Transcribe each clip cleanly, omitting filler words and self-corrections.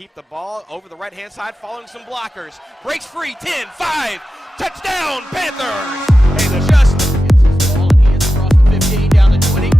keep the ball over the right-hand side, following some blockers. Breaks free, 10, 5, touchdown, Panthers! And just gets his ball, and he is across the 15, down to 20,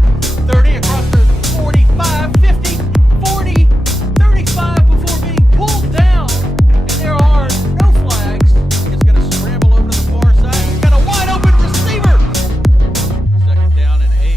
30, across the 45, 50, 40, 35 before being pulled down. And there are no flags. He's going to scramble over to the far side. He's got a wide-open receiver. Second down and 8.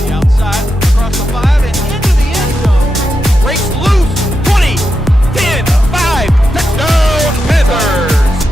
The outside, across the 5, and into the end zone. Breaks loose, 20, 10, 5, touchdown, Panthers!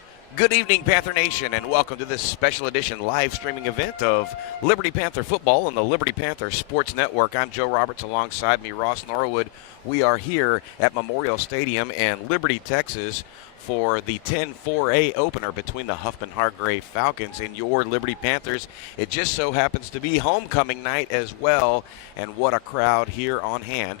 Good evening, Panther Nation, and welcome to this special edition live streaming event of Liberty Panther football on the Liberty Panther Sports Network. I'm Joe Roberts, alongside me, Ross Norwood. We are here at Memorial Stadium in Liberty, Texas, for the 10-4A opener between the Huffman Hargrave Falcons and your Liberty Panthers. It just so happens to be homecoming night as well, and what a crowd here on hand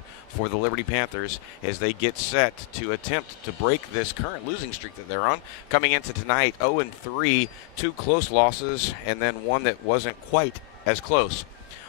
for the Liberty Panthers as they get set to attempt to break this current losing streak that they're on. Coming into tonight, 0-3, 2 close losses, and then one that wasn't quite as close.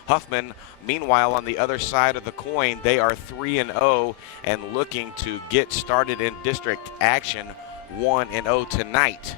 Huffman, meanwhile, on the other side of the coin, they are 3-0 and looking to get started in district action, 1-0 tonight.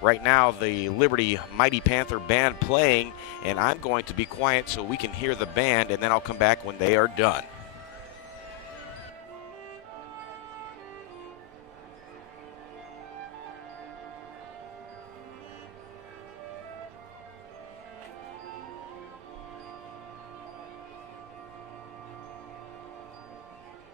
Right now, the Liberty Mighty Panther band playing, and I'm going to be quiet so we can hear the band, and then I'll come back when they are done.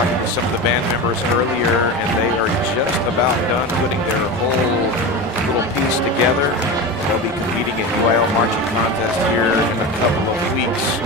talking to some of the band members earlier, and they are just about done putting their whole little piece together. They'll be competing in UIL marching contest here in a couple of weeks.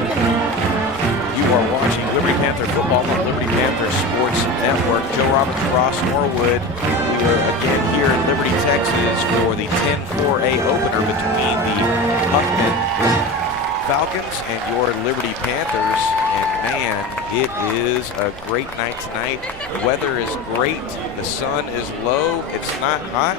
You are watching Liberty Panther football on Liberty Panther Sports Network. Joe Roberts and Ross Norwood. We are again here in Liberty, Texas for the 10-4A opener between the Huffman Falcons and your Liberty Panthers. And man, it is a great night tonight. The weather is great. The sun is low. It's not hot.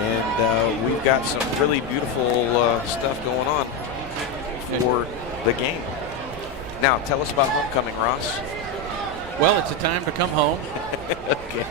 And we've got some really beautiful stuff going on for the game. Now, tell us about homecoming, Ross. Well, it's a time to come home. Okay.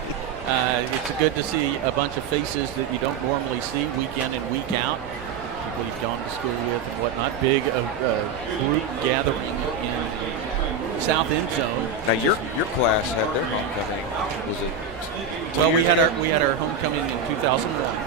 It's good to see a bunch of faces that you don't normally see week in and week out. People you've gone to school with and whatnot. Big group gathering in the south end zone. Now, your class had their homecoming. Was it? Well, we had our homecoming in 2001.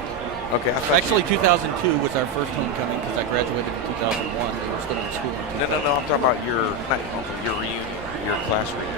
Okay. Actually, 2002 was our first homecoming because I graduated in 2001. We were still in school. No. I'm talking about your reunion, your class reunion.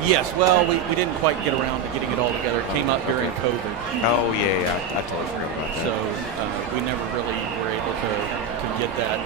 Yes. Well, we didn't quite get around to getting it all together. It came up during COVID. Oh yeah. I totally forgot about that. So we never really were able to get that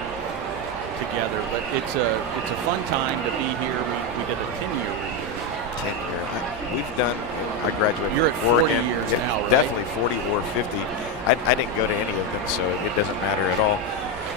together. But it's a fun time to be here. We did a 10-year reunion. 10-year. We've done. I graduated. You're at 40 years now, right? Definitely 40 or 50. I didn't go to any of them, so it doesn't matter at all.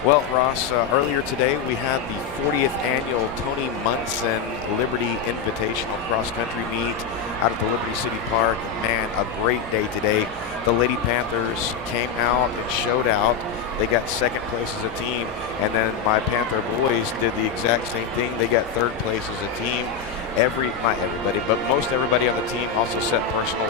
Well, Ross, earlier today we had the 40th annual Tony Munson Liberty Invitational Cross Country Meet out at the Liberty City Park. Man, a great day today. The Lady Panthers came out and showed out. They got second place as a team, and then my Panther boys did the exact same thing. They got third place as a team. Not everybody, but most everybody on the team also set personal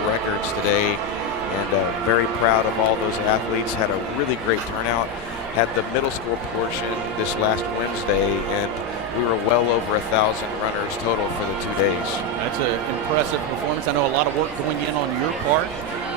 records today, and very proud of all those athletes. Had a really great turnout. Had the middle school portion this last Wednesday, and we were well over 1,000 runners total for the 2 days. That's an impressive performance. I know a lot of work going in on your part.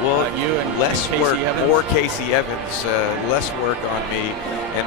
Well, you and less Casey work, Evans. more Casey Evans, less work on me. And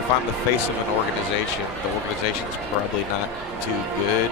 if I'm the face of an organization, the organization's probably not too good.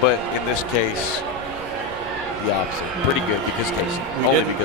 But in this case, the opposite. Pretty good because Casey.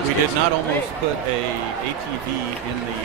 We did not almost put a ATV in the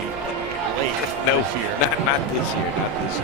lake this year. Not this year.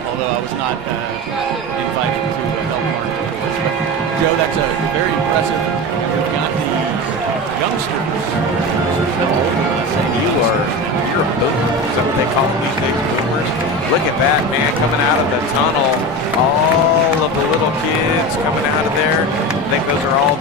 Although I was not invited to help mark the course. But Joe, that's very impressive. We've got the youngsters. You're a boomer. Is that what they call them these days, boomers? Look at that, man, coming out of the tunnel. All of the little kids coming out of there. I think those are all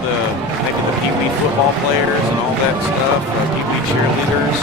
maybe the Pee-wee football players and all that stuff, Pee-wee cheerleaders.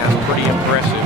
That's pretty impressive.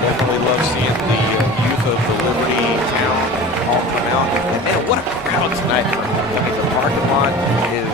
Definitely love seeing the youth of the Liberty town all come out. And what a crowd tonight. I mean, the parking lot is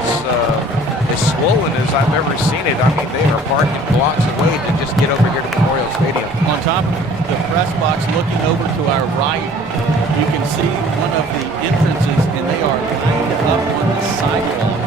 as swollen as I've ever seen it. I mean, they are parking blocks away to just get over here to Memorial Stadium. On top of the press box, looking over to our right, you can see one of the entrances, and they are lined up on the sidewalk.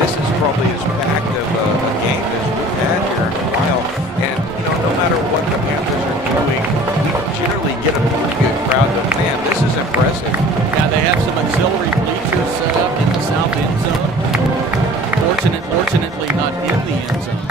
This is probably as packed of a game as we've had here in a while. And, no matter what the Panthers are doing, we generally get a pretty good crowd. But, man, this is impressive. Now, they have some auxiliary bleachers set up in the south end zone. Fortunately, not in the end zone.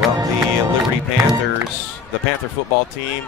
Well, the Liberty Panthers, the Panther football team,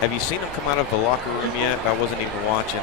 have you seen them come out of the locker room yet? I wasn't even watching.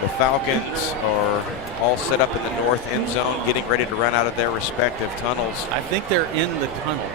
The Falcons are all set up in the north end zone, getting ready to run out of their respective tunnels. I think they're in the tunnel.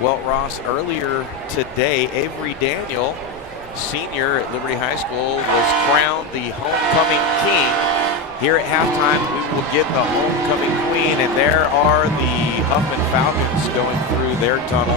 Well, Ross, earlier today, Avery Daniel, senior at Liberty High School, was crowned the homecoming king. Here at halftime, we will get the homecoming queen, and there are the Huffman Falcons going through their tunnel,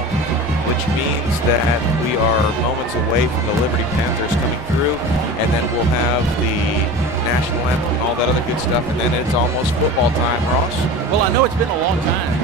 which means that we are moments away from the Liberty Panthers coming through, and then we'll have the national anthem and all that other good stuff, and then it's almost football time, Ross. Well, I know it's been a long time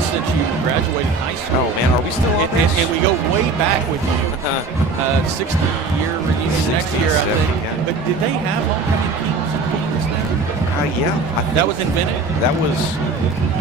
since you graduated high school. Oh, man, are we still on this? And we go way back with you. 60-year reunion next year, I think. Yeah. But did they have homecoming kings and queens then? Yeah. That was invented? That was...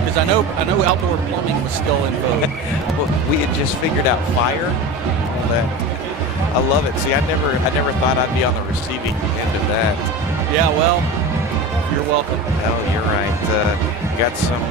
Because I know outdoor plumbing was still in vogue. Well, we had just figured out fire, all that. I love it. See, I never thought I'd be on the receiving end of that. Yeah, well, you're welcome. Oh, you're right. Got some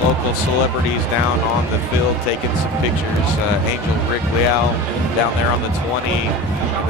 local celebrities down on the field taking some pictures. Angel Rick Leal down there on the 20.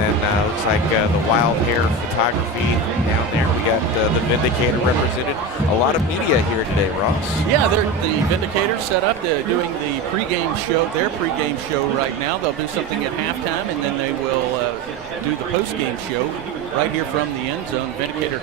And then looks like the Wild Hair Photography down there. We got the Vindicator represented. A lot of media here today, Ross. Yeah, the Vindicator set up doing the pregame show, their pregame show right now. They'll do something at halftime, and then they will do the postgame show right here from the end zone. Vindicator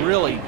really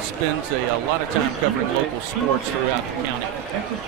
spends a lot of time covering local sports throughout the county.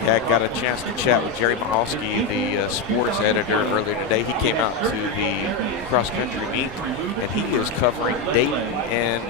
Yeah, I got a chance to chat with Jerry Mahalski, the sports editor, earlier today. He came out to the cross-country meet, and he is covering Dayton and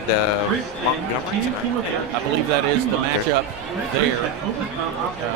Montgomery tonight. I believe that is the matchup there.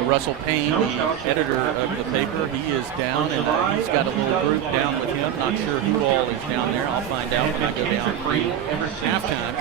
Russell Payne, the editor of the paper, he is down, and he's got a little group down with him. Not sure who all is down there. I'll find out when I go down pre-halftime.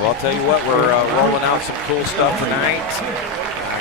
Well, I'll tell you what, we're rolling out some cool stuff tonight.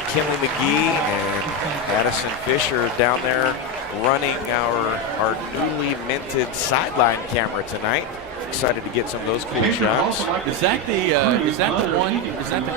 Kinley McGee and Addison Fisher down there running our newly minted sideline camera tonight. Excited to get some of those cool shots. Is that the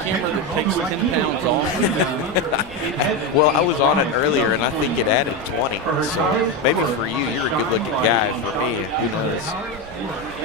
camera that takes 10 pounds off? Well, I was on it earlier, and I think it added 20. So maybe for you, you're a good-looking guy. For me, who knows?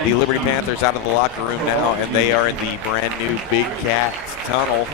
The Liberty Panthers out of the locker room now, and they are in the brand-new Big Cat tunnel,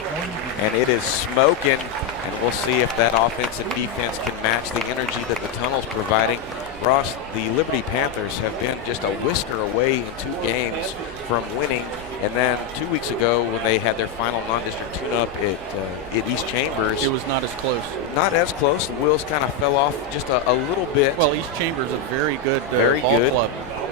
and it is smoking. And we'll see if that offense and defense can match the energy that the tunnel's providing. Ross, the Liberty Panthers have been just a whisker away in 2 games from winning. And then 2 weeks ago, when they had their final non-district tune-up at East Chambers, it was not as close. Not as close. The wheels kind of fell off just a little bit. Well, East Chambers is a very good ball club.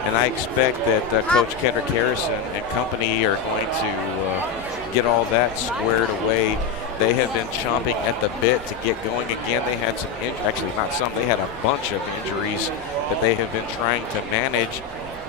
And I expect that Coach Kedrick Harrison and company are going to get all that squared away. They have been chomping at the bit to get going again. They had they had a bunch of injuries that they have been trying to manage.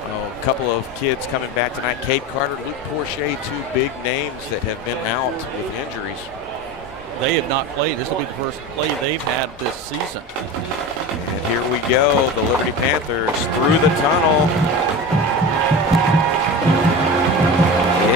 A couple of kids coming back tonight. Cade Carter, Luke Porcher, 2 big names that have been out with injuries. They have not played. This will be the first play they've had this season. And here we go, the Liberty Panthers through the tunnel.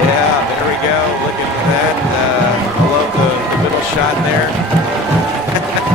Yeah, there we go. Look at that. I love the middle shot there.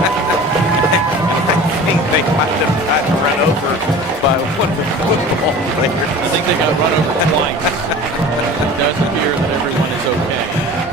I think they might have gotten run over by one of the football players. I think they got run over twice. It does appear that everyone is okay.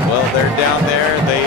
Well, they're down there. They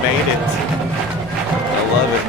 made it. I love it.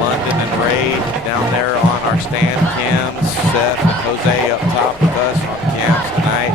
London and Ray down there on our stand cams. Seth and Jose up top with us on cams tonight.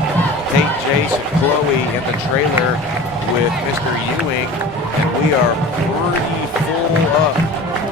Tate, Jace, and Chloe in the trailer with Mr. Ewing. And we are pretty full up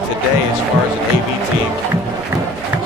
today as far as an AV team.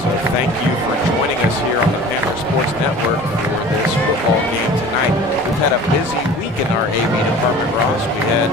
So thank you for joining us here on the Panther Sportz Network for this football game tonight. We've had a busy week in our AV department, Ross. We had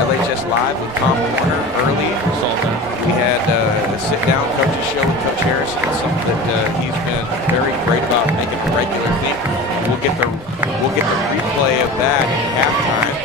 LHS Live with Tom Warner early. We had a sit-down coaches show with Coach Harrison, something that he's been very great about making a regular thing. We'll get the replay of that at halftime,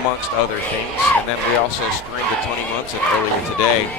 amongst other things. And then we also streamed the Tony Munson earlier today.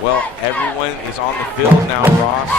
Well, everyone is on the field now, Ross,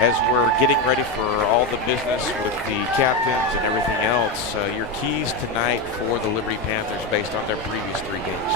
as we're getting ready for all the business with the captains and everything else. Your keys tonight for the Liberty Panthers based on their previous 3 games.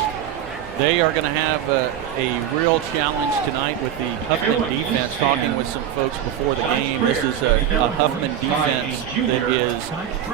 They are going to have a real challenge tonight with the Huffman defense. Talking with some folks before the game, this is a Huffman defense that is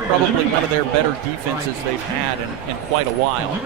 probably one of their better defenses they've had in quite a while.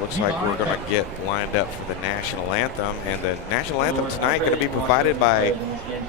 Looks like we're going to get lined up for the national anthem, and the national anthem tonight going to be provided by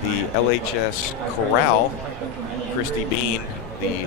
the LHS Chorale. Christy Bean, the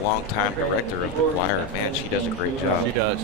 longtime director of the choir. Man, she does a great job. She does.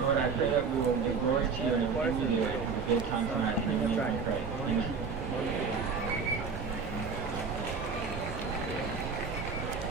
Lord, I pray that we will give glory to you and agree with you in the good time tonight. In your name we pray.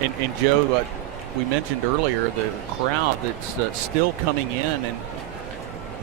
Amen. And Joe, we mentioned earlier the crowd that's still coming in, and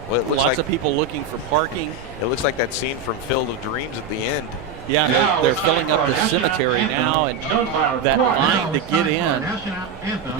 well, it looks lots like of people looking for parking. It looks like that scene from Field of Dreams at the end. Yeah, they're filling up the cemetery now, and that line to get in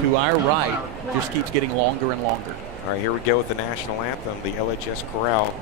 to our right just keeps getting longer and longer. All right, here we go with the national anthem, the LHS Chorale.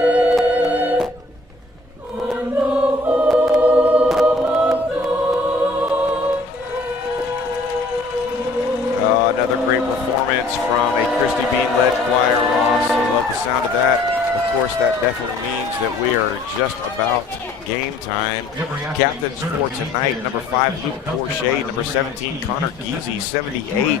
Another great performance from a Christy Bean-led choir, Ross. I love the sound of that. Of course, that definitely means that we are just about game time. Captains for tonight, number 5, Luke Porche, number 17, Connor Geezy, 78,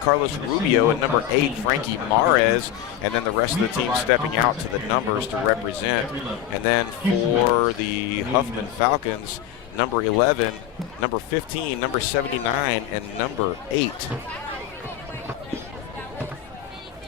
Carlos Rubio, and number 8, Frankie Mares, and then the rest of the team stepping out to the numbers to represent. And then for the Huffman Falcons, number 11, number 15, number 79, and number 8.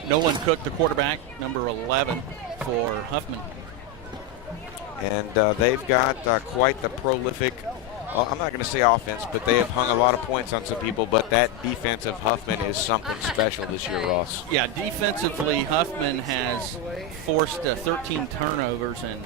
Nolan Cook, the quarterback, number 11 for Huffman. And they've got quite the prolific, well, I'm not going to say offense, but they have hung a lot of points on some people, but that defense of Huffman is something special this year, Ross. Yeah, defensively, Huffman has forced 13 turnovers, and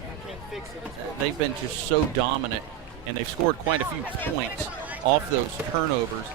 they've been just so dominant, and they've scored quite a few points off those turnovers,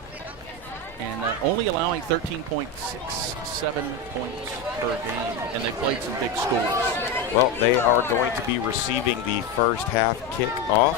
and only allowing 13.67 points per game, and they played some big scores. Well, they are going to be receiving the first half kickoff.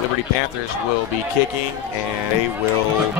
Liberty Panthers will be kicking, and they will be,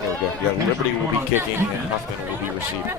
there we go. Yeah, Liberty will be kicking, and Huffman will be receiving.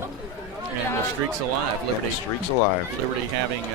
And the streak's alive. Liberty. And the streak's alive. Liberty having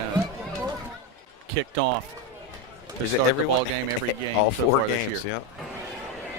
kicked off to Is it start every the ball game every game. All so 4 far games, this year. yeah.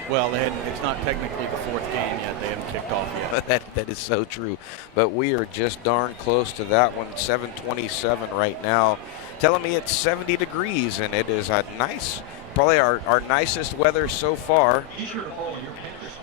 Well, it's not technically the 4th game yet. They haven't kicked off yet. that is so true. But we are just darn close to that one. 7:27 right now. Telling me it's 70 degrees, and it is a nice, probably our nicest weather so far.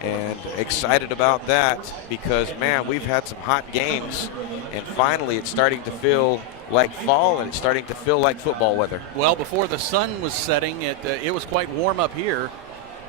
And excited about that because, man, we've had some hot games, and finally it's starting to feel like fall, and it's starting to feel like football weather. Well, before the sun was setting, it was quite warm up here,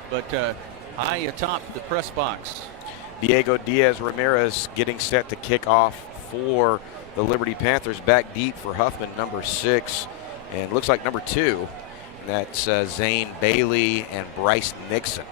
but high atop the press box. Diego Diaz Ramirez getting set to kick off for the Liberty Panthers. Back deep for Huffman, number 6, and looks like number 2. That's Zane Bailey and Bryce Nixon.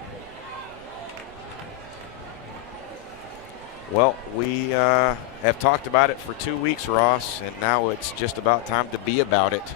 Well, we have talked about it for 2 weeks, Ross, and now it's just about time to be about it.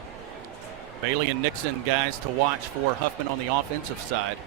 Bailey and Nixon, guys to watch for Huffman on the offensive side.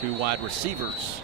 2 wide receivers.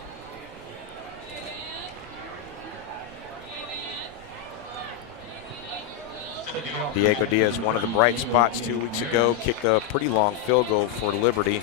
Diego Diaz, one of the bright spots 2 weeks ago, kicked a pretty long field goal for Liberty.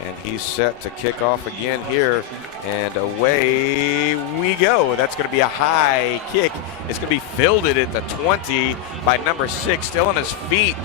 And he's set to kick off again here. And away we go. That's going to be a high kick. It's going to be fielded at the 20 by number 6, still on his feet.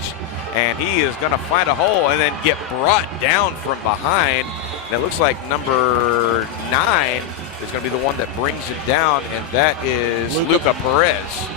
And he is going to find a hole and then get brought down from behind. And it looks like number 9 is going to be the one that brings it down, and that is Luca Perez.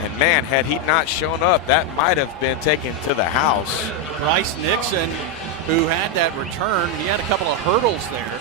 And, man, had he not shown up, that might have been taken to the house. Bryce Nixon, who had that return, he had a couple of hurdles there.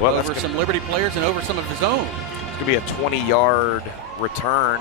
Well, over some Liberty players and over some of his own. It's going to be a 20-yard return,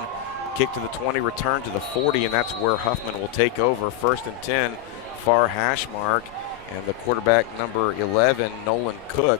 kick to the 20, return to the 40, and that's where Huffman will take over. 1st and 10, far hash mark. And the quarterback, number 11, Nolan Cook,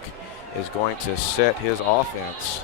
is going to set his offense.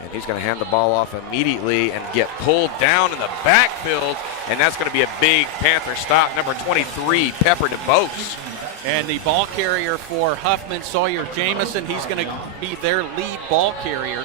And he's going to hand the ball off immediately and get pulled down in the backfield. And that's going to be a big Panther stop. Number 23, Pepper DeBose. And the ball carrier for Huffman, Sawyer Jamison, he's going to be their lead ball carrier.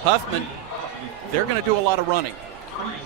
Huffman, they're going to do a lot of running.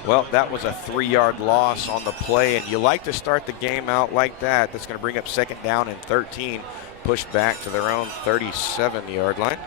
Well, that was a 3-yard loss on the play, and you like to start the game out like that. That's going to bring up 2nd down and 13, pushed back to their own 37-yard line.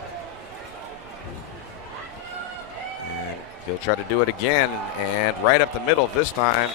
And he'll try to do it again, and right up the middle this time.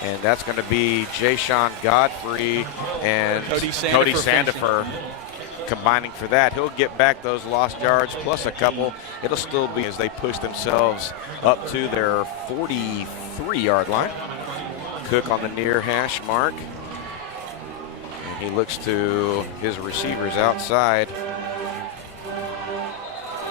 And that's going to be Jayshon Godfrey and Cody Sandifer combining for that. He'll get back those lost yards plus a couple. It'll still be as they push themselves up to their 43-yard line. Cook on the near hash mark. And he looks to his receivers outside.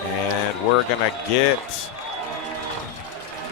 And we're going to get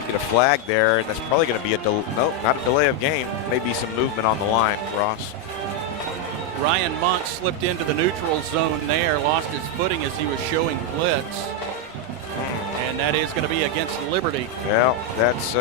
a flag there, and that's probably going to be not a delay of game, maybe some movement on the line, Ross. Ryan Monk slipped into the neutral zone there, lost his footing as he was showing blitz, and that is going to be against Liberty. Well, that's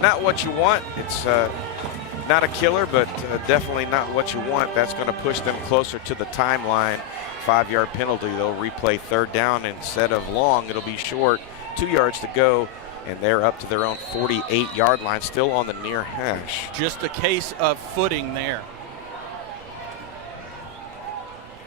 not what you want. It's not a killer, but definitely not what you want. That's going to push them closer to the timeline. 5-yard penalty. They'll replay 3rd down instead of long. It'll be short. 2 yards to go. And they're up to their own 48-yard line, still on the near hash. Just a case of footing there.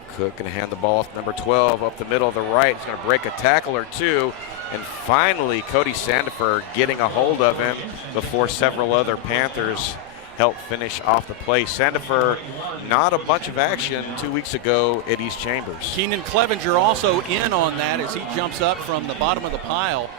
Cook going to hand the ball off number 12 up the middle of the right. He's going to break a tackle or two. And finally, Cody Sandifer getting a hold of him before several other Panthers help finish off the play. Sandifer, not a bunch of action 2 weeks ago at East Chambers. Keenan Clevenger also in on that as he jumps up from the bottom of the pile.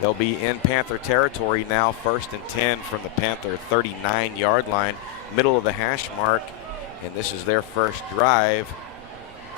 They'll be in Panther territory now, 1st and 10 from the Panther 39-yard line, middle of the hash mark, and this is their first drive.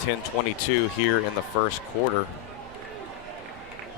10:22 here in the first quarter.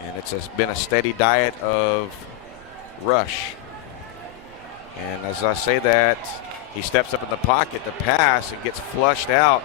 And it's been a steady diet of rush. And as I say that, he steps up in the pocket to pass and gets flushed out.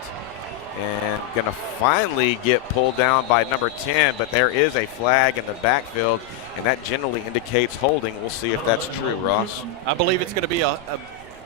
And going to finally get pulled down by number 10, but there is a flag in the backfield, and that generally indicates holding. We'll see if that's true, Ross. I believe it's going to be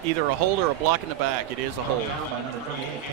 either a hold or a block in the back. It is a hold.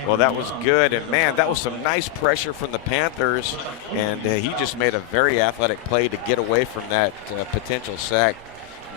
Well, that was good, and man, that was some nice pressure from the Panthers, and he just made a very athletic play to get away from that potential sack,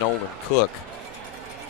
Nolan Cook,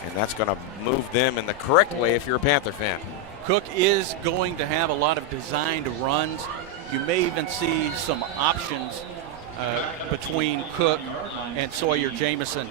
and that's going to move them in the correct way if you're a Panther fan. Cook is going to have a lot of designed runs. You may even see some options between Cook and Sawyer Jamison.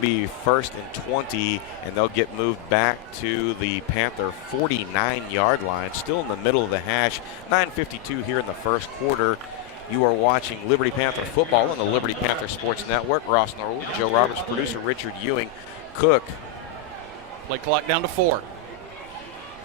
Be 1st and 20, and they'll get moved back to the Panther 49-yard line, still in the middle of the hash. 9:52 here in the first quarter. You are watching Liberty Panther football on the Liberty Panther Sports Network. Ross Norwood, Joe Roberts, producer Richard Ewing. Cook. Play clock down to 4.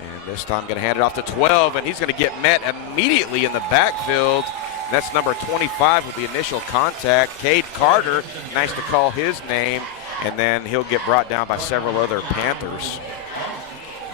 And this time going to hand it off to 12, and he's going to get met immediately in the backfield. And that's number 25 with the initial contact, Cade Carter. Nice to call his name. And then he'll get brought down by several other Panthers.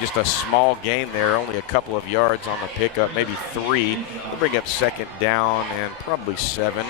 Just a small gain there, only a couple of yards on the pickup, maybe 3. They'll bring up 2nd down and probably 7.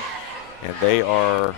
And they are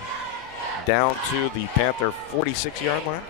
down to the Panther 46-yard line.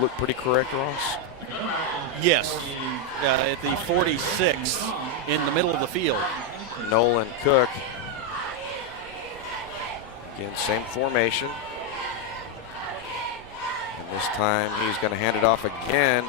Look pretty correct, Ross? Yes, at the 46 in the middle of the field. Nolan Cook. Again, same formation. And this time he's going to hand it off again.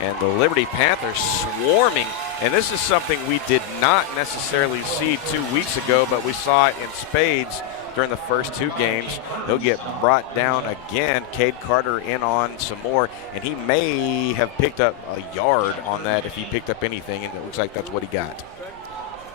And the Liberty Panthers swarming. And this is something we did not necessarily see 2 weeks ago, but we saw it in spades during the first 2 games. He'll get brought down again. Cade Carter in on some more, and he may have picked up a yard on that if he picked up anything, and it looks like that's what he got.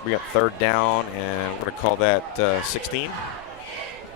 We got 3rd down, and we're going to call that 16.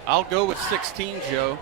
I'll go with 16, Joe,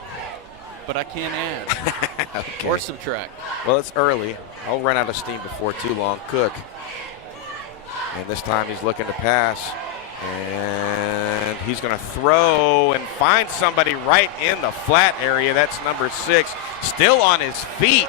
but I can't add okay. or subtract. Well, it's early. I'll run out of steam before too long. Cook. And this time he's looking to pass. And he's going to throw and find somebody right in the flat area. That's number 6, still on his feet.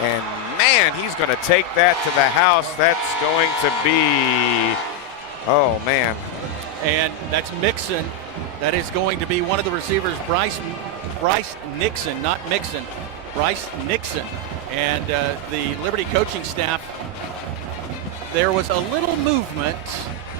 And, man, he's going to take that to the house. That's going to be, oh, man, And that's Mixon. That is going to be one of the receivers, Bryce Nixon, not Mixon, Bryce Nixon. And the Liberty coaching staff, there was a little movement,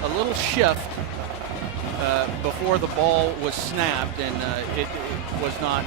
a little shift before the ball was snapped, and it was not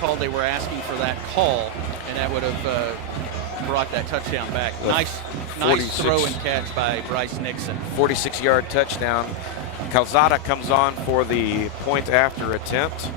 called. They were asking for that call, and that would have brought that touchdown back. Nice throw and catch by Bryce Nixon. 46-yard touchdown. Calzada comes on for the point after attempt.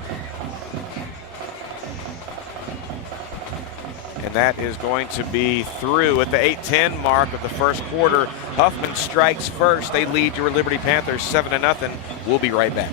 And that is going to be through at the 8:10 mark of the first quarter. Huffman strikes first. They lead your Liberty Panthers 7-0. We'll be right back.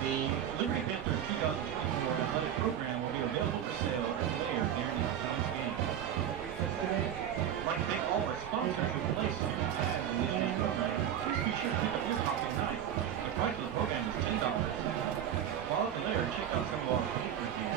The Liberty Panther 2024 athletic program will be available for sale and later during tonight's game. I'd like to thank all our sponsors who placed your tag in this program. Please be sure to pick up your copy tonight. The price of the program is $10. While at the lair, check out some of our paper gear.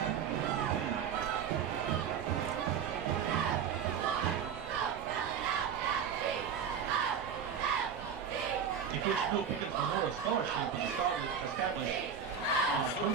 If your school Pickens Memorial Scholarship is established.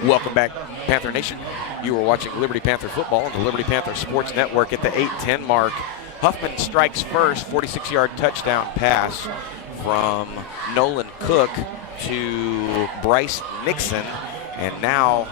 Welcome back, Panther Nation. You are watching Liberty Panther football on the Liberty Panther Sports Network at the 8:10 mark. Huffman strikes first, 46-yard touchdown pass from Nolan Cook to Bryce Nixon. And now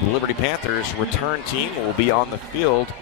the Liberty Panthers return team will be on the field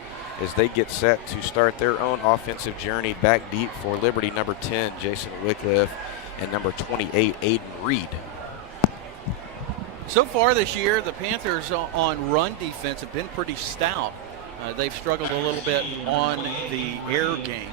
as they get set to start their own offensive journey back deep for Liberty. Number 10, Jason Wycliffe, and number 28, Aiden Reed. So far this year, the Panthers on run defense have been pretty stout. They've struggled a little bit on the air game.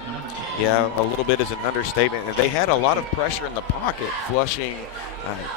Yeah, a little bit is an understatement. And they had a lot of pressure in the pocket, flushing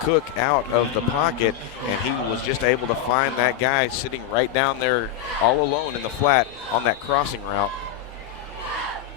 Cook out of the pocket, and he was just able to find that guy sitting right down there all alone in the flat on that crossing route.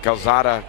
Calzada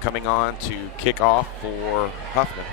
coming on to kick off for Huffman.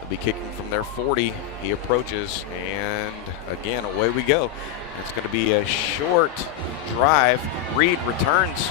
They'll be kicking from their 40. He approaches, and again, away we go. It's going to be a short drive. Reed returns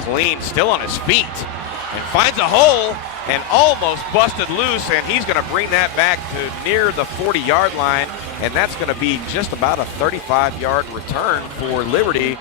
clean, still on his feet, and finds a hole and almost busted loose, and he's going to bring that back to near the 40-yard line, and that's going to be just about a 35-yard return for Liberty.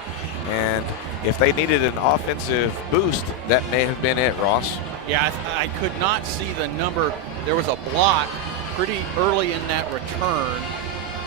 And if they needed an offensive boost, that may have been it, Ross. Yeah, I could not see the number. There was a block pretty early in that return,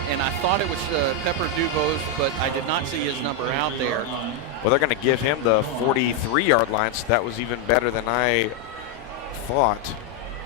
and I thought it was Pepper Dubose, but I did not see his number out there. Well, they're going to give him the 43-yard line, so that was even better than I thought.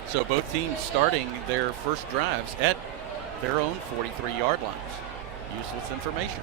So both teams starting their first drives at their own 43-yard lines. Useless information.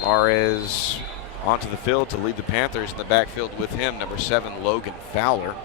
Mares onto the field to lead the Panthers in the backfield with him, number 7, Logan Fowler.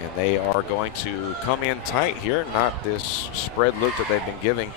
And they are going to come in tight here, not this spread look that they've been giving.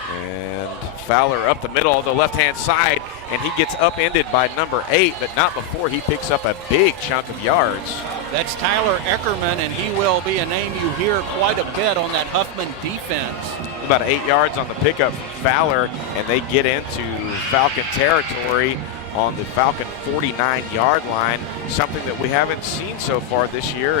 And Fowler up the middle of the left-hand side, and he gets upended by number 8, but not before he picks up a big chunk of yards. That's Tyler Eckerman, and he will be a name you hear quite a bit on that Huffman defense. About 8 yards on the pickup from Fowler, and they get into Falcon territory on the Falcon 49-yard line. Something that we haven't seen so far this year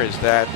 is that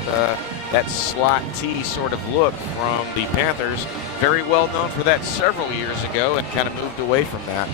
that slot T sort of look from the Panthers. Very well known for that several years ago, and kind of moved away from that.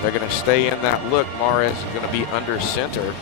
They're going to stay in that look. Mares is going to be under center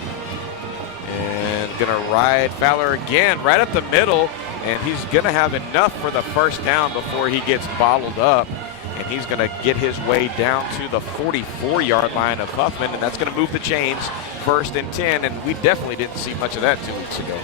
and going to ride Fowler again right up the middle, and he's going to have enough for the first down before he gets bottled up. And he's going to get his way down to the 44-yard line of Huffman, and that's going to move the chains. 1st and 10, and we definitely didn't see much of that 2 weeks ago.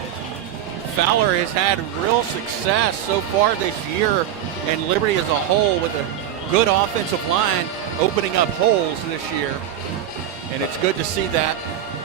Fowler has had real success so far this year, and Liberty as a whole with a good offensive line opening up holes this year. And it's good to see that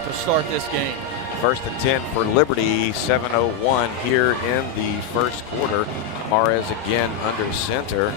to start this game. 1st and 10 for Liberty, 7:01 here in the first quarter. Mares again under center.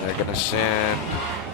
They're going to send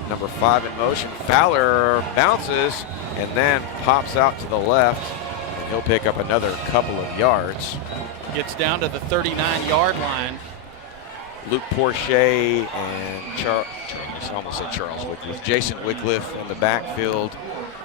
number 5 in motion. Fowler bounces and then pops out to the left, and he'll pick up another couple of yards. Gets down to the 39-yard line. Luke Porche and I almost said Charles Wycliffe. Jason Wycliffe in the backfield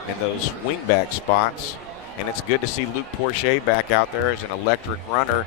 in those wingback spots. And it's good to see Luke Porche back out there as an electric runner.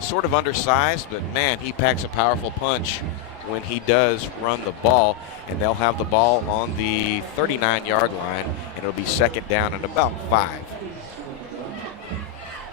Sort of undersized, but man, he packs a powerful punch when he does run the ball. And they'll have the ball on the 39-yard line, and it'll be second down and about 5.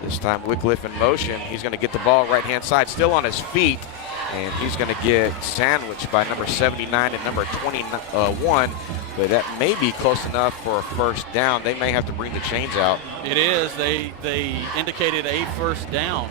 This time Wycliffe in motion. He's going to get the ball right-hand side, still on his feet, and he's going to get sandwiched by number 79 and number 21, but that may be close enough for a first down. They may have to bring the chains out. It is. They indicated a first down.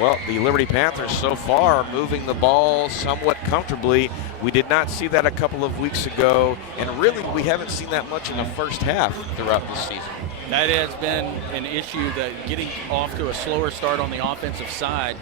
Well, the Liberty Panthers so far moving the ball somewhat comfortably. We did not see that a couple of weeks ago, and really we haven't seen that much in the first half throughout this season. That has been an issue, that getting off to a slower start on the offensive side.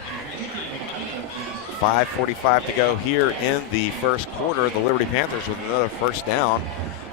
5:45 to go here in the first quarter. The Liberty Panthers with another first down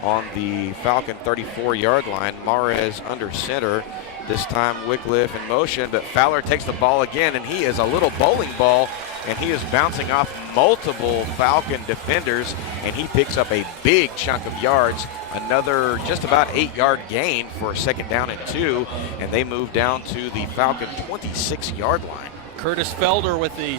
on the Falcon 34-yard line. Mares under center. This time Wycliffe in motion, but Fowler takes the ball again, and he is a little bowling ball, and he is bouncing off multiple Falcon defenders, and he picks up a big chunk of yards. Another just about 8-yard gain for second down and 2, and they move down to the Falcon 26-yard line. Curtis Felder with the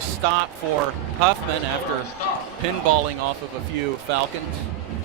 stop for Huffman after pinballing off of a few Falcons.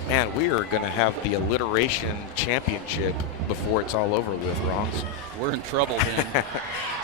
Man, we are going to have the alliteration championship before it's all over with, Ross. We're in trouble then.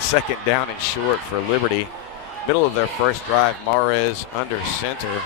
Second down and short for Liberty. Middle of their first drive, Mares under center.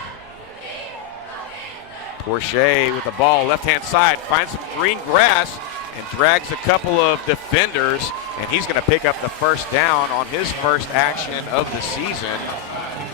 Porche with the ball, left-hand side, finds some green grass and drags a couple of defenders, and he's going to pick up the first down on his first action of the season.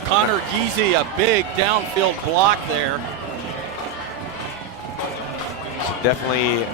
Connor Geezy, a big downfield block there. So definitely,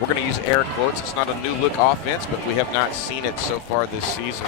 we're going to use air quotes. It's not a new look offense, but we have not seen it so far this season.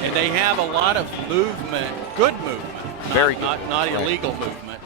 And they have a lot of movement, good movement, Very good. Not illegal movement.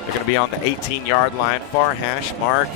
They're going to be on the 18-yard line, far hash mark.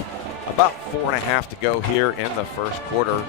About 4.5 to go here in the first quarter.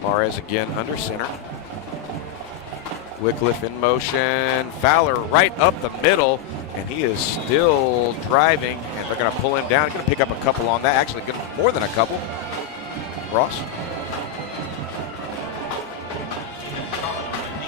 Mares again under center. Wycliffe in motion. Fowler right up the middle, and he is still driving, and they're going to pull him down. He's going to pick up a couple on that. Actually, more than a couple. Ross?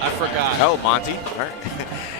I forgot. Oh, Monty. All right.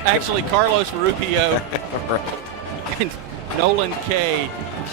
Actually, Carlos Rubio Right. and Nolan Kay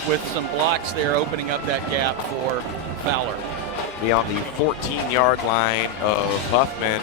with some blocks there, opening up that gap for Fowler. Be on the 14-yard line of Huffman,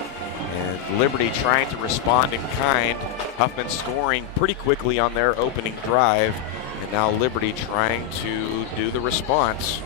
and Liberty trying to respond in kind. Huffman scoring pretty quickly on their opening drive, and now Liberty trying to do the response.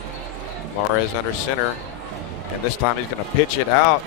Mares under center, and this time he's going to pitch it out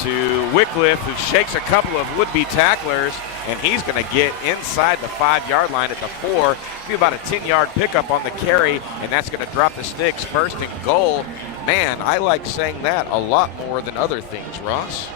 to Wycliffe, who shakes a couple of would-be tacklers, and he's going to get inside the 5-yard line at the 4. Be about a 10-yard pickup on the carry, and that's going to drop the sticks. First and goal. Man, I like saying that a lot more than other things, Ross.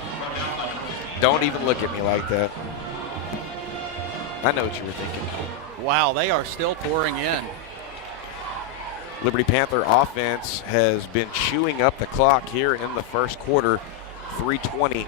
Don't even look at me like that. I know what you were thinking. Wow, they are still pouring in. Liberty Panther offense has been chewing up the clock here in the first quarter. 3:20,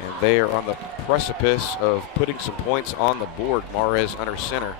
and they are on the precipice of putting some points on the board. Mares under center.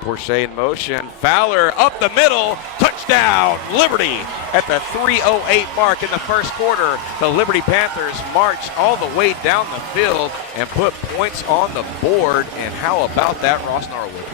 Porche in motion. Fowler up the middle. Touchdown, Liberty at the 3:08 mark in the first quarter. The Liberty Panthers march all the way down the field and put points on the board. And how about that, Ross Norwood?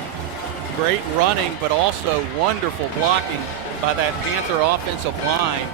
Great running, but also wonderful blocking by that Panther offensive line.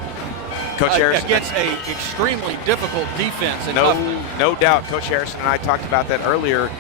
Coach Harrison, against a extremely difficult defense. No doubt. Coach Harrison and I talked about that earlier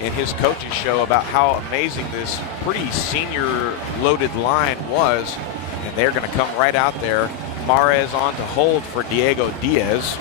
in his coach's show about how amazing this pretty senior loaded line was, and they're going to come right out there. Mares on to hold for Diego Diaz,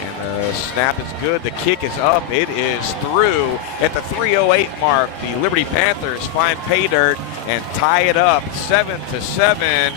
and the snap is good. The kick is up. It is through at the 3:08 mark. The Liberty Panthers find pay dirt and tie it up 7-7.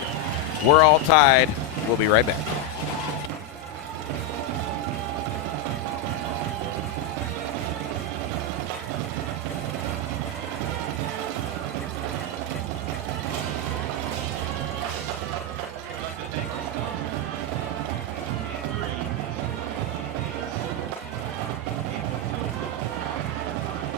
We're all tied. We'll be right back.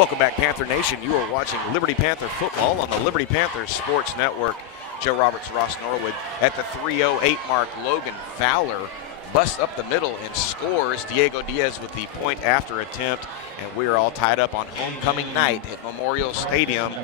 Welcome back, Panther Nation. You are watching Liberty Panther football on the Liberty Panther Sports Network. Joe Roberts, Ross Norwood at the 3:08 mark. Logan Fowler busts up the middle and scores. Diego Diaz with the point after attempt, and we're all tied up on homecoming night at Memorial Stadium.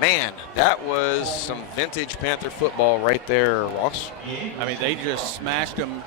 Man, that was some vintage Panther football right there, Ross. I mean, they just smashed them,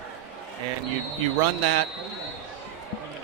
and you run that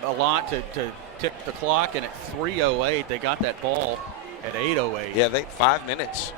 a lot to tick the clock, and at 3:08 they got that ball at 8:08. Yeah, 5 minutes.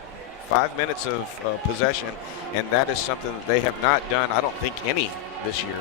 5 minutes of possession, and that is something that they have not done, I don't think, any this year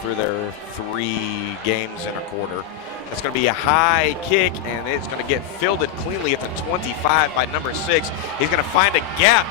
through their 3 games and a quarter. It's going to be a high kick, and it's going to get fielded cleanly at the 25 by number 6. He's going to find a gap,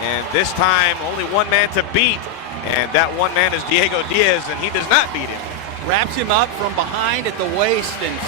and this time only one man to beat, and that one man is Diego Diaz, and he does not beat him. Wraps him up from behind at the waist and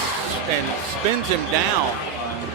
spins him down.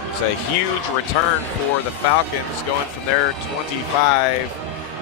It's a huge return for the Falcons going from their 25,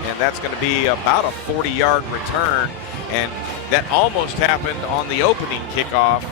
and that's going to be about a 40-yard return, and that almost happened on the opening kickoff.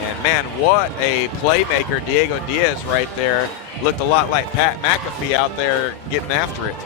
And man, what a playmaker Diego Diaz right there. Looked a lot like Pat McAfee out there getting after it.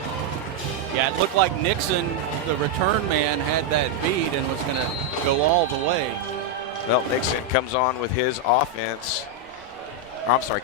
Yeah, it looked like Nixon, the return man, had that beat and was going to go all the way. Well, Nixon comes on with his offense.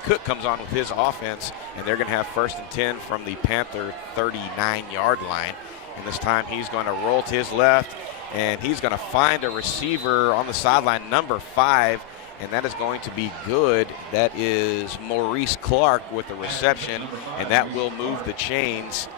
Cook comes on with his offense, and they're going to have 1st and 10 from the Panther 39-yard line. And this time he's going to roll to his left, and he's going to find a receiver on the sideline, number 5, and that is going to be good. That is Maurice Clark with the reception, and that will move the chains.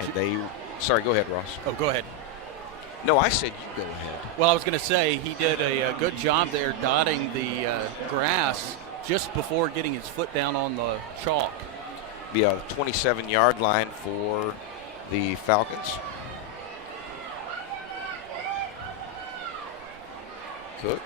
And sorry, go ahead, Ross. Oh, go ahead. No, I said you go ahead. Well, I was going to say he did a good job there dotting the grass just before getting his foot down on the chalk. Be a 27-yard line for the Falcons. Cook.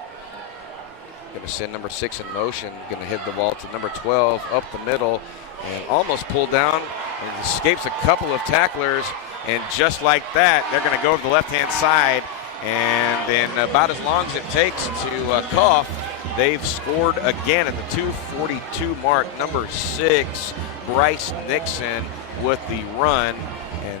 Going to send number 6 in motion. Going to hit the ball to number 12 up the middle and almost pulled down and escapes a couple of tacklers. And just like that, they're going to go to the left-hand side. And in about as long as it takes to cough, they've scored again at the 2:42 mark. Number 6, Bryce Nixon with the run. And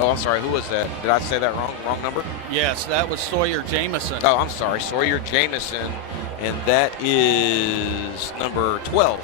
oh, I'm sorry, who was that? Did I say that wrong? Wrong number? Yes, that was Sawyer Jamison. Oh, I'm sorry, Sawyer Jamison, and that is number 12.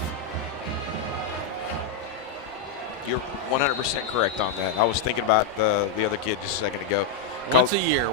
You're 100% correct on that. I was thinking about the other kid just a second ago. Once a year.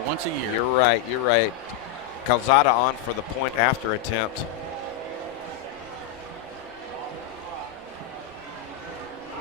You're right. Calzada on for the point after attempt.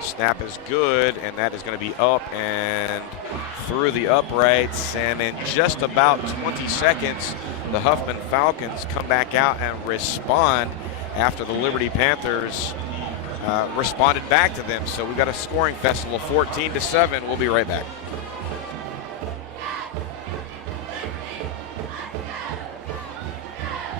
Snap is good, and that is going to be up and through the uprights. And in just about 20 seconds, the Huffman Falcons come back out and respond after the Liberty Panthers responded back to them. So we've got a scoring festival, 14-7. We'll be right back.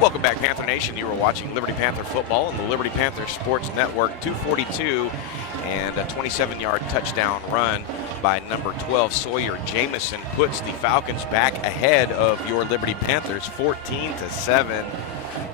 Welcome back, Panther Nation. You are watching Liberty Panther football on the Liberty Panther Sports Network. 2:42 and a 27-yard touchdown run by number 12, Sawyer Jamison, puts the Falcons back ahead of your Liberty Panthers, 14-7.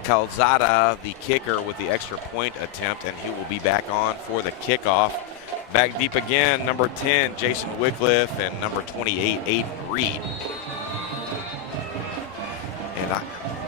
Calzada, the kicker, with the extra point attempt, and he will be back on for the kickoff. Back deep again, number 10, Jason Wycliffe, and number 28, Aiden Reed. And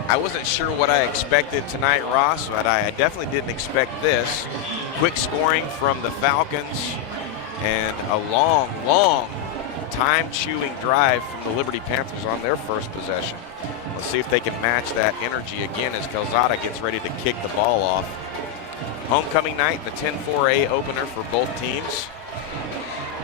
I wasn't sure what I expected tonight, Ross, but I definitely didn't expect this. Quick scoring from the Falcons and a long time-chewing drive from the Liberty Panthers on their first possession. Let's see if they can match that energy again as Calzada gets ready to kick the ball off. Homecoming night, the 10-4A opener for both teams.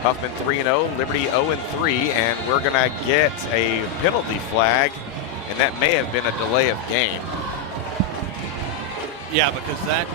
Huffman 3-0, Liberty 0-3, and we're going to get a penalty flag, and that may have been a delay of game. Yeah, because that,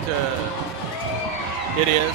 it is.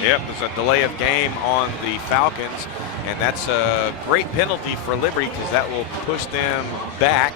Yep, there's a delay of game on the Falcons, and that's a great penalty for Liberty because that will push them back,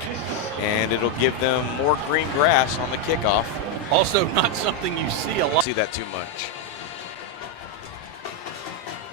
and it'll give them more green grass on the kickoff. Also, not something you see a lot. See that too much.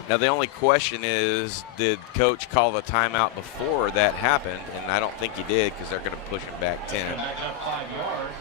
Now, the only question is, did Coach call the timeout before that happened? And I don't think he did because they're going to push him back 10.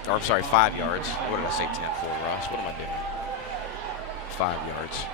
Or, I'm sorry, 5 yards. What did I say 10 for, Ross? What am I doing? 5 yards.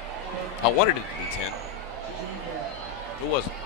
I wanted it to be 10. It wasn't.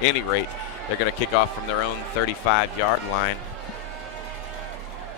Any rate, they're going to kick off from their own 35-yard line.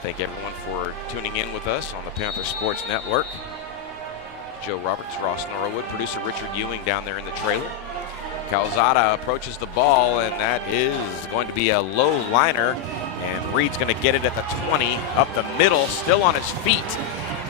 Thank everyone for tuning in with us on the Panther Sportz Network. Joe Roberts, Ross Norwood, producer Richard Ewing down there in the trailer. Calzada approaches the ball, and that is going to be a low liner. And Reed's going to get it at the 20, up the middle, still on his feet.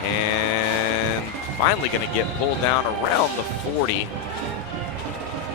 And finally going to get pulled down around the 40.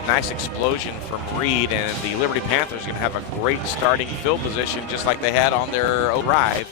Nice explosion from Reed, and the Liberty Panthers are going to have a great starting field position just like they had on their drive.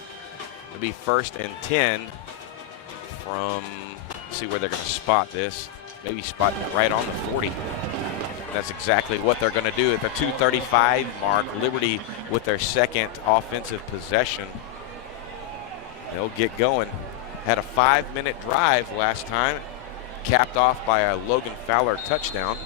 It'll be 1st and 10 from, see where they're going to spot this. Maybe spot it right on the 40. That's exactly what they're going to do at the 2:35 mark. Liberty with their second offensive possession. They'll get going. Had a 5-minute drive last time, capped off by a Logan Fowler touchdown.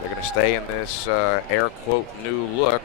They're going to stay in this air quote new look.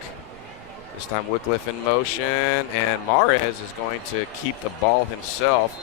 This time Wycliffe in motion, and Mares is going to keep the ball himself.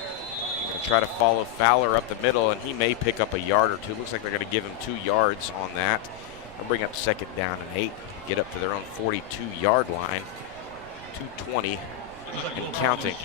Going to try to follow Fowler up the middle, and he may pick up a yard or two. Looks like they're going to give him 2 yards on that. They'll bring up 2nd down and 8. Get up to their own 42-yard line. 2:20 and counting.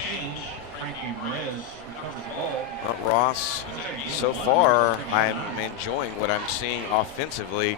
Well, Ross, so far I'm enjoying what I'm seeing offensively.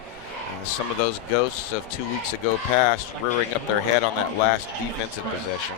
Some of those ghosts of 2 weeks ago past rearing up their head on that last defensive possession.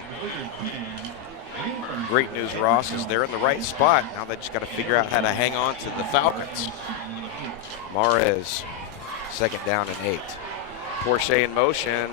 Great news, Ross, is they're in the right spot. Now they just got to figure out how to hang on to the Falcons. Mares, 2nd down and 8. Porsche in motion,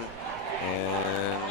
and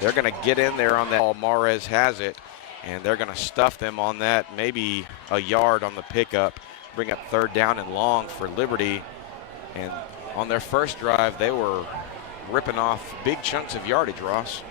they're going to get in there on that ball. Mares has it, and they're going to stuff them on that, maybe a yard on the pickup, bring up 3rd down and long for Liberty. And on their first drive, they were ripping off big chunks of yardage, Ross.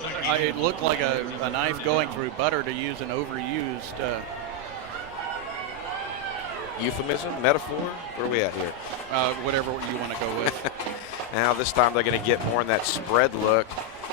It looked like a knife going through butter, to use an overused Euphemism, metaphor? Where are we at here? whatever you want to go with. Now this time they're going to get more in that spread look.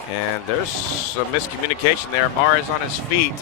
And there's some miscommunication there. Mares on his feet,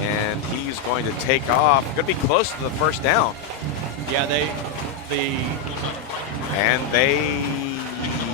and he's going to take off. Going to be close to the 1st down. Yeah,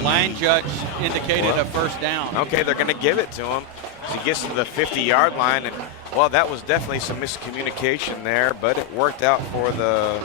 line judge indicated a 1st down. Okay, they're going to give it to him as he gets to the 50-yard line. And, well, that was definitely some miscommunication there, but it worked out for the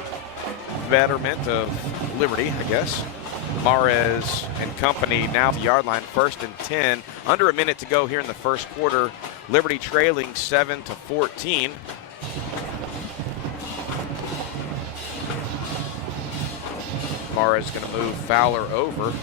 betterment of Liberty, I guess. Mares and company now the yard line, 1st and 10. Under a minute to go here in the first quarter. Liberty trailing 7-14. Mares going to move Fowler over.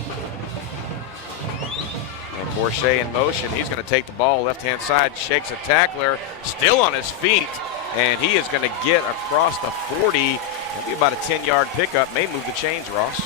And Bourget in motion. He's going to take the ball left-hand side, shakes a tackler, still on his feet, and he is going to get across the 40. It'll be about a 10-yard pickup. May move the chains, Ross.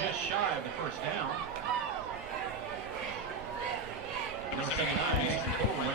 Just shy of the 1st down.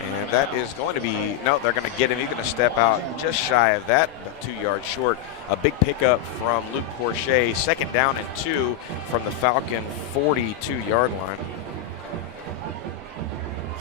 And that is going to be, no, they're going to get him. He's going to step out just shy of that, about 2 yards short. A big pickup from Luke Porsche, 2nd down and 2 from the Falcon 42-yard line.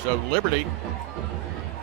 So Liberty,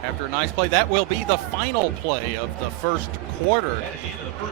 after a nice play, that will be the final play of the first quarter.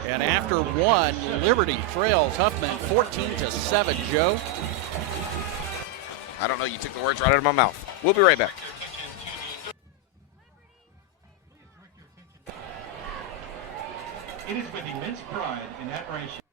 And after 1, Liberty trails Huffman 14-7. Joe? I don't know, you took the words right out of my mouth. We'll be right back. It is with immense pride and admiration.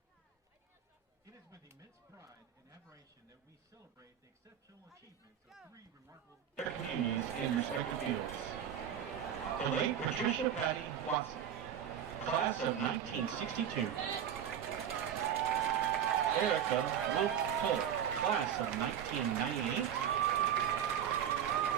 It is with immense pride and admiration that we celebrate the exceptional achievements of three remarkable communities in respective fields. The late Patricia Patty Watson, class of 1962. Erica Wolf Cole, class of 1998.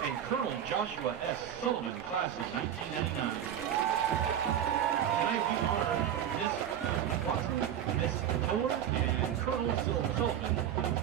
And Colonel Joshua S. Sullivan, class of 1999. Tonight we honor Miss Watson, Miss Toller, and Colonel Sullivan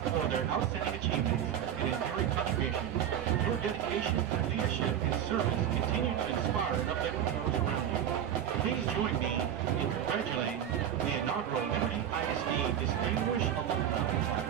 for their outstanding achievements and enduring contributions. Your dedication, leadership, and service continue to inspire and uplift those around you. Please join me in congratulating the inaugural Liberty ISD Distinguished Alumni Class.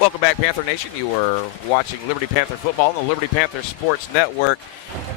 Welcome back, Panther Nation. You are watching Liberty Panther football on the Liberty Panther Sports Network.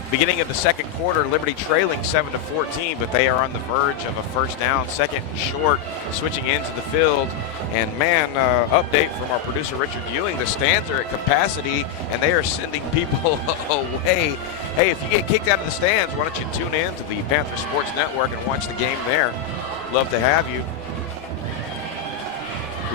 Beginning of the second quarter, Liberty trailing 7-14, but they are on the verge of a first down, second and short, switching into the field. And man, update from our producer Richard Ewing, the stands are at capacity and they are sending people away. Hey, if you get kicked out of the stands, why don't you tune in to the Panther Sports Network and watch the game there. Love to have you.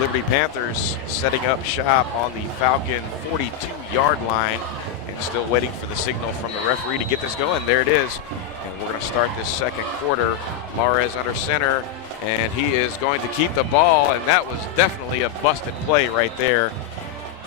Liberty Panthers setting up shop on the Falcon 42-yard line and still waiting for the signal from the referee to get this going. There it is. And we're going to start this second quarter. Mares under center, and he is going to keep the ball, and that was definitely a busted play right there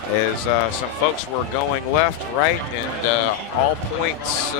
as some folks were going left, right, and all points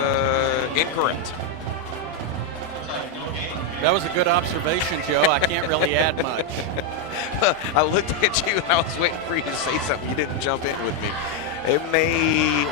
incorrect. That was a good observation, Joe. I can't really add much. I looked at you and I was waiting for you to say something. You didn't jump in with me.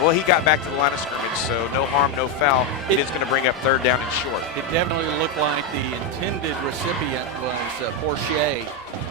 Well, he got back to the line of scrimmage, so no harm, no foul. It is going to bring up third down and short. It definitely looked like the intended recipient was Porsche,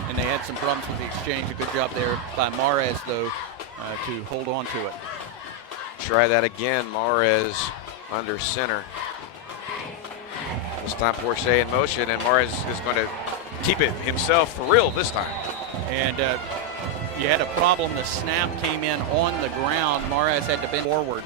and they had some problems with the exchange. A good job there by Mares, though, to hold on to it. Try that again. Mares under center. This time Porsche in motion, and Mares is going to keep it himself for real this time. And you had a problem. The snap came in on the ground. Mares had to bend forward,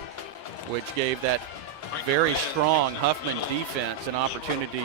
which gave that very strong Huffman defense an opportunity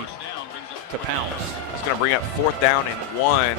to pounce. It's going to bring up fourth down and 1,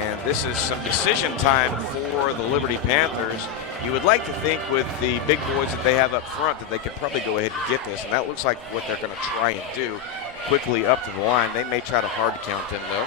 and this is some decision time for the Liberty Panthers. You would like to think with the big boys that they have up front that they could probably go ahead and get this, and that looks like what they're going to try and do. Quickly up to the line. They may try to hard count him though.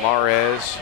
Mares,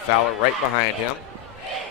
Fowler right behind him,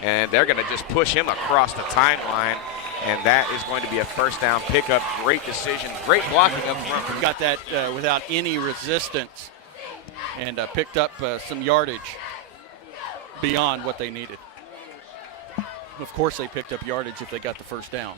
and they're going to just push him across the timeline, and that is going to be a first down pickup. Great decision, great blocking up front. Got that without any resistance, and picked up some yardage beyond what they needed. Of course, they picked up yardage if they got the first down.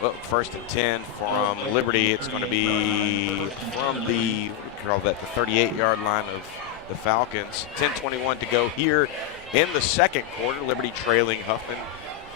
Well, first and 10 from Liberty. It's going to be from the 38-yard line of the Falcons. 10:21 to go here in the second quarter. Liberty trailing Huffman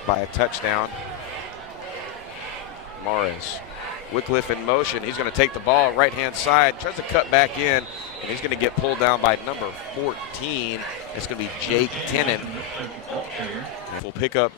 by a touchdown. Mares, Wycliffe in motion. He's going to take the ball right-hand side, tries to cut back in, and he's going to get pulled down by number 14. It's going to be Jake Tenen. We'll pick up.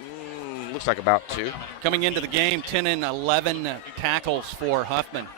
Looks like about 2. Coming into the game, 10 and 11 tackles for Huffman.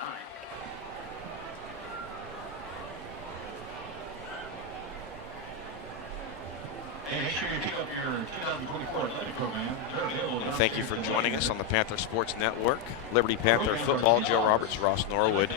Thank you for joining us on the Panther Sports Network. Liberty Panther football, Joe Roberts, Ross Norwood,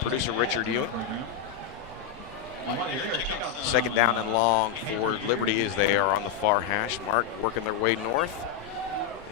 producer Richard Ewing. Second down and long for Liberty as they are on the far hash mark, working their way north.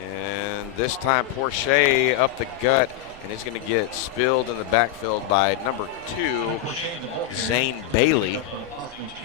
And this time Porsche up the gut, and he's going to get spilled in the backfield by number 2, Zane Bailey.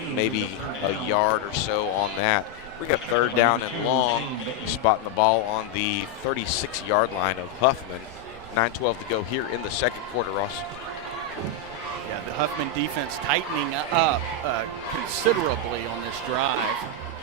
Maybe a yard or so on that. We got third down and long, spotting the ball on the 36-yard line of Huffman. 9:12 to go here in the second quarter, Ross. Yeah, the Huffman defense tightening up considerably on this drive.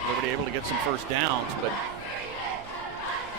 Liberty able to get some first downs, but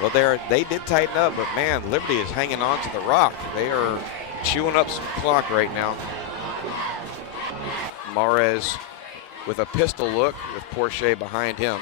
well, they did tighten up, but man, Liberty is hanging on to the rock. They are chewing up some clock right now. Mares with a pistol look with Porsche behind him.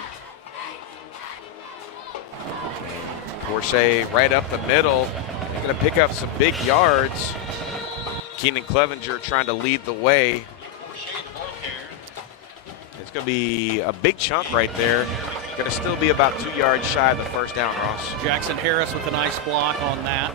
Porsche right up the middle. They're going to pick up some big yards. Keenan Clevenger trying to lead the way. It's going to be a big chunk right there. Going to still be about 2 yards shy of the first down, Ross. Jackson Harris with a nice block on that.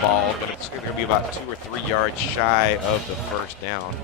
Ball, but it's going to be about 2 or 3 yards shy of the first down.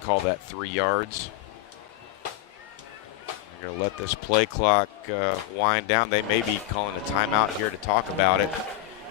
Call that 3 yards. They're going to let this play clock wind down. They may be calling a timeout here to talk about it.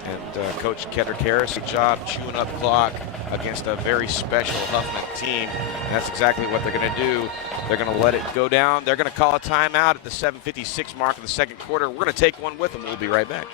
And Coach Kedrick Harrison, good job chewing up clock against a very special Huffman team. And that's exactly what they're going to do. They're going to let it go down. They're going to call a timeout at the 7:56 mark of the second quarter. We're going to take one with them. We'll be right back.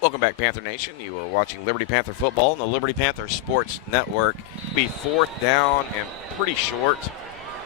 Welcome back, Panther Nation. You are watching Liberty Panther football on the Liberty Panther Sports Network. Be 4th down and pretty short.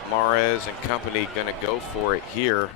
Mares and company going to go for it here.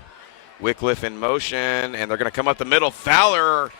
Wycliffe in motion, and they're going to come up the middle. Fowler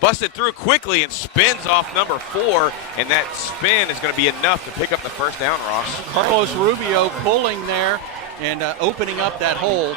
busted through quickly and spins off number 4, and that spin is going to be enough to pick up the first down, Ross. Carlos Rubio pulling there and opening up that hole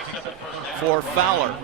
for Fowler.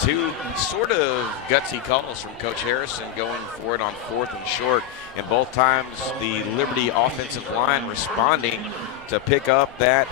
2 sort of gutsy calls from Coach Harrison going for it on 4th and short, and both times the Liberty offensive line responding to pick up that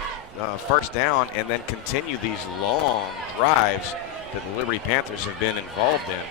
first down and then continue these long drives that the Liberty Panthers have been involved in.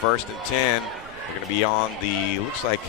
1st and 10, they're going to be on the, looks like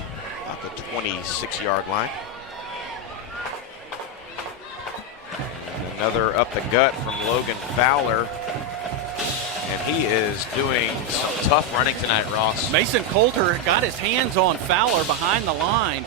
about the 26-yard line. And another up the gut from Logan Fowler. And he is doing some tough running tonight, Ross. Mason Coulter got his hands on Fowler behind the line,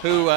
who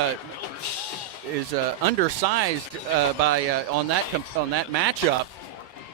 is undersized on that matchup.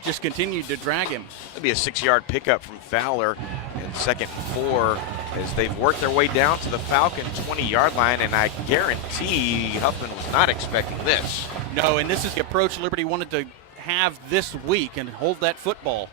Just continued to drag him. That'll be a 6-yard pickup from Fowler, and 2nd and 4 as they've worked their way down to the Falcon 20-yard line, and I guarantee Huffman was not expecting this. No, and this is the approach Liberty wanted to have this week and hold that football.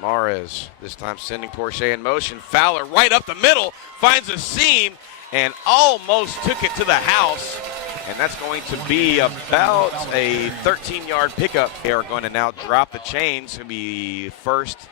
Mares this time sending Porsche in motion. Fowler right up the middle, finds a seam and almost took it to the house, and that's going to be about a 13-yard pickup. They are going to now drop the chains. It'll be 1st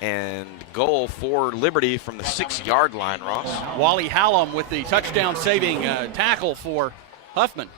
and goal for Liberty from the 6-yard line, Ross. Wally Hallam with the touchdown-saving tackle for Huffman.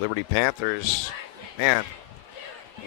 Liberty Panthers, man,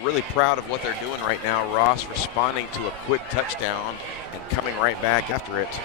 really proud of what they're doing right now. Ross responding to a quick touchdown and coming right back after it.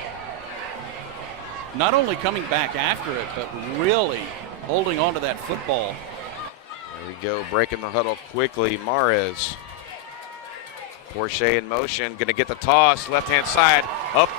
Not only coming back after it, but really holding on to that football. There we go, breaking the huddle quickly. Mares. Porsche in motion, going to get the toss, left-hand side, up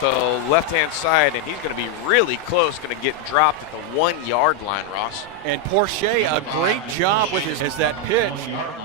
the left-hand side, and he's going to be really close, going to get dropped at the 1-yard line, Ross. And Porsche, a great job with his, as that pitch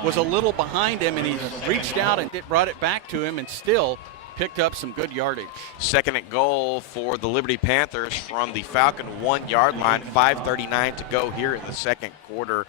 was a little behind him, and he reached out and brought it back to him and still picked up some good yardage. 2nd and goal for the Liberty Panthers from the Falcon 1-yard line, 5:39 to go here in the second quarter,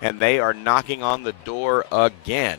and they are knocking on the door again.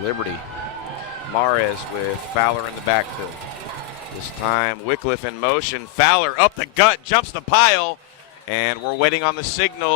Liberty. Mares with Fowler in the backfield. This time Wycliffe in motion. Fowler up the gut, jumps the pile, and we're waiting on the signal.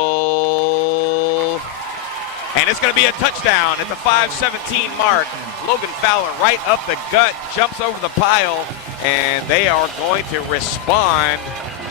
And it's going to be a touchdown at the 5:17 mark. Logan Fowler right up the gut, jumps over the pile, and they are going to respond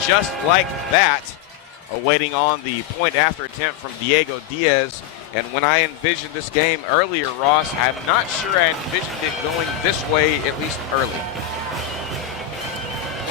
just like that. Awaiting on the point after attempt from Diego Diaz. And when I envisioned this game earlier, Ross, I'm not sure I envisioned it going this way, at least early.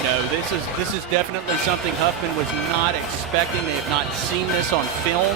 No, this is definitely something Huffman was not expecting. They have not seen this on film.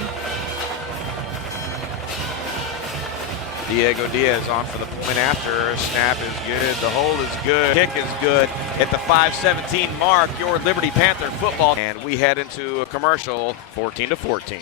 Diego Diaz on for the point after. Snap is good. The hold is good. Kick is good. At the 5:17 mark, your Liberty Panther football. And we head into a commercial, 14-14.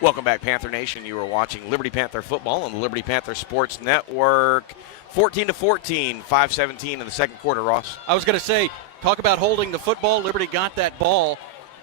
Welcome back, Panther Nation. You are watching Liberty Panther football on the Liberty Panther Sports Network. 14-14, 5:17 in the second quarter, Ross. I was going to say, talk about holding the football. Liberty got that ball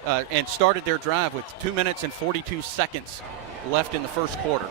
and started their drive with 2 minutes and 42 seconds left in the first quarter.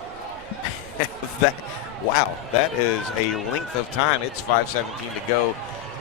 Wow, that is a length of time. It's 5:17 to go.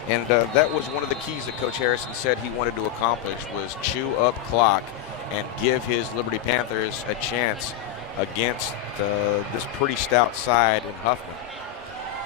And that was one of the keys that Coach Harrison said he wanted to accomplish, was chew up clock and give his Liberty Panthers a chance against this pretty stout side in Huffman.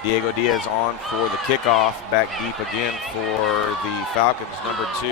Diego Diaz on for the kickoff, back deep again for the Falcons, number 2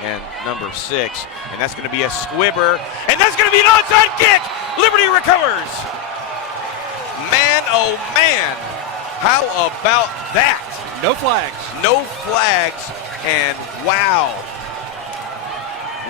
and number 6. And that's going to be a squibber, and that's going to be an onside kick. Liberty recovers. Man, oh man, how about that? No flags. No flags, and wow.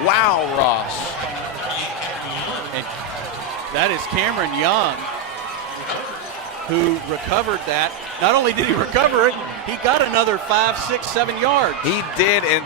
Wow, Ross. And that is Cameron Young, who recovered that. Not only did he recover it, he got another 5, 6, 7 yards. He did, and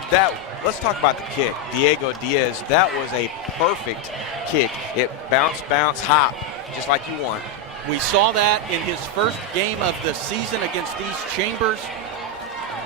let's talk about the kick. Diego Diaz, that was a perfect kick. It bounce, hop, just like you want. We saw that in his first game of the season against East Chambers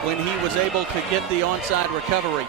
when he was able to get the onside recovery.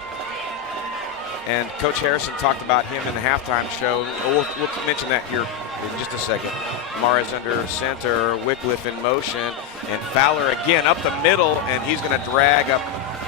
And Coach Harrison talked about him in the halftime show. We'll mention that here in just a second. Mara's under center, Wycliffe in motion, and Fowler again up the middle, and he's going to drag up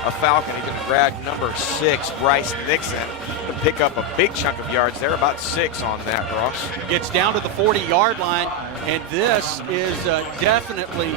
a Falcon. He's going to drag number 6, Bryce Nixon, to pick up a big chunk of yards there, about 6 on that, Ross. Gets down to the 40-yard line, and this is definitely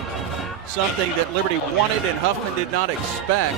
something that Liberty wanted and Huffman did not expect.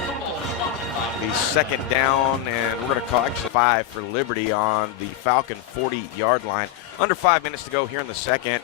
The second down, and we're going to call actually 5 for Liberty on the Falcon 40-yard line. Under 5 minutes to go here in the second.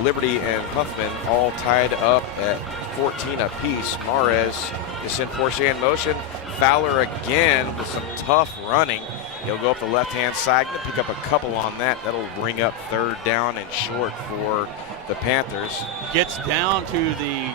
Liberty and Huffman all tied up at 14 apiece. Mares is sent Porsche in motion. Fowler again with some tough running. He'll go up the left-hand side, going to pick up a couple on that. That'll bring up 3rd down and short for the Panthers. Gets down to the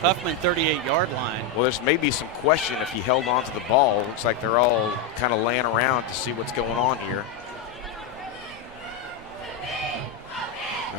Huffman 38-yard line. Well, there's maybe some question if he held on to the ball. Looks like they're all kind of laying around to see what's going on here.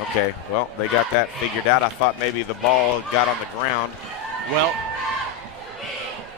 Okay, well, they got that figured out. I thought maybe the ball got on the ground. Well,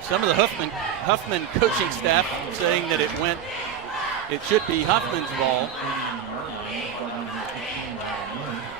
some of the Huffman coaching staff saying that it should be Huffman's ball.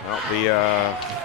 Well, the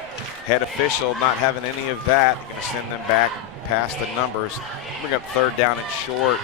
head official not having any of that. Going to send them back past the numbers. Bring up 3rd down and short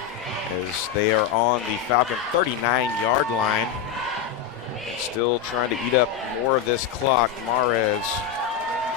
as they are on the Falcon 39-yard line. And still trying to eat up more of this clock. Mares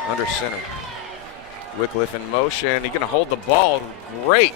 under center. Wycliffe in motion. He's going to hold the ball. Great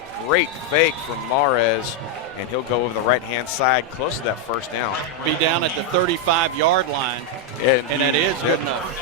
fake from Mares. And he'll go over the right-hand side close to that 1st down. Be down at the 35-yard line. And that is good enough.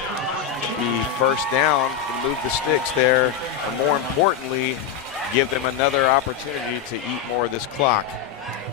The 1st down, can move the sticks there, and more importantly, give them another opportunity to eat more of this clock.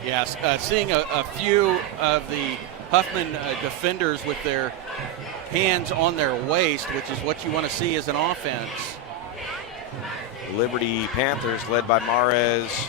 Yes, seeing a few of the Huffman defenders with their hands on their waist, which is what you want to see as an offense. Liberty Panthers led by Mares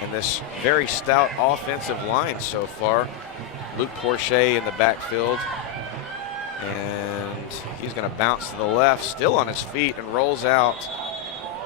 and this very stout offensive line so far. Luke Porsche in the backfield. And he's going to bounce to the left, still on his feet, and rolls out.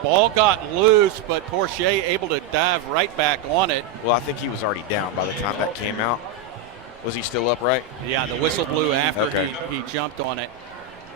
Ball got loose, but Porsche able to dive right back on it. Well, I think he was already down by the time that came out. Was he still upright? Yeah, the whistle blew after okay. he jumped on it.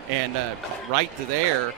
And right there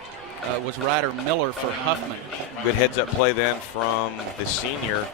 was Ryder Miller for Huffman. Good heads-up play then from the senior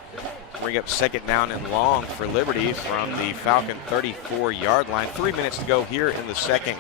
bring up second down and long for Liberty from the Falcon 34-yard line. 3 minutes to go here in the second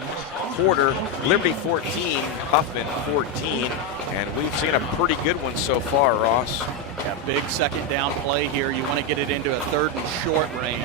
quarter. Liberty 14, Huffman 14, and we've seen a pretty good one so far, Ross. Yeah, big second down play here. You want to get it into a 3rd and short range.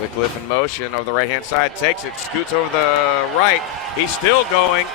Wycliffe in motion over the right-hand side, takes it, scoots over the right. He's still going,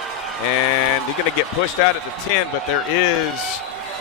and he's going to get pushed out at the 10, but there is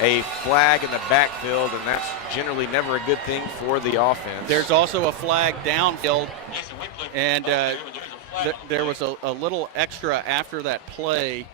a flag in the backfield, and that's generally never a good thing for the offense. There's also a flag downfield, and there was a little extra after that play,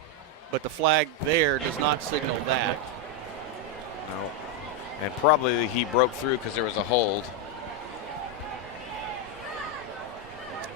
but the flag there does not signal that. No, and probably he broke through because there was a hold.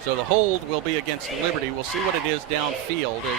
So the hold will be against Liberty. We'll see what it is downfield as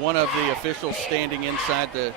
one of the officials standing inside the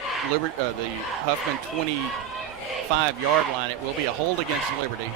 Huffman 25-yard line. It will be a hold against Liberty.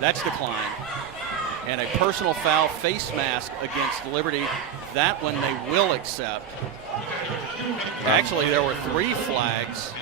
That's declined. And a personal foul face mask against Liberty. That one they will accept. Actually, there were 3 flags.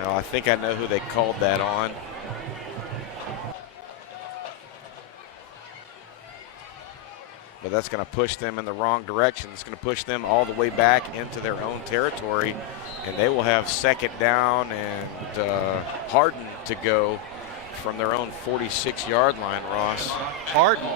Well, I think I know who they called that on. But that's going to push them in the wrong direction. It's going to push them all the way back into their own territory, and they will have second down and Harden to go from their own 46-yard line, Ross. Harden,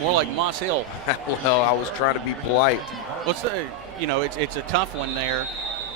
more like Moss Hill. Well, I was trying to be polite. It's a tough one there.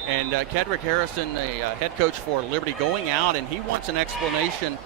And Kedrick Harrison, the head coach for Liberty, going out, and he wants an explanation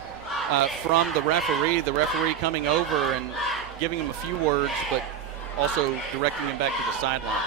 from the referee. The referee coming over and giving him a few words, but also directing him back to the sideline.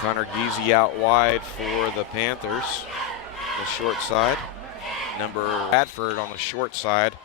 Connor Giese out wide for the Panthers, the short side. Number Radford on the short side.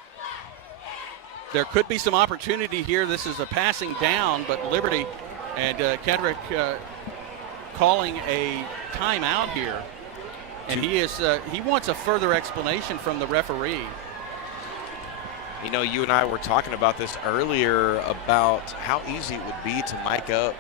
There could be some opportunity here. This is a passing down, but Liberty and Kedrick calling a timeout here, and he wants a further explanation from the referee. You know, you and I were talking about this earlier about how easy it would be to mic up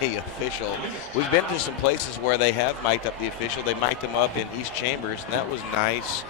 the official. We've been to some places where they have mic'd up the official. They mic'd him up in East Chambers, and that was nice.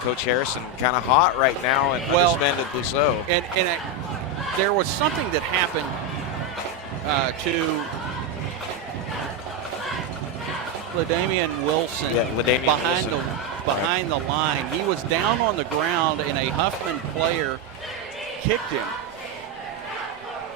Coach Harrison kind of hot right now, and understandably so. And there was something that happened to LaDamian Wilson behind the line. He was down on the ground, and a Huffman player kicked him,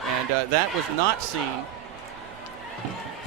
and that was not seen.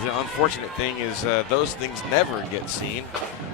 The unfortunate thing is those things never get seen.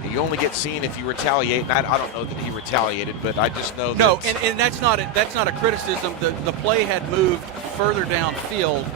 You only get seen if you retaliate, and I don't know that he retaliated, but I just know that. No, and that's not a criticism. The play had moved further downfield,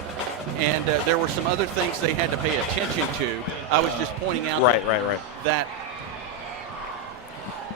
and there were some other things they had to pay attention to. I was just pointing out right. that.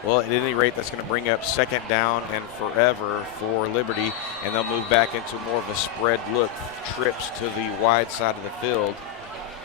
Well, at any rate, that's going to bring up second down and forever for Liberty, and they'll move back into more of a spread look, trips to the wide side of the field.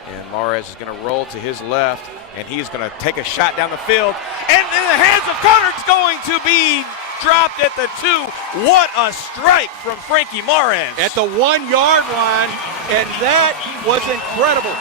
And Mares is going to roll to his left, and he's going to take a shot down the field. And in the hands of Connor, it's going to be dropped at the 2. What a strike from Frankie Mares. At the 1-yard line, and that was incredible.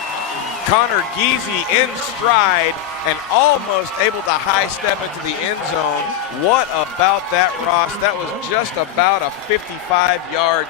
Connor Giese in stride and almost able to high step into the end zone. What about that, Ross? That was just about a 55-yard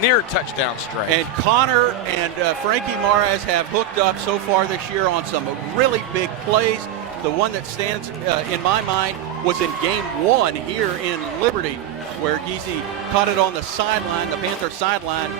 near touchdown strike. And Connor and Frankie Mares have hooked up so far this year on some really big plays. The one that stands in my mind was in game 1 here in Liberty, where Giese caught it on the sideline, the Panther sideline,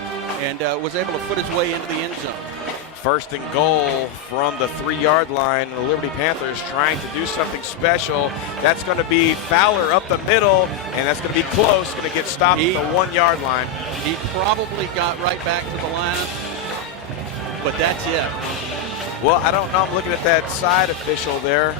and was able to foot his way into the end zone. First and goal from the 3-yard line. The Liberty Panthers trying to do something special. That's going to be Fowler up the middle, and that's going to be close. Going to get stopped at the 1-yard line. He probably got right back to the lineup, but that's it. Well, I don't know. I'm looking at that side official there.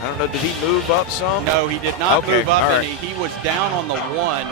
I don't know. Did he move up some? No, he did not move up, right. and he was down on the 1.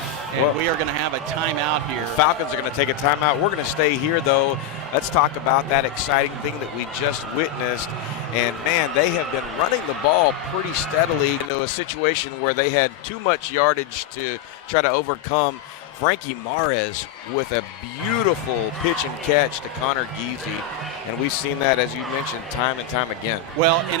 And we are going to have a timeout here. Falcons are going to take a timeout. We're going to stay here, though. Let's talk about that exciting thing that we just witnessed. And, man, they have been running the ball pretty steadily into a situation where they had too much yardage to try to overcome Frankie Mares with a beautiful pitch and catch to Connor Geezy. And we've seen that, as you mentioned, time and time again. Well, and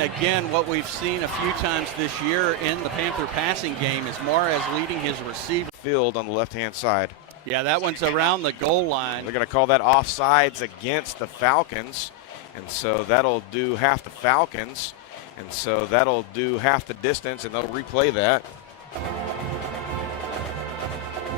again, what we've seen a few times this year in the Panther passing game is Mares leading his receiver. Field on the left-hand side. Yeah, that one's around the goal line. They're going to call that offsides against the Falcons. And so that'll do half the Falcons. And so that'll do half the distance, and they'll replay that.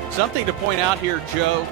Something to point out here, Joe.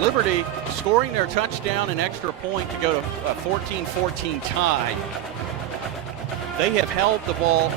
Liberty scoring their touchdown and extra point to go to a 14-14 tie. They have held the ball.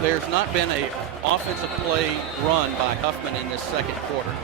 There's not been an offensive play run by Huffman in this second quarter.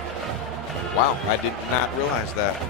Wow, I did not realize that.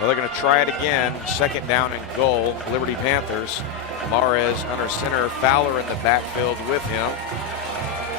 Well, they're going to try it again. Second down and goal. Liberty Panthers. Mares under center. Fowler in the backfield with him.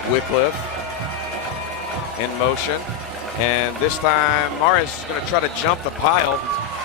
Wycliffe in motion. And this time, Mares is going to try to jump the pile.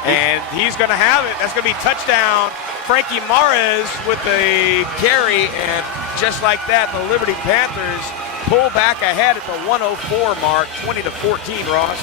And he's going to have it. That's going to be touchdown. Frankie Mares with the carry. And just like that, the Liberty Panthers pull back ahead at the 104 mark, 20-14, Ross.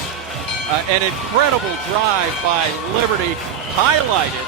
An incredible drive by Liberty, highlighted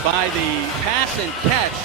by the pass and catch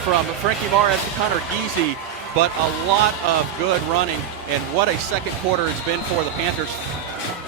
from Frankie Mares to Connor Geezy, but a lot of good running, and what a second quarter has been for the Panthers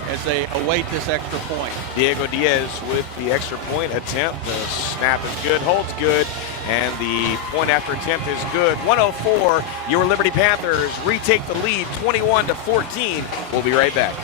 as they await this extra point. Diego Diaz with the extra point attempt. The snap is good, holds good, and the point after attempt is good. 104, your Liberty Panthers retake the lead, 21-14. We'll be right back.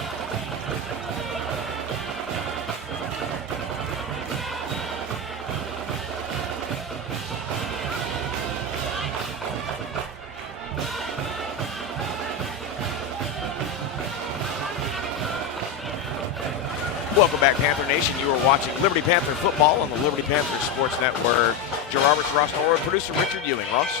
Welcome back, Panther Nation. You are watching Liberty Panther football on the Liberty Panther Sports Network. Joe Roberts, Ross Norwood, producer Richard Ewing. Ross?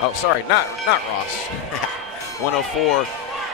Oh, sorry, not Ross. 104,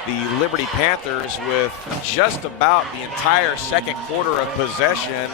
the Liberty Panthers with just about the entire second quarter of possession,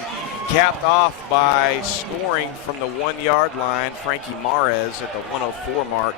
capped off by scoring from the 1-yard line, Frankie Mares at the 104 mark.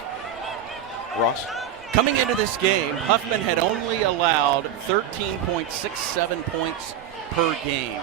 Ross? Coming into this game, Huffman had only allowed 13.67 points per game,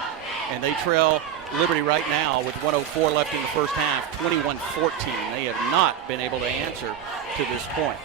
and they trail Liberty right now with 104 left in the first half, 21-14. They have not been able to answer to this point.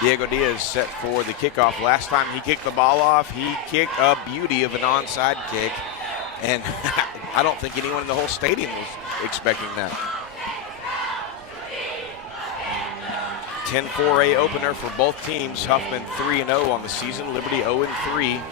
Diego Diaz set for the kickoff. Last time he kicked the ball off, he kicked a beauty of an onside kick, and I don't think anyone in the whole stadium was expecting that. 10-4A opener for both teams. Huffman 3-0 on the season, Liberty 0-3,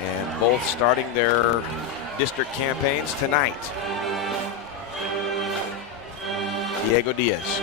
and both starting their district campaigns tonight. Diego Diaz.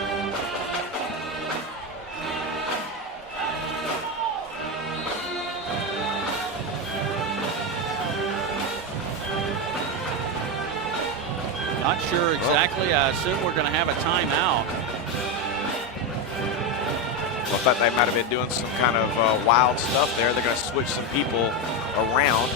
Not sure exactly. I assume we're going to have a timeout. I thought they might have been doing some kind of wild stuff there. They're going to switch some people around.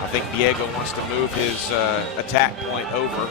I think Diego wants to move his attack point over.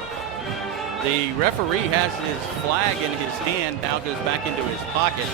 The referee has his flag in his hand, now goes back into his pocket.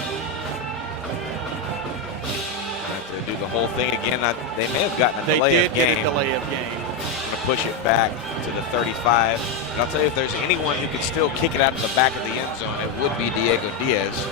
Have to do the whole thing again. They may have gotten a delay of game. They did get a delay of game. Going to push it back to the 35. And I'll tell you, if there's anyone who could still kick it out of the back of the end zone, it would be Diego Diaz.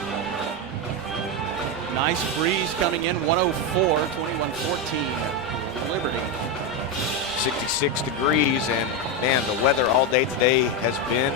Nice breeze coming in, 104, 21-14, Liberty. 66 degrees, and man, the weather all day today has been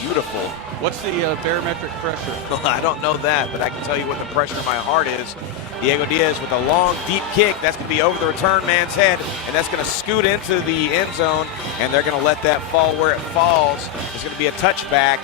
beautiful. What's the barometric pressure? I don't know that, but I can tell you what the pressure in my heart is. Diego Diaz with a long, deep kick. That's going to be over the return man's head, and that's going to scoot into the end zone, and they're going to let that fall where it falls. It's going to be a touchback.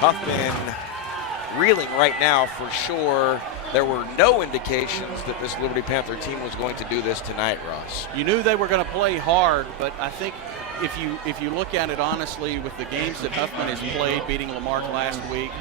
Huffman reeling right now for sure. There were no indications that this Liberty Panther team was going to do this tonight, Ross. You knew they were going to play hard, but I think if you look at it honestly, with the games that Huffman has played, beating Lamarck last week.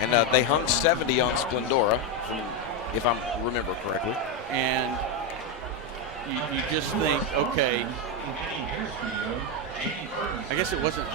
And they hung 70 on Splendora, if I remember correctly. And you just think, okay, I guess it wasn't.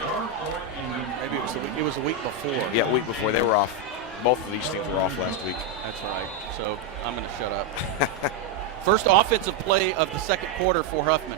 Maybe it was a week before. Yeah, a week before. They were off. Both of these teams were off last week. That's right. So I'm going to shut up. First offensive play of the second quarter for Huffman.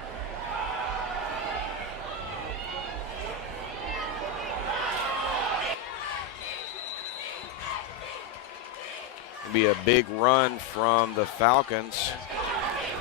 It'll be a big run from the Falcons.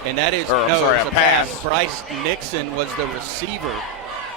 And that is a pass. Bryce Nixon was the receiver,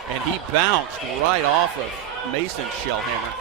and he bounced right off of Mason's shellhammer.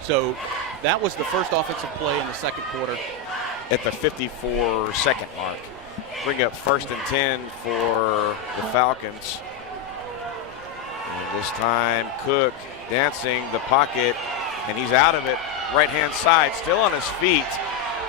So that was the first offensive play in the second quarter. At the 54-second mark. Bring up 1st and 10 for the Falcons. And this time Cook dancing the pocket, and he's out of it. Right-hand side, still on his feet.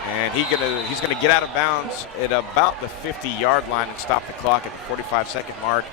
And he's gonna get out of bounds at about the 50-yard line and stop the clock at the 45-second mark.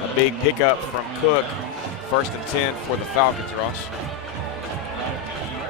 A big pickup from Cook. 1st and 10 for the Falcons, Ross.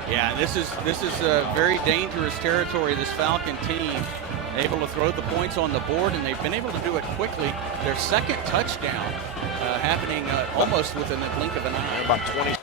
Yeah, this is very dangerous territory. This Falcon team able to throw the points on the board, and they've been able to do it quickly. Their second touchdown happening almost within the blink of an eye. About 20.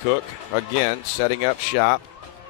Cook again setting up shop.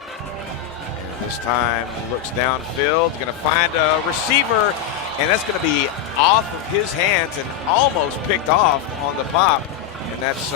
And this time looks downfield, going to find a receiver, and that's going to be off of his hands and almost picked off on the pop. And that's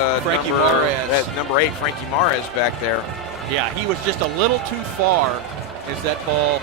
number 8, Frankie Mares back there. Yeah, he was just a little too far as that ball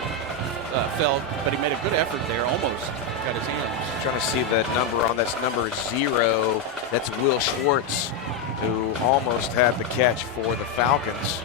fell, but he made a good effort there, almost got his hands. Trying to see the number on that's number 0. That's Will Schwartz, who almost had the catch for the Falcons.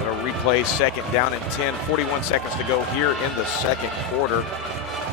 It'll replay 2nd down and 10, 41 seconds to go here in the second quarter.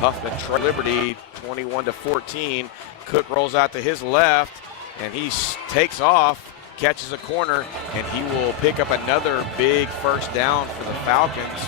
Huffman Liberty 21-14. Cook rolls out to his left, and he takes off, catches a corner, and he will pick up another big first down for the Falcons,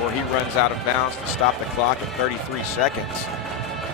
where he runs out of bounds to stop the clock at 33 seconds.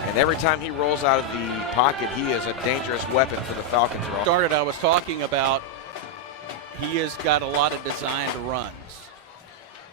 And every time he rolls out of the pocket, he is a dangerous weapon for the Falcons. I was talking about he has got a lot of designed runs.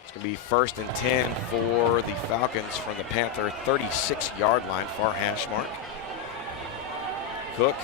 It's going to be 1st and 10 for the Falcons from the Panther 36-yard line, far hash mark. Cook.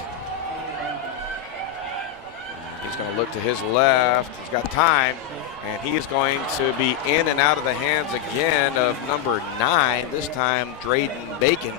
He's going to look to his left. He's got time, and he is going to be in and out of the hands again of number 9, this time Drayden Bacon.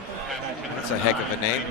That's a heck of a name.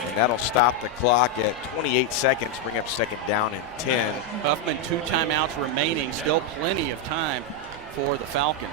And that'll stop the clock at 28 seconds, bring up 2nd down and 10. Huffman 2 timeouts remaining, still plenty of time for the Falcons.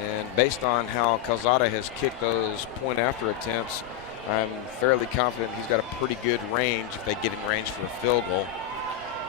And based on how Calzada has kicked those point after attempts, I'm fairly confident he's got a pretty good range if they get in range for a field goal.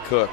Cook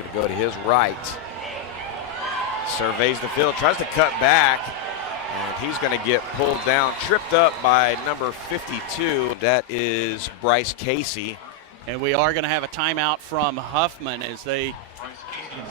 going to go to his right. Surveys the field, tries to cut back, and he's going to get pulled down, tripped up by number 52. That is Bryce Casey. And we are going to have a timeout from Huffman as they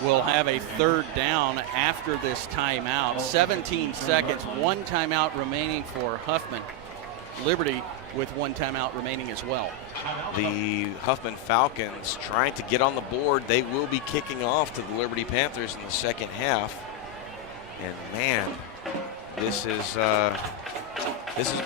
will have a 3rd down after this timeout. 17 seconds, 1 timeout remaining for Huffman. Liberty with 1 timeout remaining as well. The Huffman Falcons trying to get on the board. They will be kicking off to the Liberty Panthers in the second half. And man, this has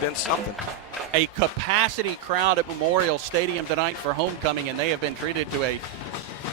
been something. A capacity crowd at Memorial Stadium tonight for homecoming, and they have been treated to a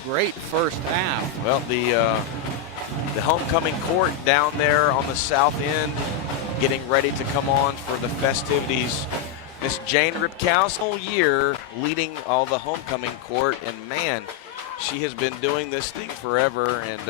great first half. Well, the homecoming court down there on the south end getting ready to come on for the festivities. Miss Jane Ripkow's whole year leading all the homecoming court, and man, she has been doing this thing forever, and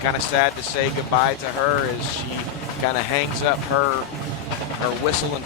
kind of sad to say goodbye to her as she kind of hangs up her whistle. And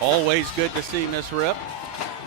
always good to see Miss Rip.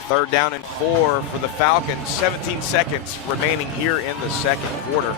3rd down and 4 for the Falcons. 17 seconds remaining here in the second quarter.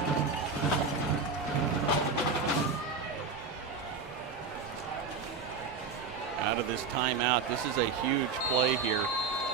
Out of this timeout, this is a huge play here.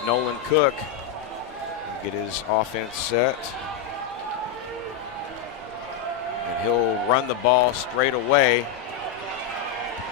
Nolan Cook will get his offense set. And he'll run the ball straight away.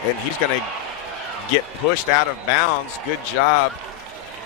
And he's going to get pushed out of bounds. Good job,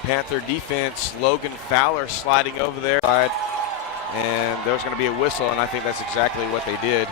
Panther defense. Logan Fowler sliding over there. And there's going to be a whistle, and I think that's exactly what they did.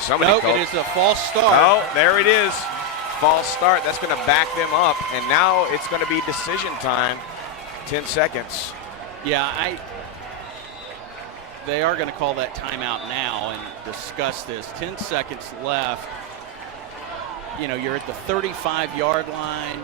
Somebody Nope, called. it is a false start. Oh, there it is. False start. That's going to back them up. And now it's going to be decision time. 10 seconds. Yeah, they are going to call that timeout now and discuss this. 10 seconds left. You know, you're at the 35-yard line.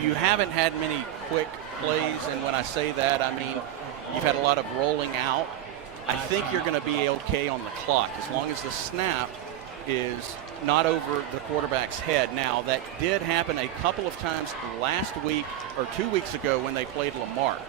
You haven't had many quick plays, and when I say that, I mean you've had a lot of rolling out. I think you're going to be okay on the clock as long as the snap is not over the quarterback's head. Now, that did happen a couple of times last week or 2 weeks ago when they played Lamarck.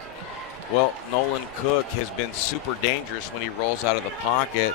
Well, Nolan Cook has been super dangerous when he rolls out of the pocket,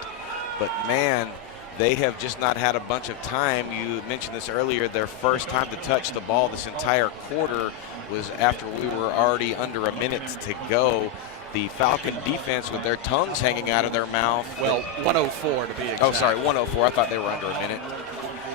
but man, they have just not had a bunch of time. You mentioned this earlier, their first time to touch the ball this entire quarter was after we were already under a minute to go. The Falcon defense with their tongues hanging out of their mouth. Well, 104 to be exact. Oh, sorry, 104. I thought they were under a minute.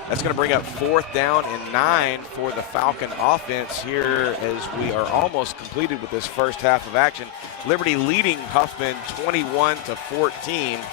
That's going to bring up 4th down and 9 for the Falcon offense here as we are almost completed with this first half of action. Liberty leading Huffman 21-14.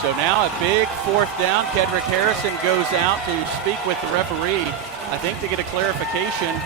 So now a big 4th down. Kedrick Harrison goes out to speak with the referee, I think to get a clarification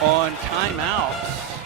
on timeouts.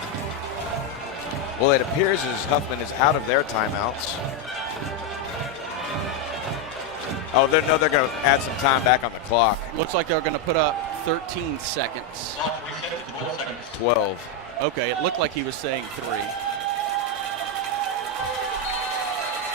Well, it appears as Huffman is out of their timeouts. Oh, they're going to add some time back on the clock. Looks like they're going to put up 13 seconds. 12. Okay, it looked like he was saying 3.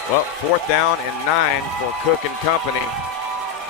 Well, 4th down and 9 for Cook and company.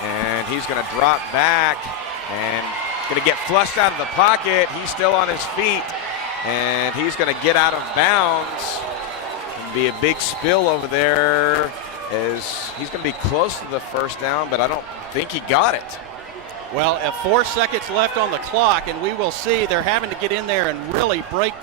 And he's going to drop back and going to get flushed out of the pocket. He's still on his feet. And he's going to get out of bounds. And be a big spill over there as he's going to be close to the first down, but I don't think he got it. Well, 4 seconds left on the clock, and we will see they're having to get in there and really break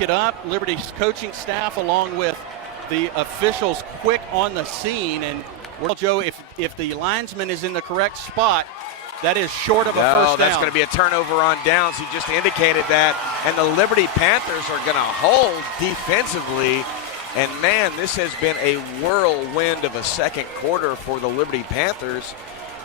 it up. Liberty's coaching staff along with the officials quick on the scene. And well, Joe, if the linesman is in the correct spot, that is short of a first down. That's going to be a turnover on downs. He just indicated that. And the Liberty Panthers are going to hold defensively. And, man, this has been a whirlwind of a second quarter for the Liberty Panthers.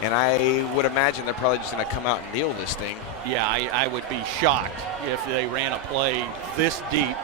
And I would imagine they're probably just going to come out and kneel this thing. Yeah, I would be shocked if they ran a play this deep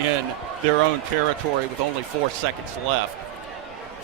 in their own territory with only 4 seconds left.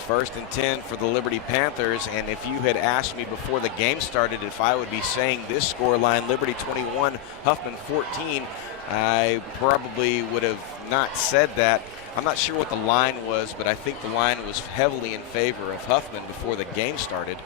1st and 10 for the Liberty Panthers. And if you had asked me before the game started if I would be saying this score line, Liberty 21, Huffman 14, I probably would have not said that. I'm not sure what the line was, but I think the line was heavily in favor of Huffman before the game started.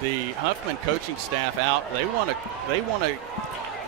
The Huffman coaching staff out. They want to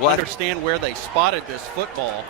understand where they spotted this football,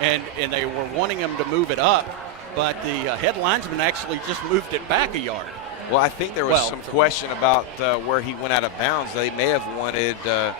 and they were wanting them to move it up, but the head linesman actually just moved it back a yard. Well, I think there was some question about where he went out of bounds. They may have wanted a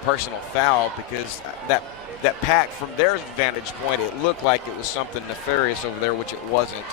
personal foul, because that pack, from their vantage point, it looked like it was something nefarious over there, which it wasn't.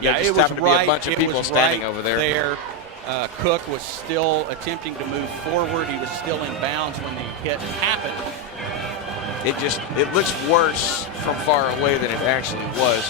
Yeah, there just it was happened to be a bunch of people standing right over there. Cook was still attempting to move forward. He was still in bounds when the hit happened. It looks worse from far away than it actually was.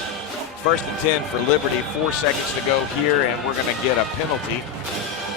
1st and 10 for Liberty, 4 seconds to go here, and we're going to get a penalty.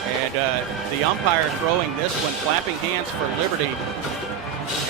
And the umpire throwing this one, clapping hands for Liberty.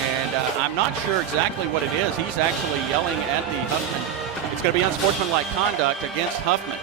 And I'm not sure exactly what it is. He's actually yelling at the Huffman. It's going to be unsportsmanlike conduct against Huffman.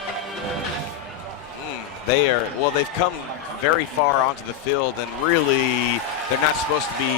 They've come very far onto the field, and really they're not supposed to be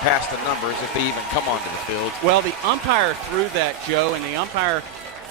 past the numbers if they even come onto the field. Well, the umpire threw that, Joe, and the umpire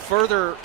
further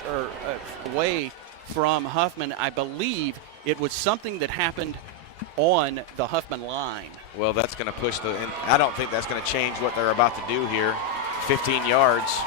away from Huffman, I believe it was something that happened on the Huffman line. Well, that's going to push and I don't think that's going to change what they're about to do here. 15 yards.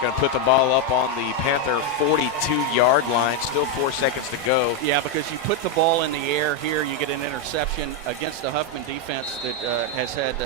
Going to put the ball up on the Panther 42-yard line. Still 4 seconds to go. Yeah, because you put the ball in the air here, you get an interception against the Huffman defense that has had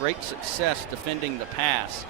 great success defending the pass.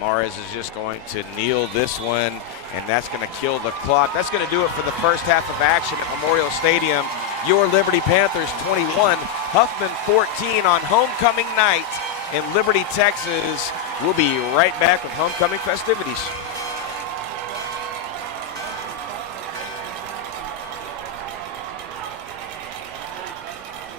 Mares is just going to kneel this one, and that's going to kill the clock. That's going to do it for the first half of action at Memorial Stadium. Your Liberty Panthers 21, Huffman 14 on homecoming night in Liberty, Texas. We'll be right back with homecoming festivities.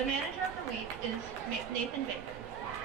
The manager of the week is Nathan Baker.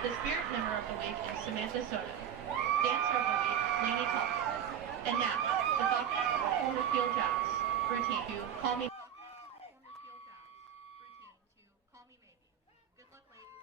The spirit member of the week is Samantha Soto. Dancer of the week, Lainey Thompson. And now, the Falcons performer field jazz routine to Call Me. Good luck, ladies.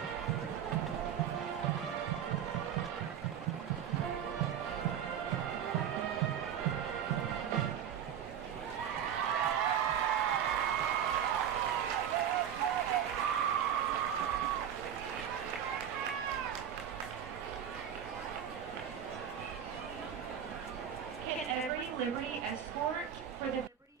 Liberty Escort for the vehicles,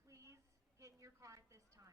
please get in your car at this time.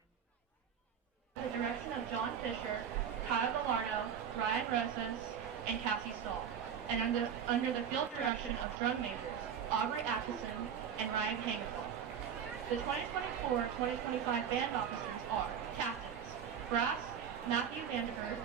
The direction of John Fisher, Kyle Gallardo, Ryan Rosas, and Cassie Stahl, and under the field direction of drum majors Aubrey Atchison and Ryan Hangerfall. The 2024-2025 band officers are captains: brass, Matthew Vanderberg;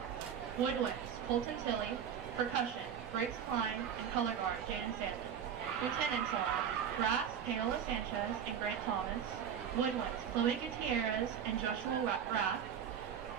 woodwinds, Colton Tilley; percussion, Briggs Klein; and color guard, Jaden Sandlin. Lieutenants are brass, Paola Sanchez and Grant Thomas; woodwinds, Chloe Gutierrez and Joshua Rath;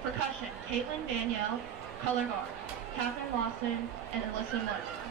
percussion, Caitlin Danielle; color guard, Catherine Lawson and Alyssa London.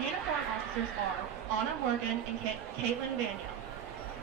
Uniform officers are Anna Morgan and Caitlin Danielle.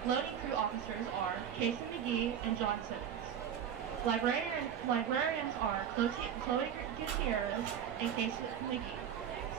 Loading crew officers are Casey McGee and John Simmons. Librarians are Chloe Gutierrez and Casey McGee.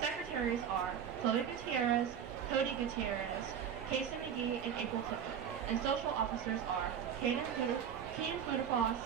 Secretaries are Chloe Gutierrez, Cody Gutierrez, Casey McGee, and April Tipton. And social officers are Keaton Fudafoss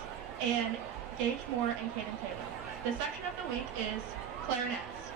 and Gage Moore and Caden Taylor. The section of the week is clarinets.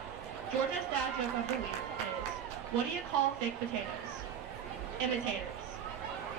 Georgia's dad joke of the week is, what do you call fake potatoes? Imitators.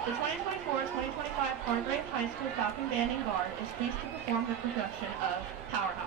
The 2024-2025 Hargrave High School Falcon Band and Guard is pleased to perform the production of Powerhouse.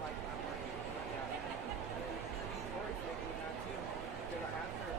Like, I'm like, yeah. Or it's like that too. Because I asked her,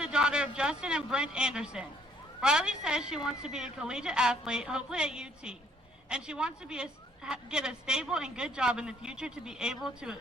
the daughter of Justin and Brent Anderson. Riley says she wants to be a collegiate athlete, hopefully at UT, and she wants to get a stable and good job in the future to be able to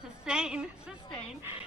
sustain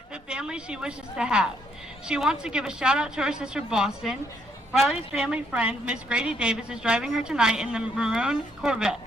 the family she wishes to have. She wants to give a shout out to her sister Boston. Riley's family friend, Miss Grady Davis, is driving her tonight in the maroon Corvette.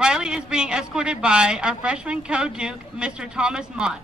Riley is being escorted by our freshman co-duke, Mr. Thomas Mott.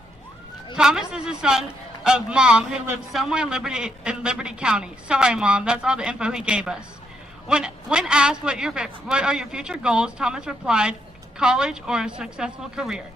Thomas is the son of Mom, who lives somewhere in Liberty County. Sorry, Mom, that's all the info he gave us. When asked what are your future goals, Thomas replied, college or a successful career.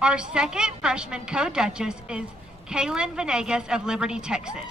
Our second freshman co-duchess is Kaylin Venegas of Liberty, Texas.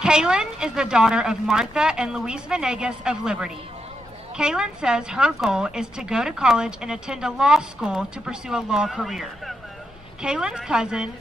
Kaylin is the daughter of Martha and Luis Venegas of Liberty. Kaylin says her goal is to go to college and attend a law school to pursue a law career. Kaylin's cousin,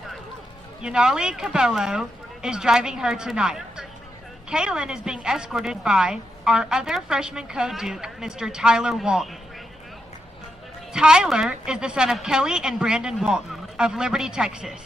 Yanali Cabello, is driving her tonight. Kaylin is being escorted by our other freshman co-duke, Mr. Tyler Walton. Tyler is the son of Kelly and Brandon Walton of Liberty, Texas.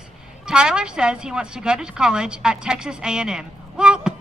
Tyler says he wants to go to college at Texas A&M, whoop,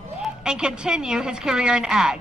and continue his career in ag.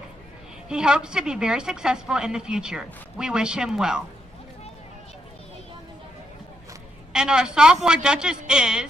He hopes to be very successful in the future. We wish him well. And our sophomore duchess is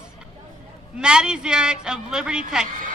Maddie Xerex of Liberty, Texas.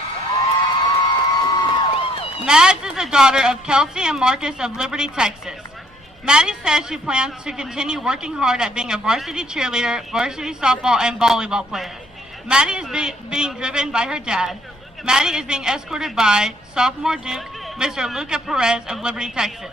Mads is the daughter of Kelsey and Marcus of Liberty, Texas. Maddie says she plans to continue working hard at being a varsity cheerleader, varsity softball, and volleyball player. Maddie is being driven by her dad. Maddie is being escorted by sophomore duke, Mr. Luca Perez of Liberty, Texas.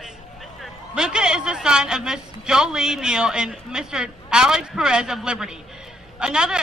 Luca is the son of Miss Jolie Neal and Mr. Alex Perez of Liberty. Another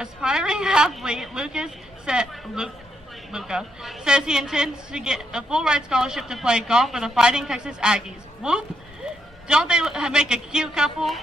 aspiring athlete, Luca says he intends to get a full-ride scholarship to play golf for the Fighting Texas Aggies. Whoop! Don't they make a cute couple?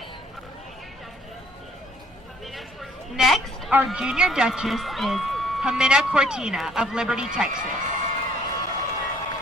Next, our junior duchess is Jimena Cortina of Liberty, Texas.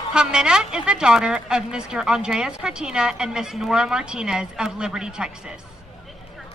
Jimena is the daughter of Mr. Andreas Cortina and Miss Nora Martinez of Liberty, Texas.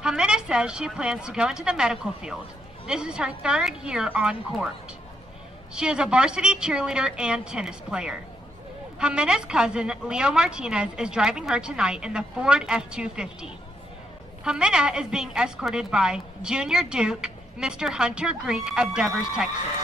Jimena says she plans to go into the medical field. This is her third year on court. She is a varsity cheerleader and tennis player. Jimena's cousin, Leo Martinez, is driving her tonight in the Ford F-250. Jimena is being escorted by junior duke, Mr. Hunter Greek of Devers, Texas.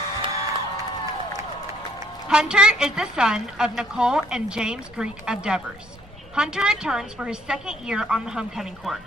Hunter is the son of Nicole and James Greek of Devers. Hunter returns for his second year on the homecoming court.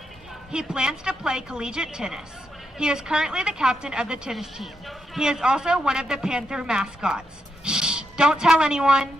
He plans to play collegiate tennis. He is currently the captain of the tennis team. He is also one of the Panther mascots. Shh, don't tell anyone.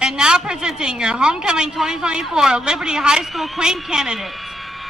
And now presenting your Homecoming 2024 Liberty High School Queen candidates.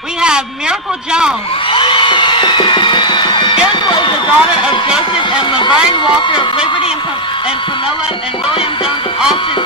We have Miracle Jones. Miracle is the daughter of Joseph and Laverne Walker of Liberty and Pamela and William Jones of Austin,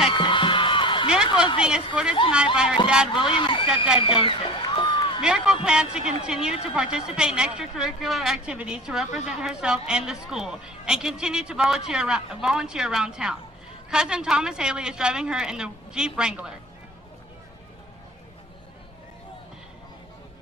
Texas. Miracle is being escorted tonight by her dad William and stepdad Joseph. Miracle plans to continue to participate in extracurricular activities to represent herself and the school and continue to volunteer around town. Cousin Thomas Haley is driving her in the Jeep Wrangler.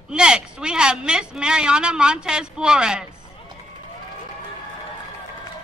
Next, we have Miss Mariana Montez Flores.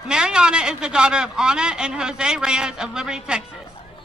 Mariana is the daughter of Ana and Jose Reyes of Liberty, Texas.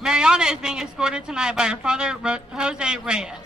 Mariana is being escorted tonight by her father, Jose Reyes.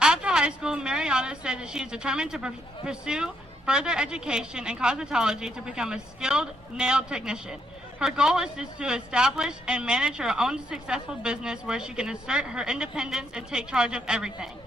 After high school, Mariana said that she is determined to pursue further education in cosmetology to become a skilled nail technician. Her goal is to establish and manage her own successful business where she can assert her independence and take charge of everything.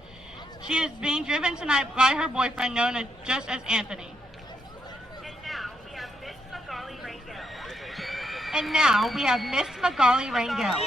She is being driven tonight by her boyfriend, known just as Anthony. And now we have Miss Magali Rangel.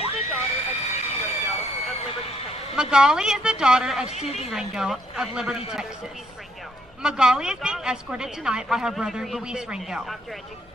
Magali is the daughter of Susie Rangel of Liberty, Texas. Magali is being escorted tonight by her brother Luis Rangel.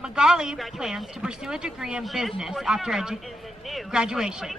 Magali plans to pursue a degree in business after graduation.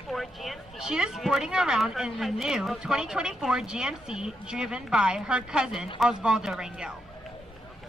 She is sporting around in the new 2024 GMC driven by her cousin Osvaldo Rangel.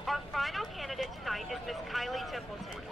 Our final candidate tonight is Miss Kylie Templeton.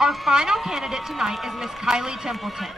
Our final candidate tonight is Miss Kylie Templeton.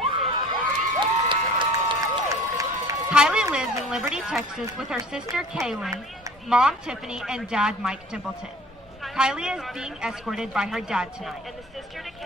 Kylie lives in Liberty, Texas with her sister Kaylin, mom Tiffany, and dad Mike Templeton. Kylie is being escorted by her dad tonight.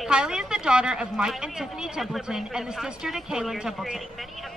Kylie is the daughter of Mike and Tiffany Templeton and the sister to Kaylin Templeton.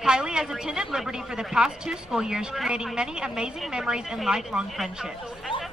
Kylie has attended Liberty for the past 2 school years, creating many amazing memories and lifelong friendships.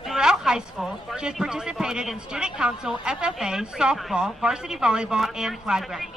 Throughout high school, she has participated in student council, FFA, softball, varsity volleyball, and flag running.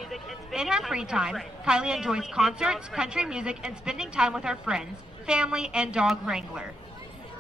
In her free time, Kylie enjoys concerts, country music, and spending time with her friends, family, and dog wrangler.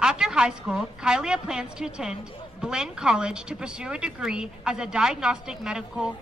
After high school, Kylie plans to attend Blinn College to pursue a degree as a diagnostic medical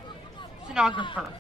sonographer.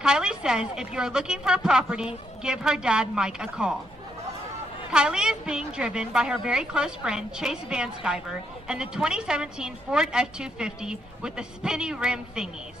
Kylie says if you are looking for a property, give her dad Mike a call. Kylie is being driven by her very close friend Chase Van Skyver and the 2017 Ford F-250 with the spinny rim thingies.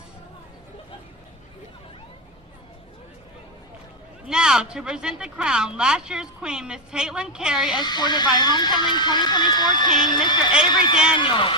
Now, to present the crown, last year's queen, Miss Caitlin Carey, escorted by homecoming 2024 king, Mr. Avery Daniels.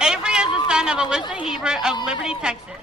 Avery is the son of Alyssa Hebert of Liberty, Texas.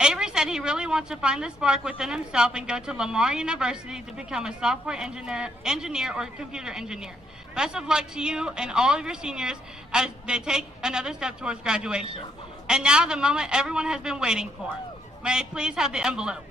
Avery said he really wants to find the spark within himself and go to Lamar University to become a software engineer or computer engineer. Best of luck to you and all of your seniors as they take another step towards graduation. And now the moment everyone has been waiting for. May I please have the envelope?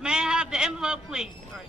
May I have the envelope, please? Sorry.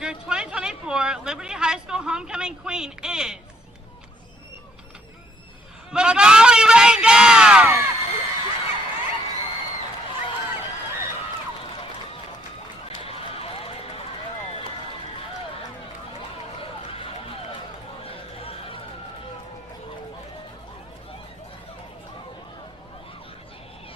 Your 2024 Liberty High School homecoming queen is Magali Rangel!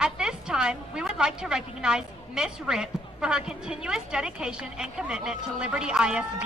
At this time, we would like to recognize Miss Rip for her continuous dedication and commitment to Liberty ISD,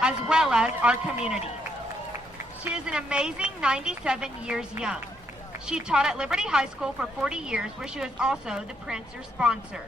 as well as our community. She is an amazing 97 years young. She taught at Liberty High School for 40 years, where she was also the Prancer sponsor.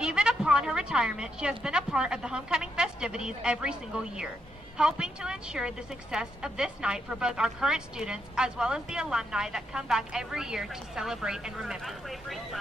Even upon her retirement, she has been a part of the homecoming festivities every single year, helping to ensure the success of this night for both our current students as well as the alumni that come back every year to celebrate and remember.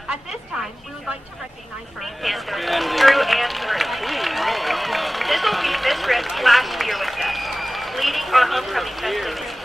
At this time, we would like to recognize her Panther through and through. This will be Miss Ripp's last year with us, leading our homecoming festivities.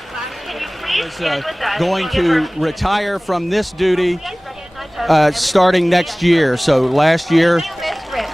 Can you please stand with us? Going to retire from this duty starting next year. So last year,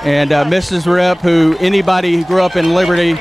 and Mrs. Rip, who anybody who grew up in Liberty,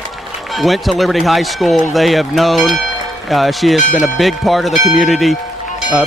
went to Liberty High School, they have known. She has been a big part of the community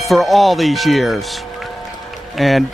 for all these years. And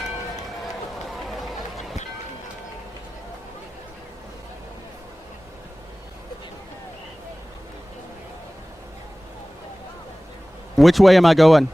which way am I going?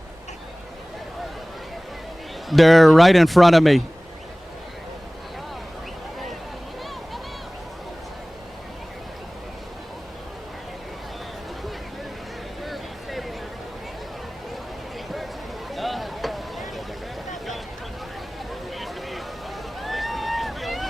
They're right in front of me.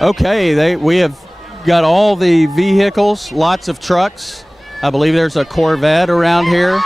Okay, we have got all the vehicles, lots of trucks. I believe there's a Corvette around here.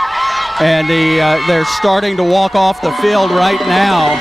And they're starting to walk off the field right now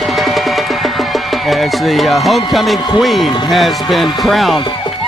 as the homecoming queen has been crowned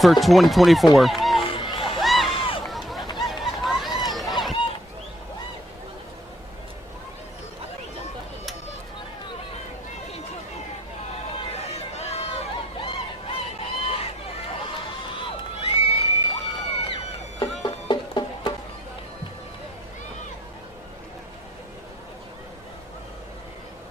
for 2024.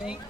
Thank you.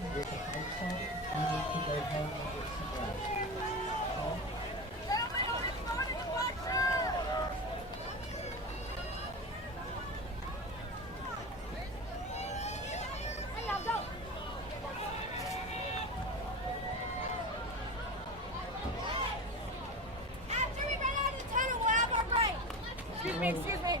Excuse me.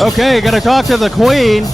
Okay, got to talk to the Queen.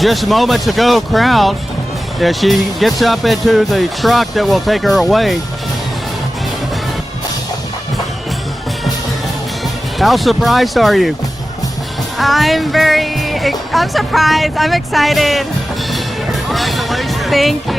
Just moments ago, crowd, as she gets up into the truck that will take her away. How surprised are you? I'm surprised. I'm excited. Congratulations. Thank you.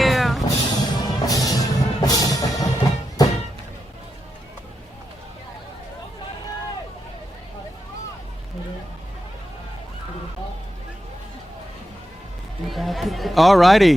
All righty.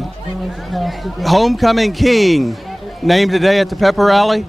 Homecoming King, named today at the Pepper Rally.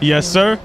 Yes, sir.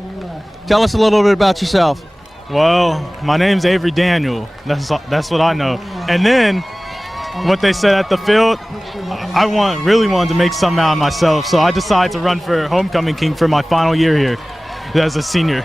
Tell us a little bit about yourself. Well, my name's Avery Daniel. That's what I know. And then what they said at the field, I really wanted to make something out of myself, so I decided to run for Homecoming King for my final year here as a senior.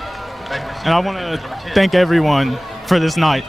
And I want to thank everyone for this night.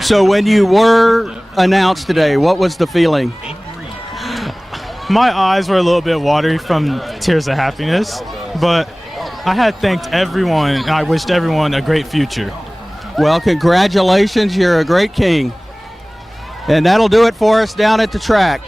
So when you were announced today, what was the feeling? My eyes were a little bit watery from tears of happiness, but I had thanked everyone, and I wished everyone a great future. Well, congratulations. You're a great king. And that'll do it for us down at the track.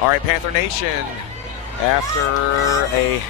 All right, Panther Nation, after a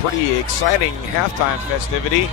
pretty exciting halftime festivity,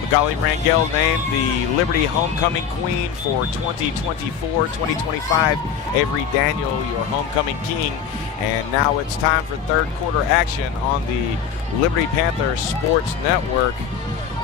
Magali Rangel named the Liberty Homecoming Queen for 2024-2025. Avery Daniel, your Homecoming King. And now it's time for third quarter action on the Liberty Panther Sports Network.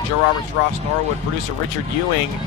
Joe Roberts, Ross Norwood, producer Richard Ewing.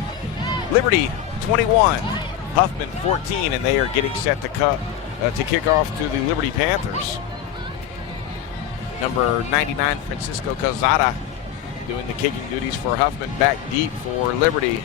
Liberty 21, Huffman 14, and they are getting set to kick off to the Liberty Panthers. Number 99, Francisco Calzada, doing the kicking duties for Huffman, back deep for Liberty.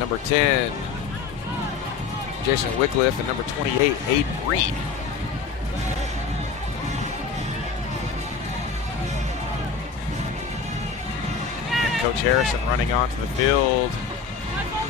Number 10, Jason Wycliffe, and number 28, Aiden Reed. And Coach Harrison running onto the field.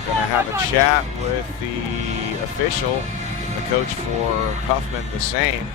Gonna have a chat with the official, the coach for Huffman, the same.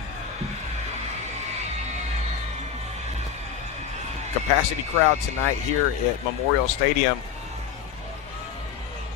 Capacity crowd tonight here at Memorial Stadium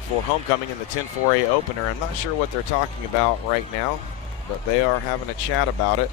for homecoming in the 10-4A opener. I'm not sure what they're talking about right now, but they are having a chat about it.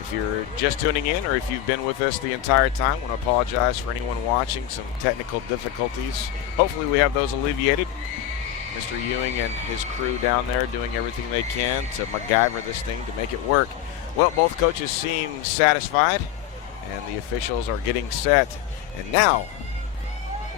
If you're just tuning in, or if you've been with us the entire time, I want to apologize for anyone watching. Some technical difficulties. Hopefully we have those alleviated. Mr. Ewing and his crew down there doing everything they can to MacGyver this thing to make it work. Well, both coaches seem satisfied, and the officials are getting set. And now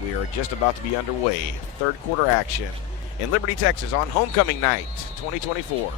we are just about to be underway. Third quarter action in Liberty, Texas on homecoming night 2024.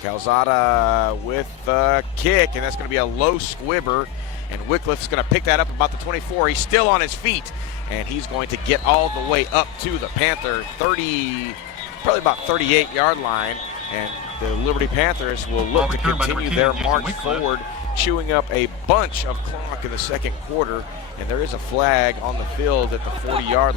Calzada with the kick, and that's going to be a low squibber. And Wycliffe's going to pick that up about the 24. He's still on his feet, and he's going to get all the way up to the Panther 30, probably about 38-yard line. And the Liberty Panthers will look to continue their march forward, chewing up a bunch of clock in the second quarter. And there is a flag on the field at the 40-yard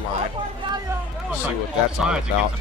line. We'll see what that's all about.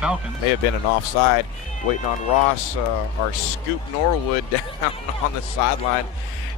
May have been an offside. Waiting on Ross, our Scoop Norwood down on the sideline.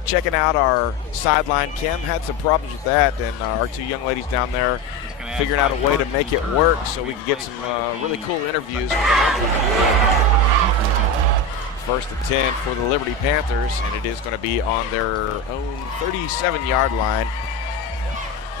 Checking out our sideline. Kim had some problems with that, and our two young ladies down there figuring out a way to make it work so we can get some really cool interviews. First and 10 for the Liberty Panthers, and it is going to be on their own 37-yard line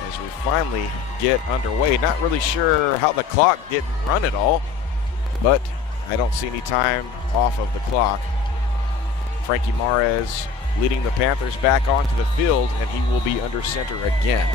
as we finally get underway. Not really sure how the clock didn't run at all, but I don't see any time off of the clock. Frankie Mares leading the Panthers back onto the field, and he will be under center again.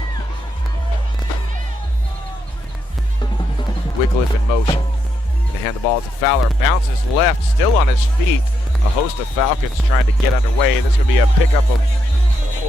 Wycliffe in motion. Going to hand the ball to Fowler. Bounces left, still on his feet. A host of Falcons trying to get underway. This is going to be a pickup of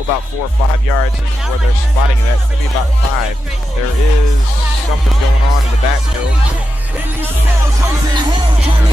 about 4 or 5 yards. This is where they're spotting that. It's going to be about 5. There is something going on in the backfield.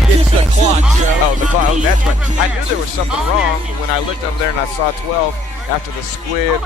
It's the clock, Joe. Oh, the clock. Oh, that's right. I knew there was something wrong when I looked over there and I saw 12 after the squib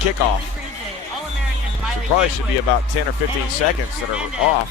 kickoff. So it probably should be about 10 or 15 seconds that are off.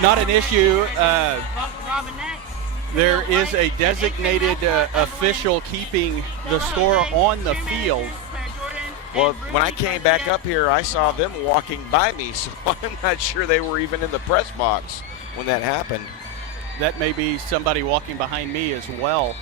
Not an issue. There is a designated official keeping the score on the field. Well, when I came back up here, I saw them walking by me, so I'm not sure they were even in the press box when that happened. That may be somebody walking behind me as well.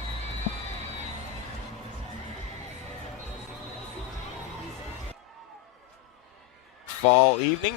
Fall evening,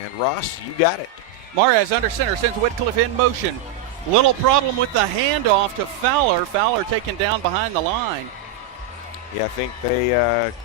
and Ross, you got it. Mares under center, sends Wycliffe in motion. Little problem with the handoff to Fowler. Fowler taken down behind the line. Yeah, I think they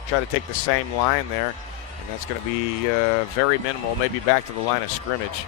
try to take the same line there, and that's going to be very minimal, maybe back to the line of scrimmage.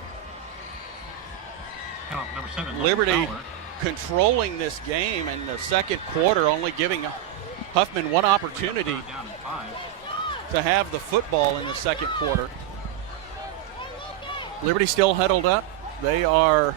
Number 7, Liberty controlling this game in the second quarter, only giving Huffman one opportunity to have the football in the second quarter. Liberty still huddled up. They are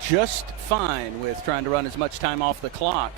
just fine with trying to run as much time off the clock.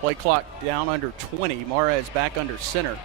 Play clock down under 20. Mares back under center.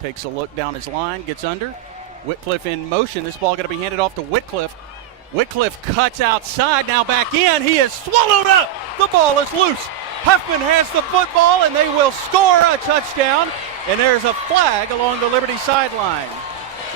Takes a look down his line, gets under. Wycliffe in motion. This ball going to be handed off to Wycliffe. Wycliffe cuts outside, now back in. He is swallowed up. The ball is loose. Huffman has the football, and they will score a touchdown. And there's a flag along the Liberty sideline.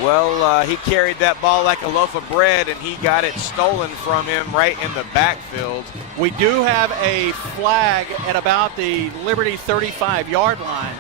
Well, he carried that ball like a loaf of bread, and he got it stolen from him right in the backfield. We do have a flag at about the Liberty 35-yard line.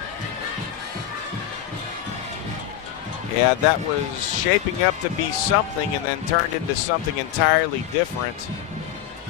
Yeah, that was shaping up to be something and then turned into something entirely different.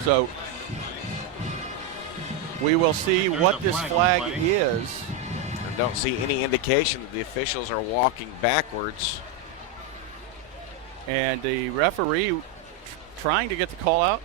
So we will see what this flag is. I don't see any indication that the officials are walking backwards. And the referee trying to get the call out.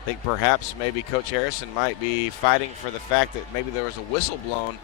I think perhaps maybe Coach Harrison might be fighting for the fact that maybe there was a whistle blown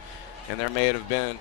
and there may have been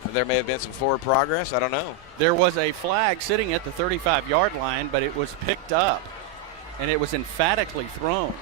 some forward progress. I don't know. There was a flag sitting at the 35-yard line, but it was picked up and it was emphatically thrown.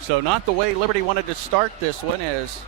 So not the way Liberty wanted to start this one, as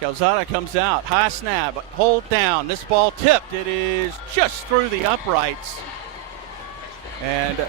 Calzada comes out, high snap, hold down. This ball tipped. It is just through the uprights. And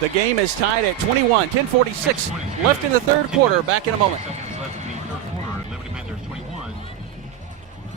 the game is tied at 21, 10:46 left in the third quarter. Back in a moment. Seconds left in the third quarter. Liberty Panthers 21,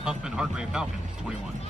Huffman Hargrave Falcons 21.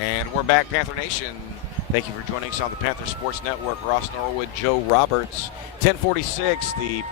And we're back, Panther Nation. Thank you for joining us on the Panther Sportz Network. Ross Norwood, Joe Roberts. 10:46, the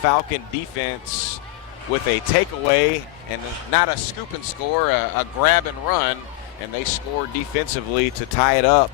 Falcon defense with a takeaway and not a scoop and score, a grab and run, and they scored defensively to tie it up.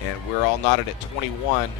And we're all knotted at 21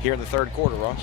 here in the third quarter, Ross.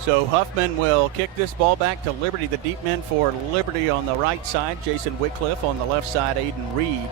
So Huffman will kick this ball back to Liberty. The deep men for Liberty on the right side, Jason Whitcliffe. On the left side, Aiden Reed.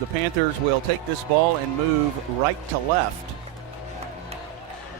The Panthers will take this ball and move right to left.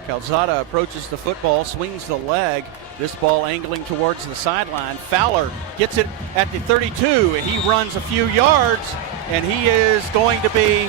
Calzada approaches the football, swings the leg. This ball angling towards the sideline. Fowler gets it at the 32. He runs a few yards, and he is going to be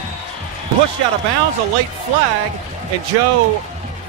pushed out of bounds, a late flag. And Joe,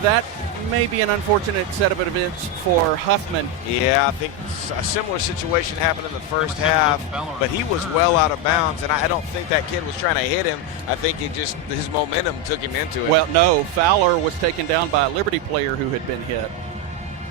that may be an unfortunate set of events for Huffman. Yeah, I think a similar situation happened in the first half, but he was well out of bounds, and I don't think that kid was trying to hit him. I think his momentum took him into it. Well, no, Fowler was taken down by a Liberty player who had been hit.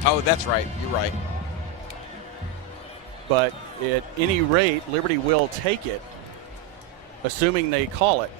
Oh, that's right. You're right. But at any rate, Liberty will take it, assuming they call it.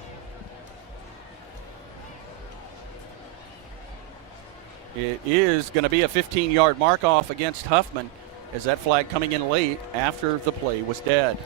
It is going to be a 15-yard mark-off against Huffman, as that flag coming in late after the play was dead.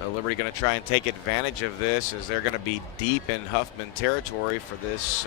Liberty going to try and take advantage of this, as they're going to be deep in Huffman territory for this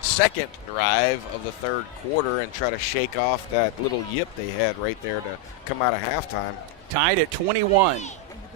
second drive of the third quarter and try to shake off that little yip they had right there to come out of halftime. Tied at 21,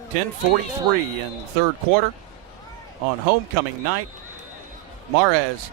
10:43 in the third quarter on homecoming night. Mares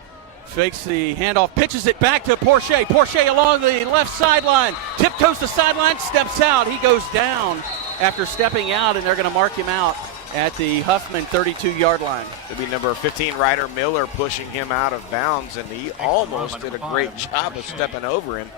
fakes the handoff, pitches it back to Porche. Porche along the left sideline, tiptoes the sideline, steps out. He goes down after stepping out, and they're going to mark him out at the Huffman 32-yard line. It'll be number 15, Ryder Miller, pushing him out of bounds, and he almost did a great job of stepping over him.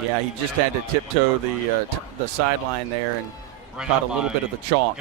Yeah, he just had to tiptoe the sideline there and caught a little bit of the chalk.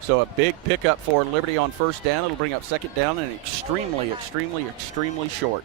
So a big pickup for Liberty on first down. It'll bring up second down and extremely, extremely, extremely short.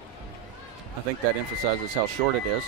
I think that emphasizes how short it is.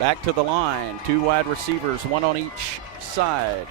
Back to the line. Two wide receivers, one on each side.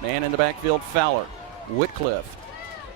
Man in the backfield, Fowler. Whitcliffe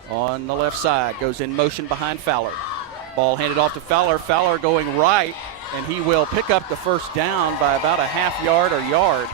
on the left side goes in motion behind Fowler. Ball handed off to Fowler. Fowler going right, and he will pick up the first down by about a half yard or yard.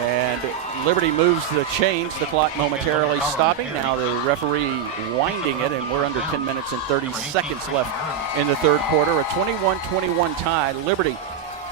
And Liberty moves the chains, the clock momentarily stopping. Now the referee winding it, and we're under 10 minutes and 30 seconds left in the third quarter. A 21-21 tie. Liberty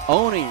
owning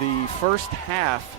the first half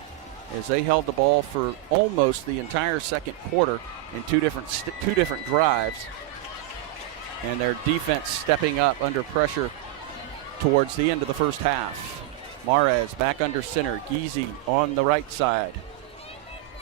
as they held the ball for almost the entire second quarter in two different drives. And their defense stepping up under pressure towards the end of the first half. Mares back under center. Geezy on the right side.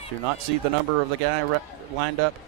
Do not see the number of the guy lined up.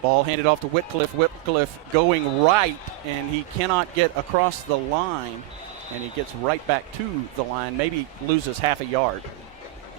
Ball handed off to Whitcliffe. Whitcliffe going right, and he cannot get across the line, and he gets right back to the line, maybe loses half a yard.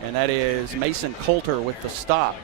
And that is Mason Coulter with the stop.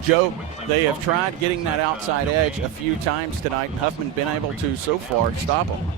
Joe, they have tried getting that outside edge a few times tonight, and Huffman been able to, so far, stop them.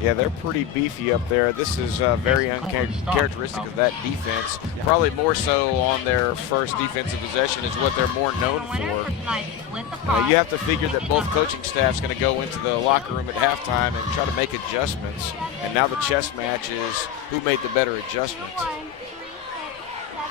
Yeah, they're pretty beefy up there. This is very uncharacteristic of that defense. Probably more so on their first defensive possession is what they're more known for. You have to figure that both coaching staffs going to go into the locker room at halftime and try to make adjustments. And now the chess match is who made the better adjustments.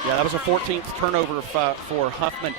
Yeah, that was a 14th turnover for Huffman.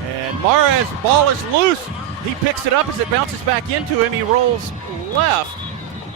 And Mares, ball is loose. He picks it up as it bounces back into him. He rolls left,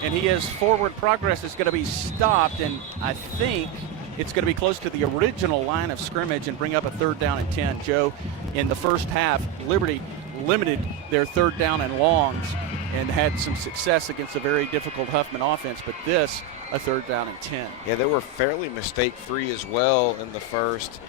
and his forward progress is going to be stopped, and I think it's going to be close to the original line of scrimmage and bring up a third down and 10. Joe, in the first half, Liberty limited their third down and longs and had some success against a very difficult Huffman offense, but this, a third down and 10. Yeah, they were fairly mistake-free as well in the first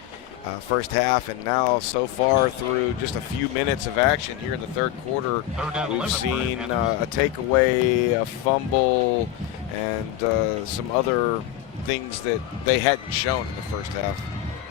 half, and now so far through just a few minutes of action here in the third quarter, we've seen a takeaway, a fumble, and some other things that they hadn't shown in the first half.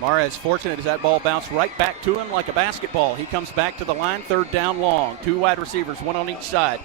Mares fortunate as that ball bounced right back to him like a basketball. He comes back to the line, third down long. Two wide receivers, one on each side.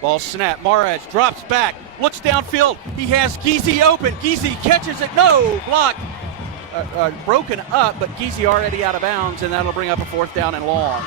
Ball snap. Mares drops back, looks downfield. He has Geezy open. Geezy catches it. No, blocked broken up, but Giese already out of bounds, and that'll bring up a 4th down and long.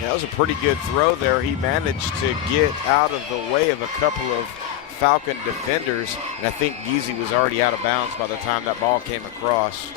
Yeah, that was a pretty good throw there. He managed to get out of the way of a couple of Falcon defenders, and I think Giese was already out of bounds by the time that ball came across.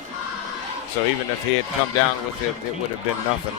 So even if he had come down with it, it would have been nothing.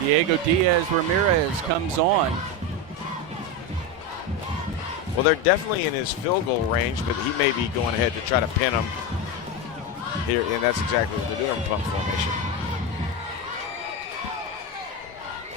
Diego Diaz Ramirez comes on. Well, they're definitely in his field goal range, but he may be going ahead to try to pin him here, and that's exactly what they're doing in punt formation.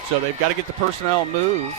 So they've got to get the personnel moved.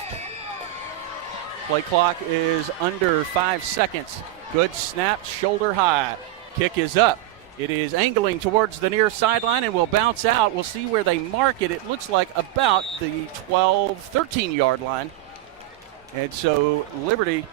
Play clock is under 5 seconds. Good snap, shoulder high. Kick is up. It is angling towards the near sideline and will bounce out. We'll see where they mark it. It looks like about the 13-yard line. And so Liberty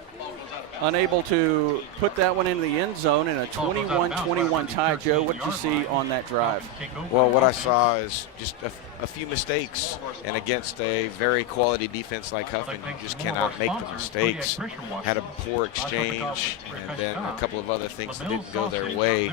unable to put that one in the end zone in a 21-21 tie. Joe, what did you see on that drive? Well, what I saw is just a few mistakes, and against a very quality defense like Huffman, you just cannot make the mistakes. Had a poor exchange, and then a couple of other things that didn't go their way.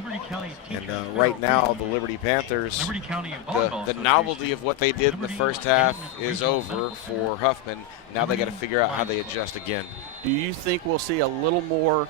And right now, the Liberty Panthers, the novelty of what they did in the first half is over for Huffman. Now they got to figure out how they adjust again. Do you think we'll see a little more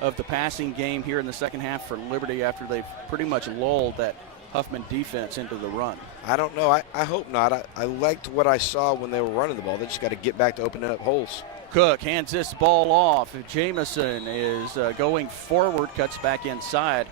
of the passing game here in the second half for Liberty after they've pretty much lulled that Huffman defense into the run? I don't know. I hope not. I liked what I saw when they were running the ball. They just got to get back to opening up holes. Cook hands this ball off. Jamison is going forward, cuts back inside,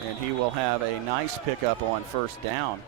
and he will have a nice pickup on 1st down.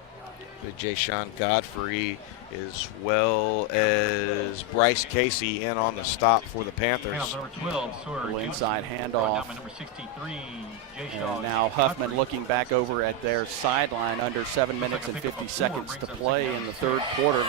Jay-Sean Godfrey, as well as Bryce Casey, in on the stop for the Panthers. Inside handoff. And now Huffman looking back over at their sideline, under 7 minutes and 50 seconds to play in the 3rd quarter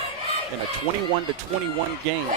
in a 21-21 game.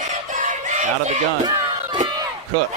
Out of the gun, Cook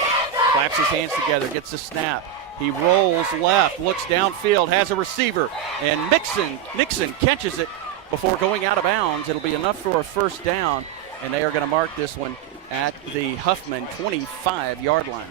claps his hands together, gets the snap. He rolls left, looks downfield, has a receiver, and Nixon catches it before going out of bounds. It'll be enough for a 1st down, and they are going to mark this one at the Huffman 25-yard line.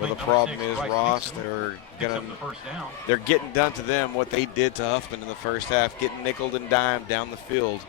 Well, the problem is, Ross, they're getting done to them what they did to Huffman in the first half, getting nickeled and dimed down the field.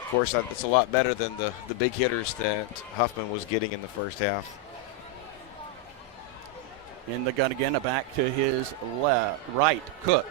Of course, it's a lot better than the big hitters that Huffman was getting in the first half. In the gun again, back to his right, Cook.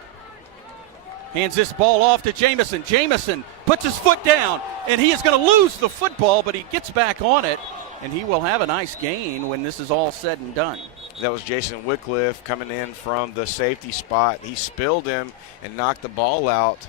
Hands this ball off to Jamison. Jamison puts his foot down, and he is going to lose the football, but he gets back on it, and he will have a nice gain when this is all said and done. That was Jason Wycliffe coming in from the safety spot. He spilled him and knocked the ball out,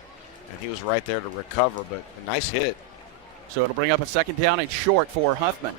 and he was right there to recover, but a nice hit. So it'll bring up a 2nd down and short for Huffman.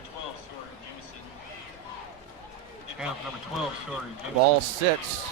Ball sits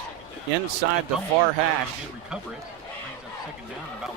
inside the far hash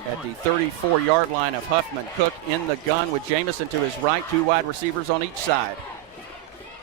at the 34-yard line of Huffman. Cook in the gun with Jamison to his right, 2 wide receivers on each side.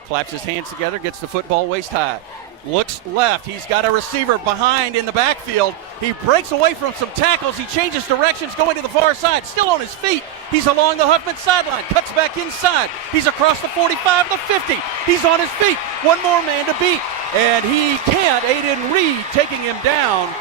Claps his hands together, gets the football waist high. Looks left, he's got a receiver behind in the backfield. He breaks away from some tackles, he changes directions going to the far side, still on his feet. He's along the Huffman sideline, cuts back inside. He's across the 45, the 50. He's on his feet, one more man to beat, and he can't. Aiden Reed taking him down.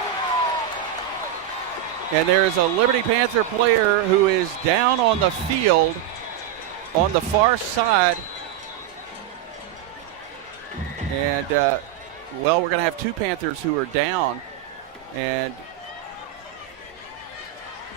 And there's a Liberty Panther player who is down on the field on the far side. And, well, we're going to have 2 Panthers who are down. And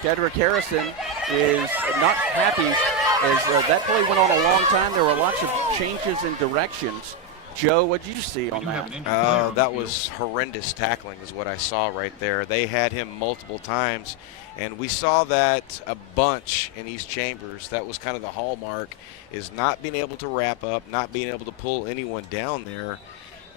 Kedrick Harrison is not happy as that play went on a long time. There were lots of changes in directions. Joe, what did you see on that? That was horrendous tackling is what I saw right there. They had him multiple times, and we saw that a bunch in East Chambers. That was kind of the hallmark, is not being able to wrap up, not being able to pull anyone down there.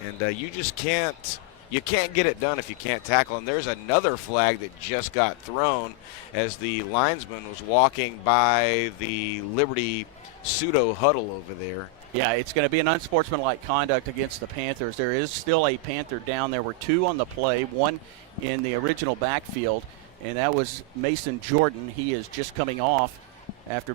And you just can't get it done if you can't tackle. And there's another flag that just got thrown as the linesman was walking by the Liberty pseudo huddle over there. Yeah, it's going to be an unsportsmanlike conduct against the Panthers. There is still a Panther down. There were 2 on the play, 1 in the original backfield, and that was Mason Jordan. He is just coming off after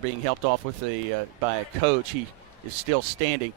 being helped off with by a coach. He is still standing.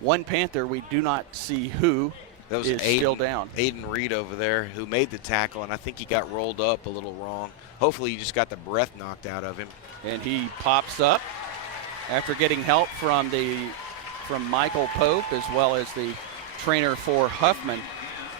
1 Panther, we do not see who. is still down. Aiden Reed over there, who made the tackle, and I think he got rolled up a little wrong. Hopefully he just got the breath knocked out of him. And he pops up after getting help from Michael Pope as well as the trainer for Huffman.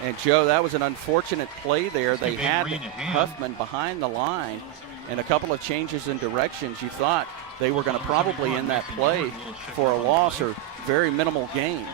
And Joe, that was an unfortunate play there. They had Huffman behind the line, and a couple of changes in directions. You thought they were going to probably end that play for a loss or very minimal gain.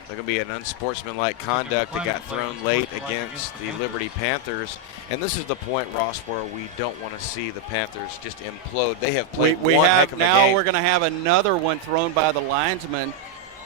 There's going to be an unsportsmanlike conduct that got thrown late against the Liberty Panthers. And this is the point, Ross, where we don't want to see the Panthers just implode. They have played one heck of a game. Now we're going to have another one thrown by the linesman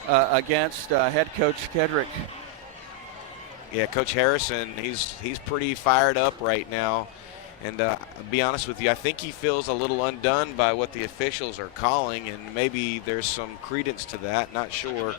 against head coach Kedrick. Yeah, Coach Harrison, he's pretty fired up right now. And I'll be honest with you, I think he feels a little undone by what the officials are calling, and maybe there's some credence to that, not sure.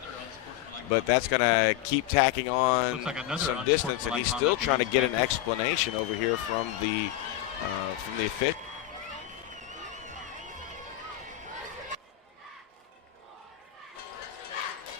But that's going to keep tacking on some distance, and he's still trying to get an explanation over here from the official.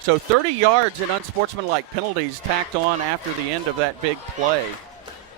So 30 yards in unsportsmanlike penalties tacked on after the end of that big play.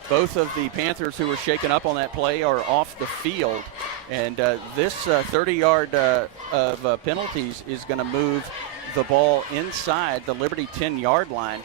Both of the Panthers who were shaken up on that play are off the field. And this 30-yard of penalties is going to move the ball inside the Liberty 10-yard line.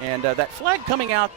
And that flag coming out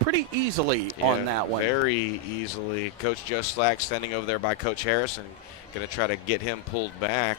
pretty easily on that one. Very easily. Coach Joe Slack standing over there by Coach Harrison, going to try to get him pulled back.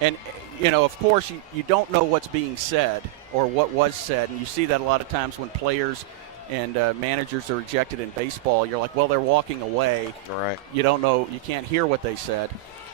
And, you know, of course, you don't know what's being said or what was said. And you see that a lot of times when players and managers are ejected in baseball. You're like, well, they're walking away. Right. You don't know. You can't hear what they said.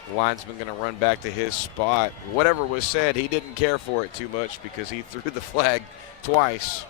The linesman going to run back to his spot. Whatever was said, he didn't care for it too much because he threw the flag twice.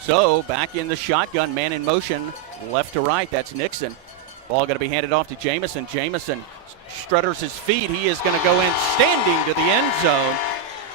So back in the shotgun, man in motion, left to right. That's Nixon. Ball going to be handed off to Jamison. Jamison strutters his feet. He is going to go in standing to the end zone.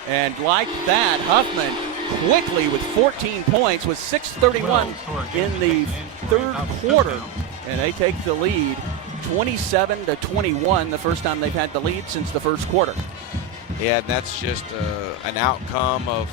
And like that, Huffman quickly with 14 points with 6:31 in the third quarter. And they take the lead 27-21, the first time they've had the lead since the first quarter. Yeah, that's just an outcome of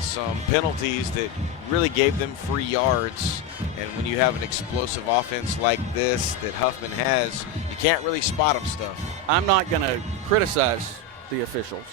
some penalties that really gave them free yards. And when you have an explosive offense like this that Huffman has, you can't really spot them stuff. I'm not going to criticize the officials.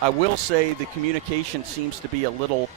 I will say the communication seems to be a little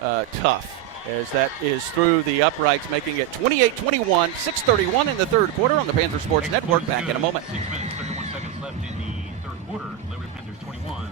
tough, as that is through the uprights, making it 28-21, 6:31 in the third quarter on the Panther Sports Network. Back in a moment. 6 minutes, 31 seconds left in the third quarter. Liberty Panthers 21.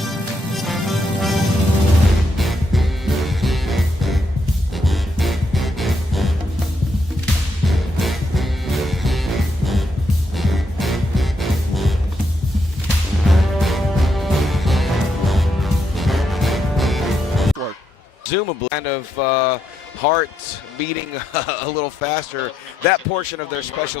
Presumably, kind of heart beating a little faster. That portion of their special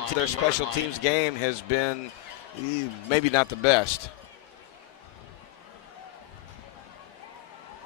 teams game has been maybe not the best.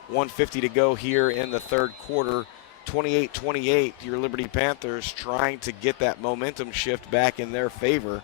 1:50 to go here in the third quarter. 28-28, your Liberty Panthers trying to get that momentum shift back in their favor.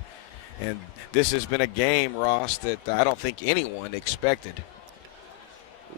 And this has been a game, Ross, that I don't think anyone expected.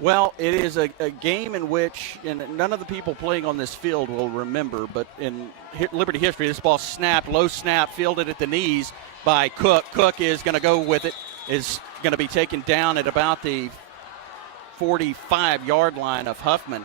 Well, it is a game in which, and none of the people playing on this field will remember, but in Liberty history, this ball snapped, low snap, fielded at the knees by Cook. Cook is going to go with it, is going to be taken down at about the 45-yard line of Huffman.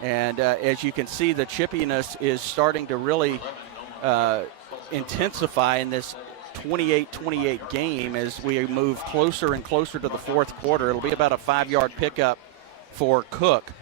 And as you can see, the chippiness is starting to really intensify in this 28-28 game as we move closer and closer to the fourth quarter. It'll be about a 5-yard pickup for Cook.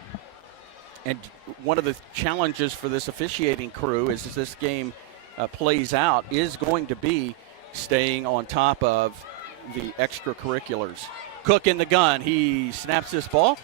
And one of the challenges for this officiating crew as this game plays out is going to be staying on top of the extracurriculars. Cook in the gun. He snaps this ball,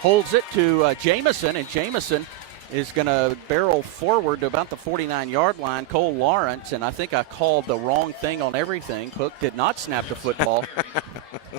holds it to Jamison, and Jamison is going to barrel forward to about the 49-yard line. Cole Lawrence, and I think I called the wrong thing on everything. Cook did not snap the football.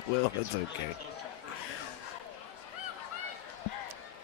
Well, that's okay.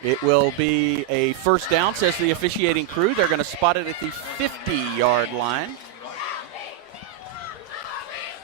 It will be a first down, says the officiating crew. They're going to spot it at the 50-yard line.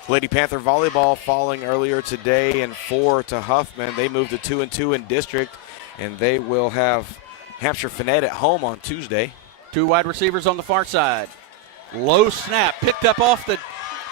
Lady Panther volleyball falling earlier today and 4 to Huffman. They moved to 2-2 in district, and they will have Hampshire Finette at home on Tuesday. 2 wide receivers on the far side. Low snap, picked up off the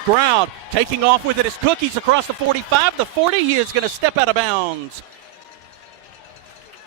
ground. Taking off with it is Cook. He's across the 45, the 40. He is going to step out of bounds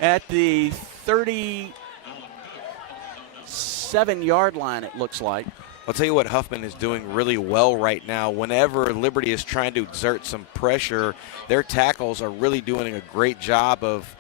at the 37-yard line, it looks like. I'll tell you what Huffman is doing really well right now. Whenever Liberty is trying to exert some pressure, their tackles are really doing a great job of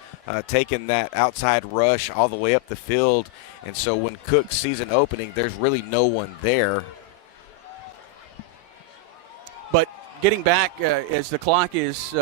taking that outside rush all the way up the field. And so when Cook sees an opening, there's really no one there. But getting back as the clock is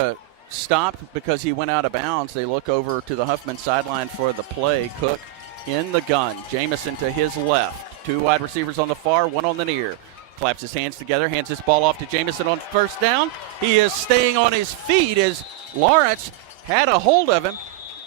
stopped because he went out of bounds, they look over to the Huffman sideline for the play. Cook in the gun. Jamison to his left. 2 wide receivers on the far, 1 on the near. Claps his hands together, hands this ball off to Jamison on first down. He is staying on his feet as Lawrence had a hold of him.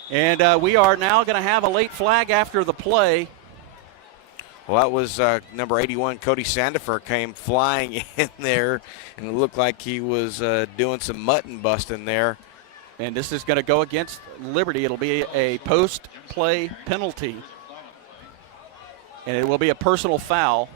And we are now going to have a late flag after the play. Well, that was number 81, Cody Sandifer, came flying in there, and it looked like he was doing some mutton busting there. And this is going to go against Liberty. It'll be a post-play penalty. And it will be a personal foul.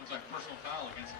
Looks like a personal foul against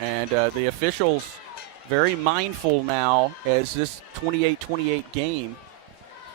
Panthers. And the officials very mindful now as this 28-28 game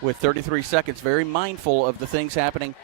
with 33 seconds, very mindful of the things happening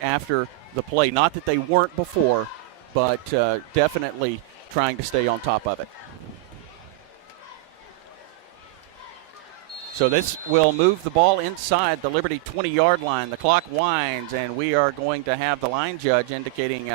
after the play. Not that they weren't before, but definitely trying to stay on top of it. So this will move the ball inside the Liberty 20-yard line. The clock winds, and we are going to have the line judge indicating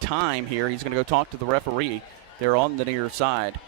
time here. He's going to go talk to the referee. They're on the near side.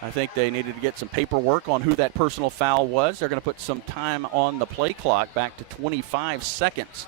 I think they needed to get some paperwork on who that personal foul was. They're going to put some time on the play clock back to 25 seconds.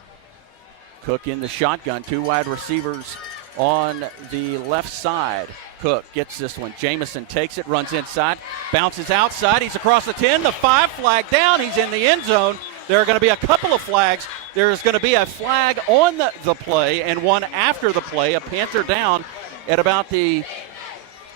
Cook in the shotgun, 2 wide receivers on the left side. Cook gets this one. Jamison takes it, runs inside, bounces outside. He's across the 10, the 5, flag down. He's in the end zone. There are going to be a couple of flags. There's going to be a flag on the play and one after the play. A Panther down at about the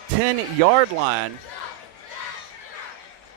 10-yard line.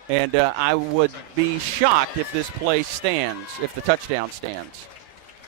And I would be shocked if this play stands, if the touchdown stands.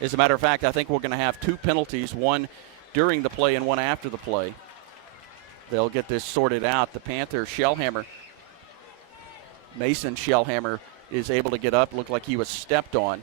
As a matter of fact, I think we're going to have 2 penalties, one during the play and one after the play. They'll get this sorted out. The Panther Shellhammer, Mason Shellhammer, is able to get up. Looked like he was stepped on.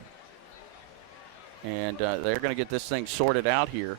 And they're going to get this thing sorted out here.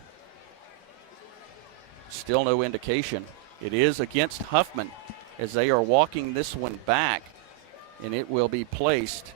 Still no indication. It is against Huffman as they are walking this one back. And it will be placed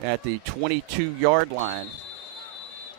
at the 22-yard line.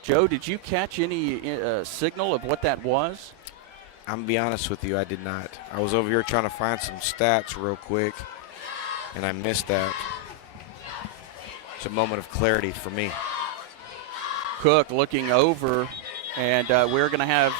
Joe, did you catch any signal of what that was? I'm going to be honest with you, I did not. I was over here trying to find some stats real quick, and I missed that. It's a moment of clarity for me. Cook looking over, and we're going to have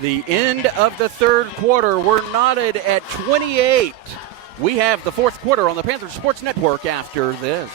the end of the third quarter. We're knotted at 28. We have the fourth quarter on the Panther Sportz Network after this.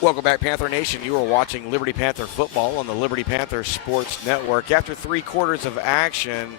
Welcome back, Panther Nation. You are watching Liberty Panther football on the Liberty Panther Sports Network. After 3 quarters of action,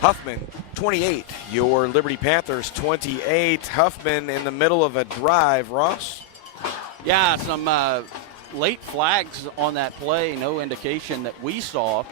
Huffman 28, your Liberty Panthers 28. Huffman in the middle of a drive. Ross? Yeah, some late flags on that play. No indication that we saw.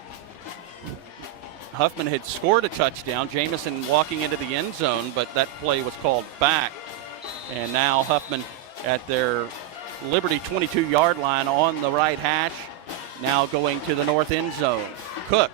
Huffman had scored a touchdown. Jamison walking into the end zone, but that play was called back. And now Huffman at their Liberty 22-yard line on the right hash, now going to the north end zone. Cook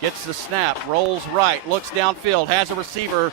gets the snap, rolls right, looks downfield, has a receiver,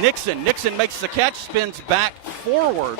Nixon. Nixon makes the catch, spins back forward,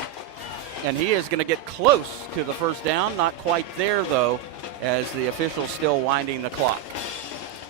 and he is going to get close to the first down. Not quite there, though, as the official's still winding the clock.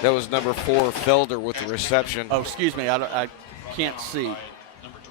That was number 4, Felder, with the reception. Oh, excuse me, I can't see.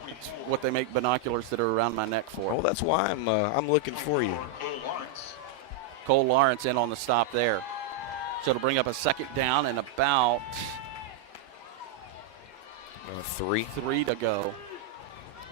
It's what they make binoculars that are around my neck for. Well, that's why I'm looking for you. Cole Lawrence in on the stop there. So it'll bring up a second down and about 3 to go.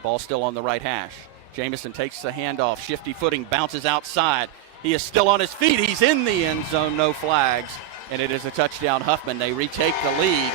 Ball still on the right hash. Jamison takes the handoff, shifty footing, bounces outside. He is still on his feet. He's in the end zone, no flags, and it is a touchdown Huffman. They retake the lead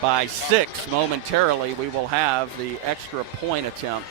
by 6 momentarily. We will have the extra point attempt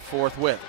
forthwith.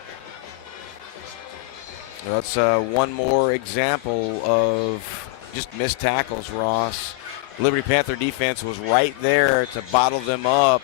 That's one more example of just missed tackles, Ross. Liberty Panther defense was right there to bottle them up,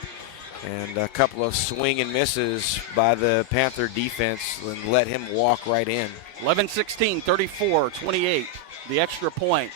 and a couple of swing and misses by the Panther defense and let him walk right in. 11-16, 34-28, the extra point.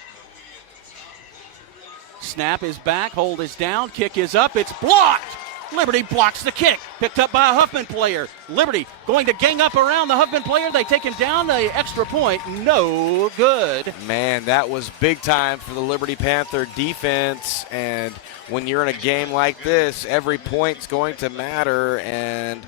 Snap is back, hold is down, kick is up, it's blocked! Liberty blocks the kick, picked up by a Huffman player. Liberty going to gang up around the Huffman player. They take him down. The extra point, no good. Man, that was big time for the Liberty Panther defense. And when you're in a game like this, every point's going to matter. And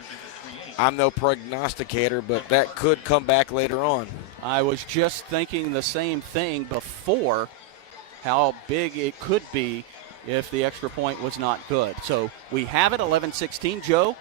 I'm no prognosticator, but that could come back later on. I was just thinking the same thing before, how big it could be if the extra point was not good. So we have it, 11-16, Joe.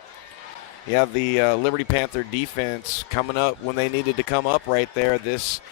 Yeah, the Liberty Panther defense coming up when they needed to come up right there. This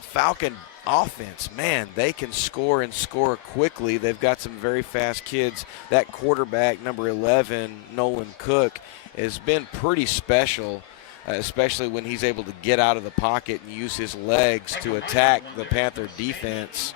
Falcon offense, man, they can score and score quickly. They've got some very fast kids. That quarterback, number 11, Nolan Cook, has been pretty special, especially when he's able to get out of the pocket and use his legs to attack the Panther defense.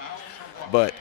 But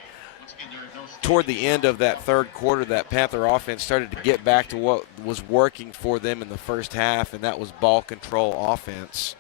toward the end of that third quarter, that Panther offense started to get back to what was working for them in the first half, and that was ball control offense.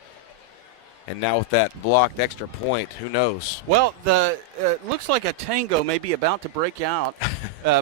And now with that blocked extra point, who knows? Well, the looks like a tango may be about to break out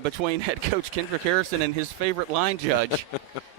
between head coach Kedrick Harrison and his favorite line judge,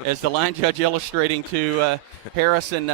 as the line judge illustrating to Harrison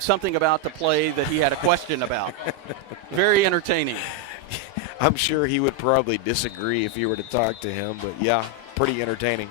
something about the play that he had a question about. Very entertaining. I'm sure he would probably disagree if you were to talk to him, but yeah, pretty entertaining.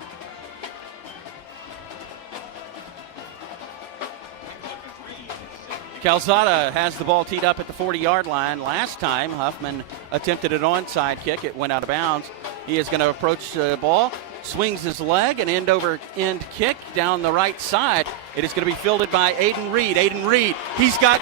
Calzada has the ball teed up at the 40-yard line. Last time, Huffman attempted an onside kick. It went out of bounds. He is going to approach the ball, swings his leg, an end-over-end kick down the right side. It is going to be fielded by Aiden Reed. Aiden Reed, he's got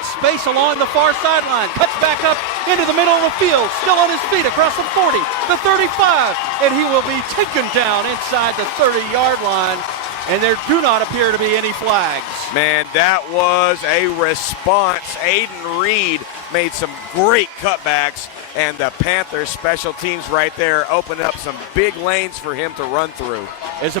space along the far sideline. Cuts back up into the middle of the field, still on his feet across the 40, the 35, and he will be taken down inside the 30-yard line. And there do not appear to be any flags. Man, that was a response. Aiden Reed made some great cutbacks, and the Panthers special teams right there opened up some big lanes for him to run through. As a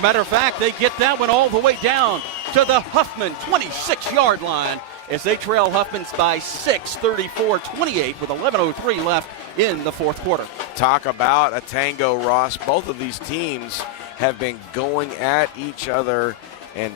matter of fact, they get that one all the way down to the Huffman 26-yard line as they trail Huffman's by 6, 34-28 with 11:03 left in the fourth quarter. Talk about a tango, Ross. Both of these teams have been going at each other, and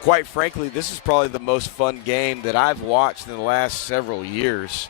quite frankly, this is probably the most fun game that I've watched in the last several years.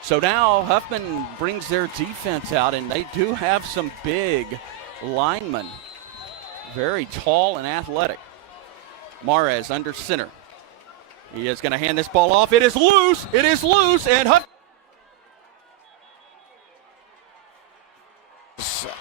So now Huffman brings their defense out, and they do have some big linemen. Very tall and athletic. Mares under center. He is going to hand this ball off. It is loose, and Huffman.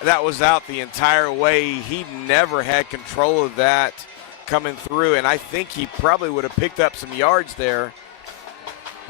That was out the entire way. He never had control of that coming through, and I think he probably would have picked up some yards there.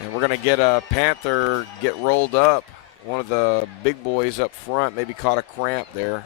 And we're going to get a Panther get rolled up. One of the big boys up front maybe caught a cramp there.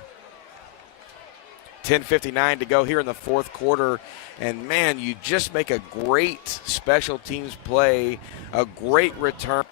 10:59 to go here in the fourth quarter. And, man, you just make a great special teams play, a great return.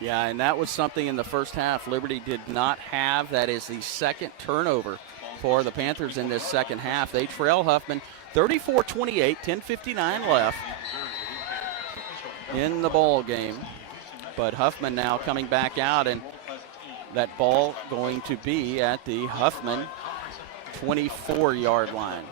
Yeah, and that was something in the first half Liberty did not have. That is the second turnover for the Panthers in this second half. They trail Huffman 34-28, 10:59 left in the ball game. But Huffman now coming back out, and that ball going to be at the Huffman 24-yard line.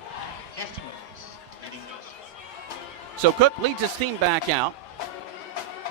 So Cook leads his team back out.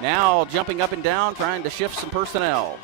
Now jumping up and down, trying to shift some personnel.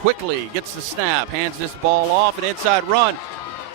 Quickly gets the snap, hands this ball off, an inside run.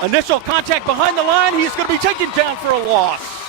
Initial contact behind the line. He's going to be taken down for a loss.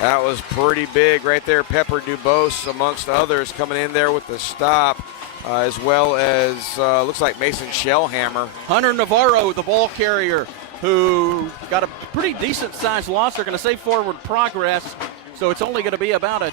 That was pretty big right there. Pepper Dubose, amongst others, coming in there with the stop, as well as looks like Mason Shellhammer. Hunter Navarro, the ball carrier, who got a pretty decent-sized loss. They're going to say forward progress, so it's only going to be about a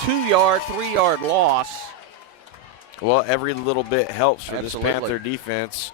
2-yard, 3-yard loss. Well, every little bit helps for Absolutely. this Panther defense.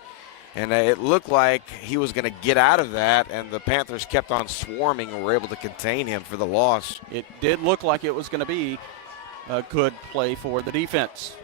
And it looked like he was going to get out of that, and the Panthers kept on swarming and were able to contain him for the loss. It did look like it was going to be a good play for the defense.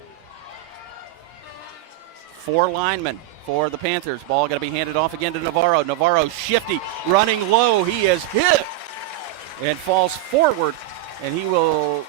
4 linemen for the Panthers. Ball going to be handed off again to Navarro. Navarro shifty, running low. He is hit and falls forward, and he will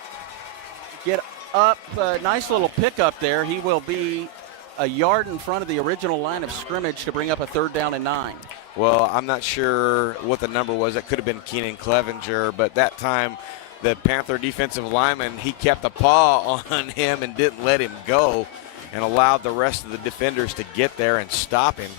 get up. Nice little pickup there. He will be a yard in front of the original line of scrimmage to bring up a 3rd down and 9. Well, I'm not sure what the number was. It could have been Keenan Clevenger, but that time the Panther defensive lineman, he kept a paw on him and didn't let him go and allowed the rest of the defenders to get there and stop him.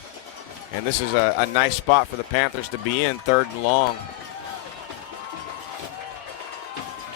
And this is a nice spot for the Panthers to be in, 3rd and long.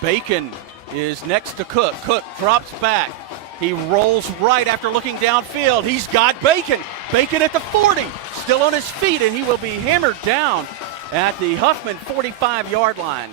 Bacon is next to Cook. Cook drops back. He rolls right after looking downfield. He's got Bacon. Bacon at the 40, still on his feet, and he will be hammered down at the Huffman 45-yard line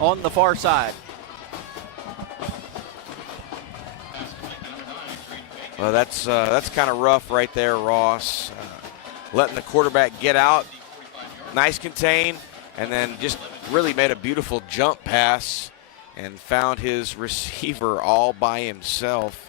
on the far side. Well, that's kind of rough right there, Ross. Letting the quarterback get out, nice contain, and then just really made a beautiful jump pass and found his receiver all by himself.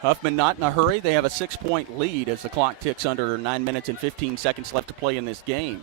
Huffman not in a hurry. They have a 6-point lead as the clock ticks under 9 minutes and 15 seconds left to play in this game.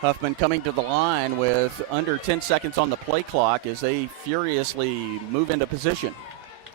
Huffman coming to the line with under 10 seconds on the play clock as they furiously move into position.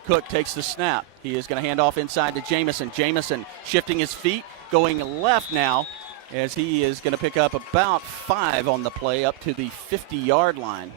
Cook takes the snap. He is going to hand off inside to Jamison. Jamison shifting his feet, going left now as he is going to pick up about 5 on the play up to the 50-yard line.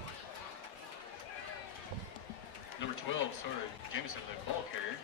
Number 12, sorry, Jamison, the ball carrier.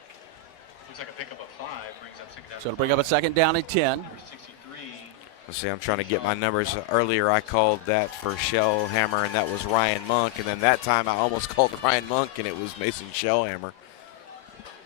Looks like a pickup of 5, brings up 2nd down. So it'll bring up a 2nd down and 10. Number 63. Let's see, I'm trying to get my numbers. Earlier I called that for Shellhammer, and that was Ryan Monk. And then that time I almost called Ryan Monk, and it was Mason Shellhammer.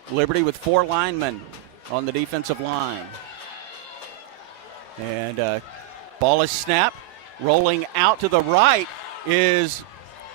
Liberty with 4 linemen on the defensive line. And ball is snapped. Rolling out to the right is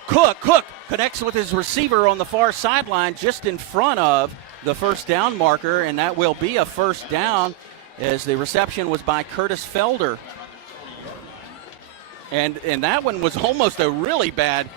Cook. Cook connects with his receiver on the far sideline just in front of the 1st down marker, and that will be a 1st down as the reception was by Curtis Felder. And that one was almost a really bad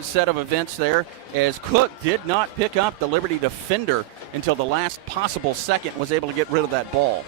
set of events there, as Cook did not pick up the Liberty defender until the last possible second, was able to get rid of that ball.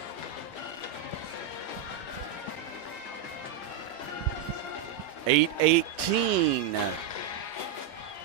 .818.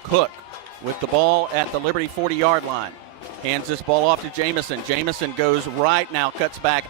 Cook with the ball at the Liberty 40-yard line. Hands this ball off to Jamison. Jamison goes right now, cuts back,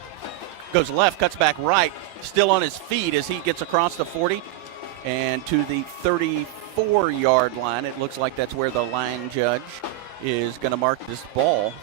goes left, cuts back right, still on his feet as he gets across the 40 and to the 34-yard line. It looks like that's where the line judge is going to mark this ball.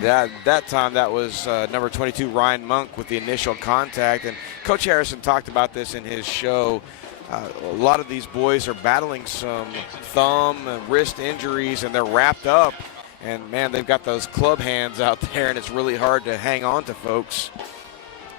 That time that was number 22, Ryan Monk, with the initial contact. And Coach Harrison talked about this in his show. A lot of these boys are battling some thumb and wrist injuries, and they're wrapped up. And, man, they've got those club hands out there, and it's really hard to hang on to folks.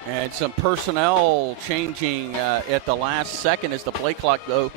And some personnel changing at the last second as the play clock, though,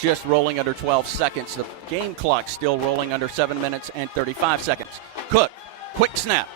just rolling under 12 seconds. The game clock still rolling under 7 minutes and 35 seconds. Cook, quick snap.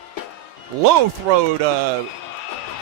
Low throw to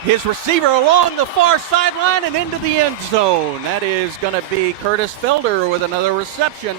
his receiver along the far sideline and into the end zone. That is going to be Curtis Felder with another reception.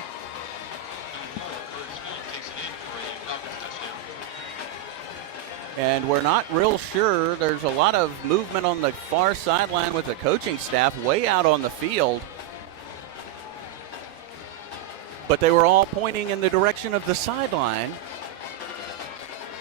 And we're not real sure. There's a lot of movement on the far sideline with the coaching staff way out on the field. But they were all pointing in the direction of the sideline.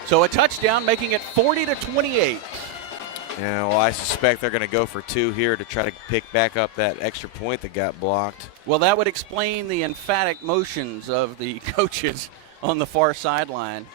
So a touchdown, making it 40-28. Yeah, well, I suspect they're going to go for 2 here to try to pick back up that extra point that got blocked. Well, that would explain the emphatic motions of the coaches on the far sideline.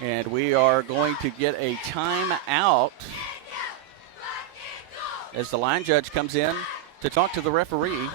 And we are going to get a timeout as the line judge comes in to talk to the referee.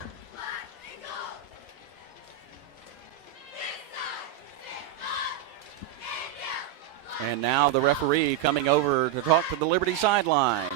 And now the referee coming over to talk to the Liberty sideline.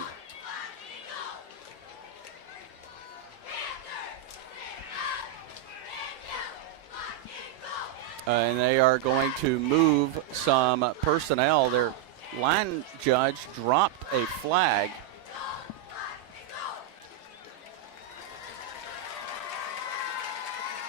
And they are going to move some personnel. Their line judge dropped a flag.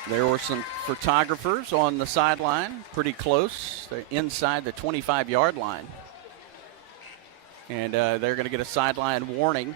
There were some photographers on the sideline, pretty close. They're inside the 25-yard line. And they're going to get a sideline warning.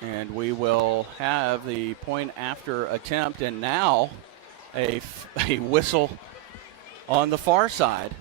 And we will have the point after attempt, and now a whistle on the far side.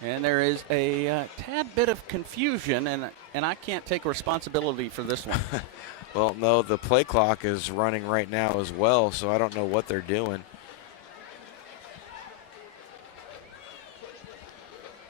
And there is a tad bit of confusion, and I can't take responsibility for this one. Well, no, the play clock is running right now as well, so I don't know what they're doing.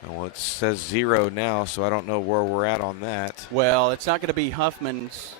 Well, it says 0 now, so I don't know where we're at on that. Well, it's not going to be Huffman's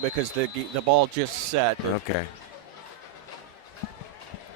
because the ball just set. Okay.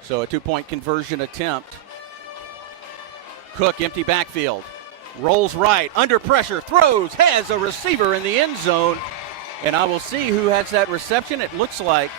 So a 2-point conversion attempt. Cook, empty backfield. Rolls right, under pressure, throws, has a receiver in the end zone. And I will see who has that reception. It looks like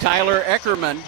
Tyler Eckerman.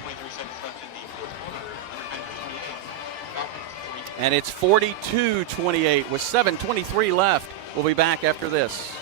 And it's 42-28 with 7:23 left. We'll be back after this.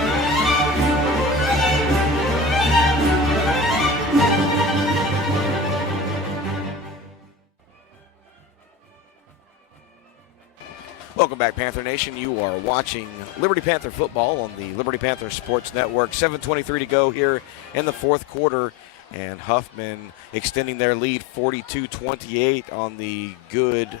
Welcome back, Panther Nation. You are watching Liberty Panther football on the Liberty Panther Sports Network. 7:23 to go here in the fourth quarter, and Huffman extending their lead 42-28 on the good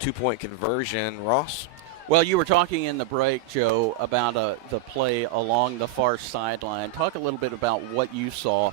2-point conversion. Ross? Well, you were talking in the break, Joe, about the play along the far sideline. Talk a little bit about what you saw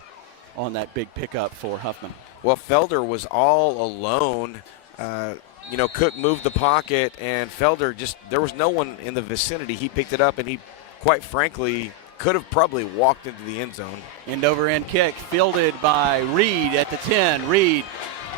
on that big pickup for Huffman. Well, Felder was all alone. Cook moved the pocket, and Felder there was no one in the vicinity. He picked it up, and he, quite frankly, could have probably walked into the end zone. End over end kick fielded by Reed at the 10. Reed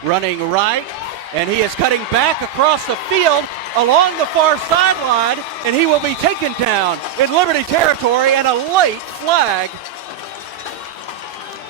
running right, and he is cutting back across the field along the far sideline, and he will be taken down in Liberty territory, and a late flag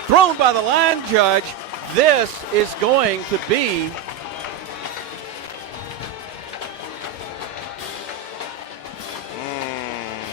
thrown by the line judge. This is going to be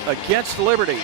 against Liberty.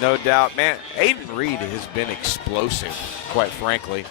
No doubt. Man, Aiden Reed has been explosive, quite frankly.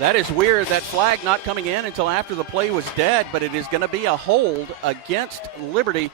That is weird, that flag not coming in until after the play was dead, but it is going to be a hold against Liberty,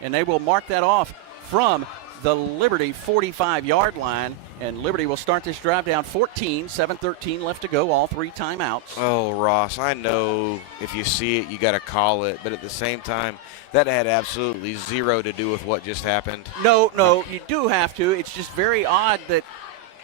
and they will mark that off from the Liberty 45-yard line. And Liberty will start this drive down 14, 7:13 left to go, all 3 timeouts. Oh, Ross, I know if you see it, you got to call it. But at the same time, that had absolutely zero to do with what just happened. No, you do have to. It's just very odd that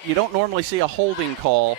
you don't normally see a holding call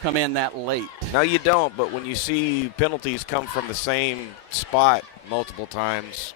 come in that late. No, you don't. But when you see penalties come from the same spot multiple times,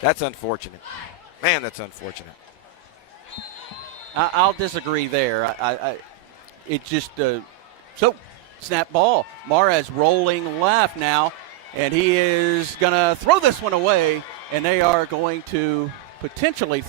that's unfortunate. Man, that's unfortunate. I'll disagree there. It just so snap ball. Mares rolling left now, and he is going to throw this one away, and they are going to potentially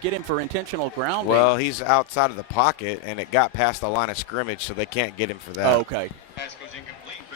get him for intentional grounding. Well, he's outside of the pocket, and it got past the line of scrimmage, so they can't get him for that. Oh, okay.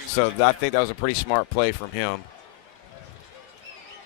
So I think that was a pretty smart play from him.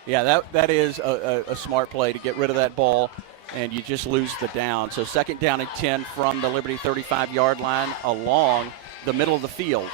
Yeah, that is a smart play to get rid of that ball, and you just lose the down. So 2nd down and 10 from the Liberty 35-yard line along the middle of the field.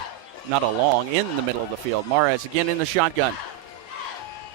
Not along, in the middle of the field. Mares again in the shotgun.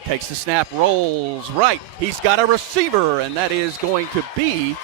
Takes the snap, rolls right. He's got a receiver, and that is going to be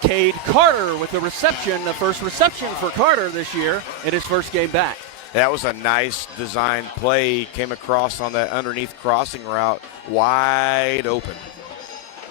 Cade Carter with the reception, the first reception for Carter this year in his first game back. That was a nice designed play. Came across on that underneath crossing route, wide open.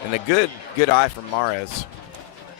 And a good eye from Mares.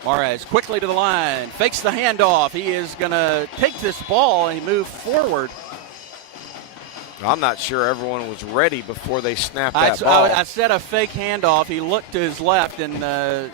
Mares quickly to the line, fakes the handoff. He is going to take this ball and move forward. I'm not sure everyone was ready before they snapped that ball. I said a fake handoff. He looked to his left, and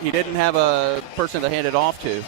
he didn't have a person to hand it off to.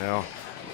Well,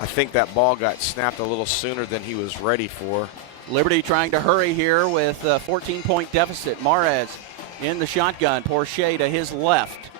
I think that ball got snapped a little sooner than he was ready for. Liberty trying to hurry here with a 14-point deficit. Mares in the shotgun. Porche to his left.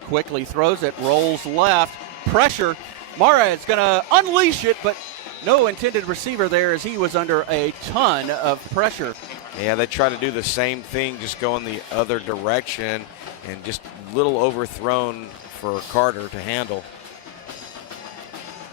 Quickly throws it, rolls left. Pressure. Mares going to unleash it, but no intended receiver there as he was under a ton of pressure. Yeah, they try to do the same thing, just go in the other direction, and just a little overthrown for Carter to handle.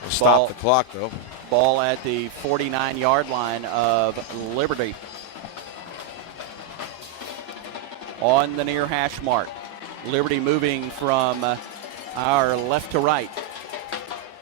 We'll stop the clock, though. Ball at the 49-yard line of Liberty. On the near hash mark. Liberty moving from our left to right.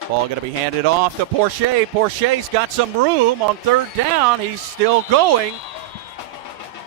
Ball going to be handed off to Porche. Porche's got some room on 3rd down. He's still going.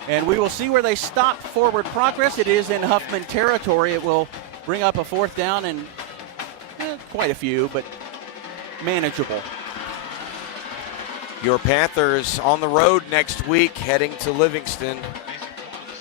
And we will see where they stop forward progress. It is in Huffman territory. It will bring up a 4th down and quite a few, but manageable. Your Panthers on the road next week, heading to Livingston.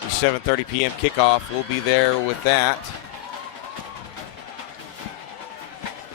The 7:30 p.m. kickoff. We'll be there with that.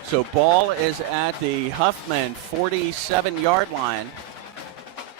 So ball is at the Huffman 47-yard line.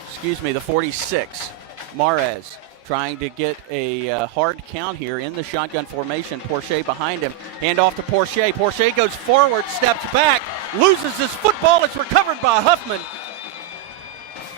Excuse me, the 46. Mares trying to get a hard count here in the shotgun formation. Porche behind him. Hand off to Porche. Porche goes forward, steps back, loses his football. It's recovered by Huffman.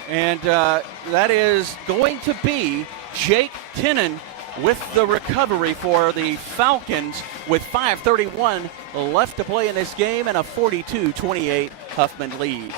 And that is going to be Jake Tinnan with the recovery for the Falcons with 5:31 left to play in this game and a 42-28 Huffman lead.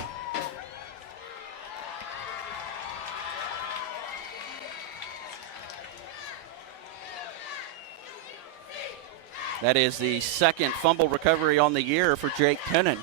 That is the 2nd fumble recovery on the year for Jake Tinnan.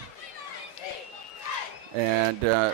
And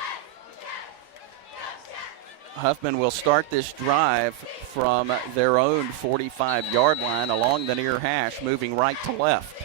Huffman will start this drive from their own 45-yard line along the near hash, moving right to left.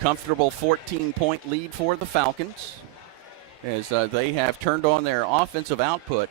Comfortable 14-point lead for the Falcons as they have turned on their offensive output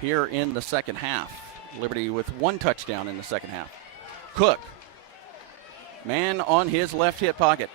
here in the second half. Liberty with 1 touchdown in the second half. Cook, man on his left hip pocket.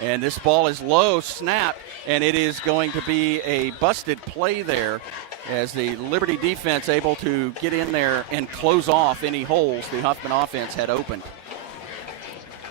And this ball is low, snap, and it is going to be a busted play there as the Liberty defense able to get in there and close off any holes the Huffman offense had opened.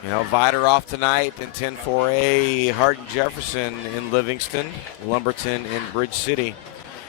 You know, Vider off tonight in 10-4A, Hardin Jefferson in Livingston, Lumberton in Bridge City.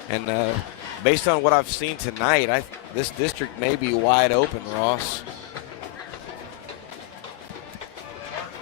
And based on what I've seen tonight, this district may be wide open, Ross.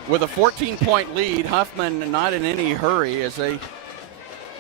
With a 14-point lead, Huffman not in any hurry as they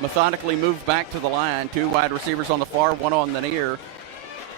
methodically move back to the line. 2 wide receivers on the far, 1 on the near.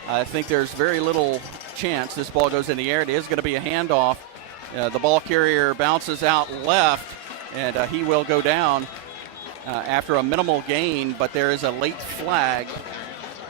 I think there's very little chance this ball goes in the air. It is going to be a handoff. The ball carrier bounces out left, and he will go down after a minimal gain, but there is a late flag,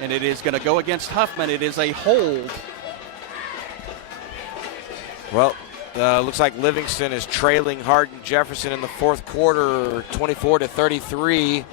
and it is going to go against Huffman. It is a hold. Well, looks like Livingston is trailing Hardin Jefferson in the fourth quarter, 24-33,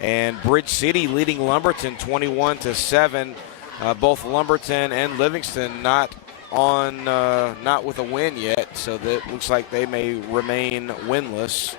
and Bridge City leading Lumberton 21-7. Both Lumberton and Livingston not with a win yet, so that looks like they may remain winless.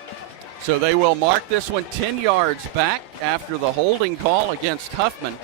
So they will mark this one 10 yards back after the holding call against Huffman.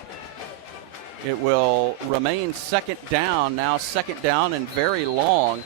It will remain second down, now second down and very long.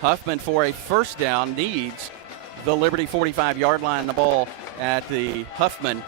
Huffman, for a first down, needs the Liberty 45-yard line, the ball at the Huffman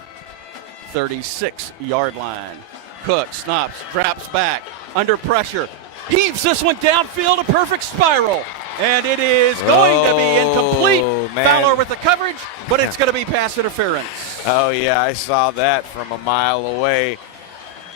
36-yard line. Cook snaps, drops back, under pressure, heaves this one downfield, a perfect spiral. And it is going to be incomplete. Fowler with the coverage, but it's going to be pass interference. Oh, yeah, I saw that from a mile away.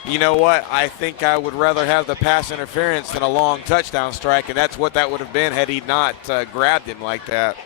You know what? I think I would rather have the pass interference than a long touchdown strike, and that's what that would have been had he not grabbed him like that.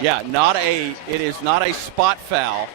Yeah, it is not a spot foul.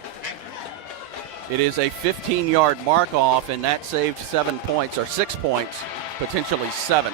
It is a 15-yard mark-off, and that saved 7 points, or 6 points, potentially 7.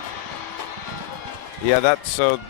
Yeah, that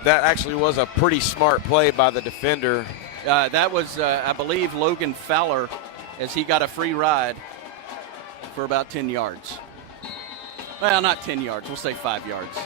actually was a pretty smart play by the defender. That was, I believe, Logan Fowler, as he got a free ride for about 10 yards. Well, not 10 yards. We'll say 5 yards.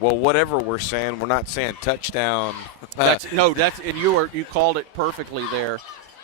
Well, whatever we're saying, we're not saying touchdown. You called it perfectly there.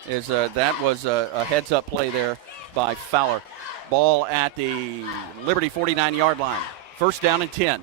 That was a heads-up play there by Fowler. Ball at the Liberty 49-yard line. First down and 10.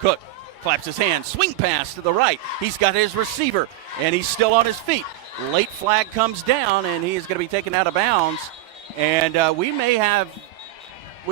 Cook claps his hands. Swing pass to the right. He's got his receiver, and he's still on his feet. Late flag comes down, and he is going to be taken out of bounds. And we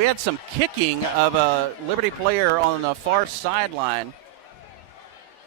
had some kicking of a Liberty player on the far sideline,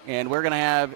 and we're going to have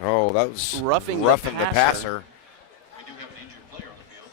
that was roughing the passer. We do have an injured player on the field.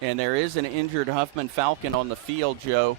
And there is an injured Huffman Falcon on the field, Joe.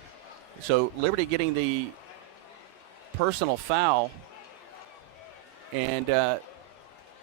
So Liberty getting the personal foul, and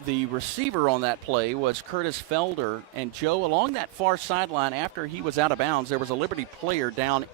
the receiver on that play was Curtis Felder. And Joe, along that far sideline, after he was out of bounds, there was a Liberty player down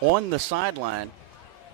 on the sideline,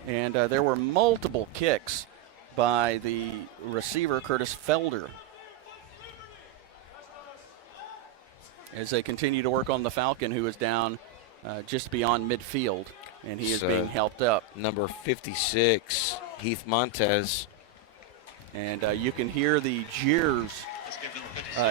and there were multiple kicks by the receiver, Curtis Felder, as they continue to work on the Falcon, who is down just beyond midfield, and he is being helped up. Number 56, Heath Montez. And you can hear the jeers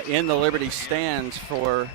in the Liberty stands for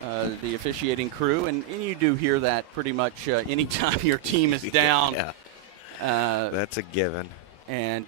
the officiating crew, and you do hear that pretty much anytime your team is down. Yeah. That's a given. And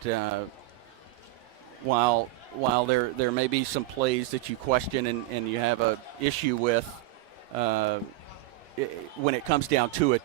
while there may be some plays that you question and you have a issue with, when it comes down to it,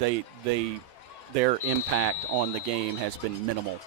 their impact on the game has been minimal,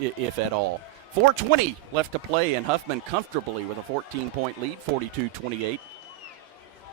if at all. 4:20 left to play, and Huffman comfortably with a 14-point lead, 42-28.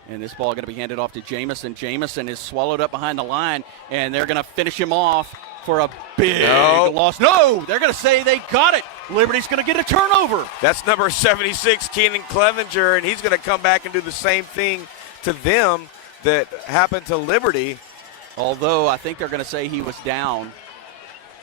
And this ball going to be handed off to Jamison. Jamison is swallowed up behind the line, and they're going to finish him off for a big loss. No, they're going to say they got it. Liberty's going to get a turnover. That's number 76, Keenan Clevenger, and he's going to come back and do the same thing to them that happened to Liberty. Although I think they're going to say he was down.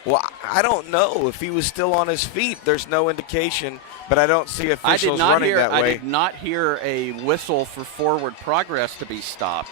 Well, I don't know if he was still on his feet. There's no indication, but I don't see officials running that way. I did not hear a whistle for forward progress to be stopped.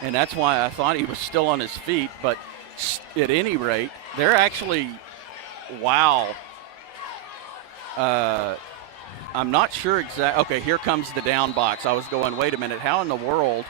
And that's why I thought he was still on his feet. But at any rate, they're actually, wow. I'm not sure exactly. Okay, here comes the down box. I was going, wait a minute, how in the world?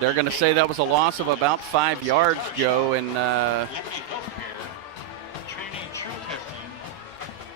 They're going to say that was a loss of about 5 yards, Joe, and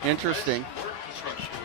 interesting.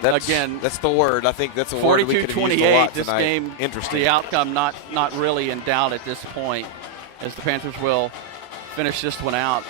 That's the word. I think that's a word we could have used a lot tonight. This game, interesting. The outcome not really in doubt at this point, as the Panthers will finish this one out,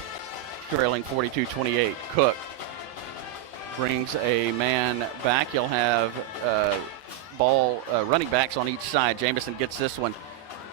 trailing 42-28. Cook brings a man back. You'll have running backs on each side. Jamison gets this one,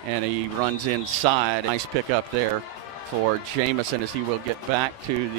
and he runs inside. Nice pickup there for Jamison as he will get back to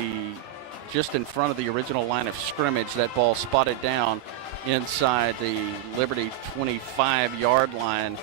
just in front of the original line of scrimmage. That ball spotted down inside the Liberty 25-yard line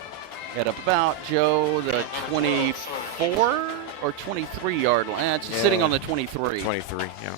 at about, Joe, the 24 or 23-yard line. It's sitting on the 23. 23, yeah.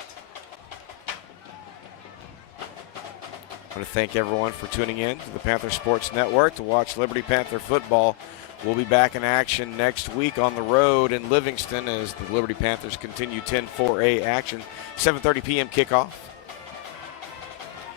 I want to thank everyone for tuning in to the Panther Sports Network to watch Liberty Panther football. We'll be back in action next week on the road in Livingston as the Liberty Panthers continue 10-4A action. 7:30 p.m. kickoff.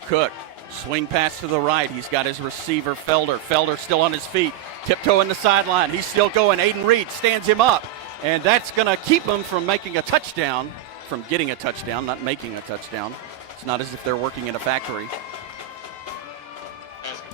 Cook, swing pass to the right. He's got his receiver, Felder. Felder still on his feet, tiptoeing the sideline. He's still going. Aiden Reed stands him up, and that's going to keep him from making a touchdown, from getting a touchdown, not making a touchdown. It's not as if they're working in a factory.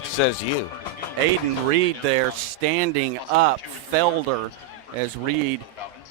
Says you. Aiden Reed there standing up Felder as Reed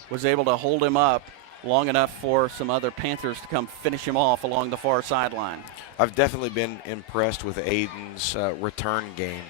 was able to hold him up long enough for some other Panthers to come finish him off along the far sideline. I've definitely been impressed with Aiden's return game.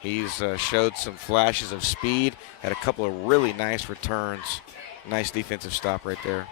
He's showed some flashes of speed, had a couple of really nice returns. Nice defensive stop right there.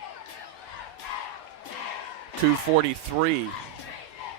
2:43.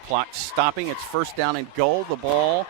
Clock stopping. It's first down and goal. The ball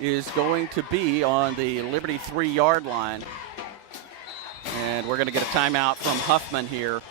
is going to be on the Liberty 3-yard line. And we're going to get a timeout from Huffman here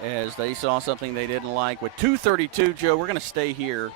as they saw something they didn't like. With 2:32, Joe, we're going to stay here.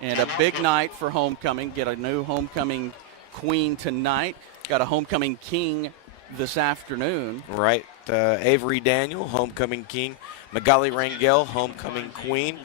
And a big night for homecoming. Get a new homecoming queen tonight. Got a homecoming king this afternoon. Right. Avery Daniel, homecoming king. Magali Rangel, homecoming queen.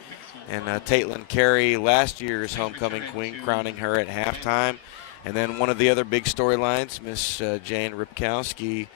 And Taitlin Carey, last year's homecoming queen, crowning her at halftime. And then one of the other big storylines, Miss Jane Ripkowski,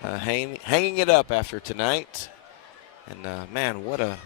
hanging it up after tonight. And man, what a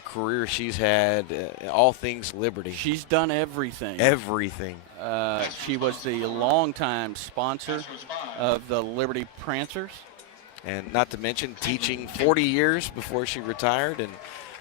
career she's had. All things Liberty. She's done everything. Everything. She was the longtime sponsor of the Liberty Panthers. And not to mention teaching 40 years before she retired, and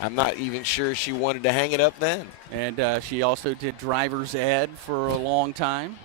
I'm not even sure she wanted to hang it up then. And she also did driver's ed for a long time.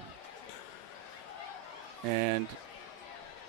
And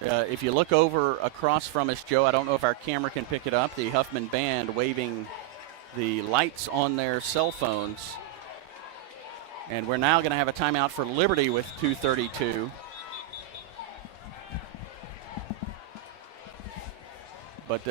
if you look over across from us, Joe, I don't know if our camera can pick it up, the Huffman band waving the lights on their cell phones. And we're now going to have a timeout for Liberty with 2:32. But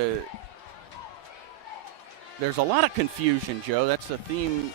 there's a lot of confusion, Joe. That's the theme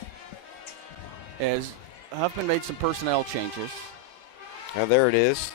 as Huffman made some personnel changes. Now there it is,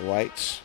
the lights.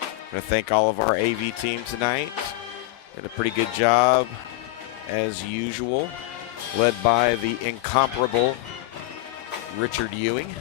I'm going to thank all of our AV team tonight. Did a pretty good job as usual, led by the incomparable Richard Ewing.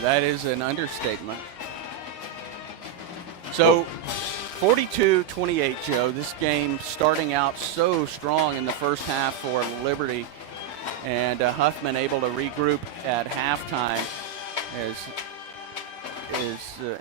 That is an understatement. So 42-28, Joe. This game starting out so strong in the first half for Liberty, and Huffman able to regroup at halftime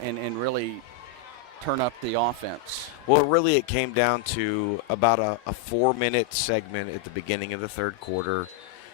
and really turn up the offense. Well, really it came down to about a 4-minute segment at the beginning of the third quarter,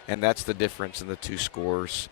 and that's the difference in the two scores.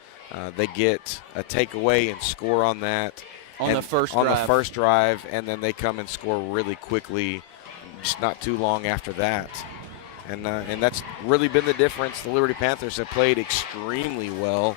They get a takeaway and score on that. On the first drive, and then they come and score really quickly, just not too long after that. And that's really been the difference. The Liberty Panthers have played extremely well.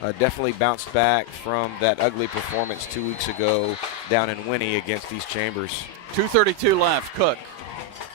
Definitely bounced back from that ugly performance 2 weeks ago down in Winnie against East Chambers. 2:32 left. Cook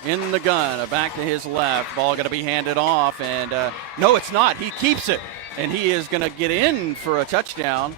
in the gun, back to his left. Ball going to be handed off, and no, it's not. He keeps it, and he is going to get in for a touchdown,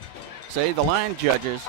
say the line judges.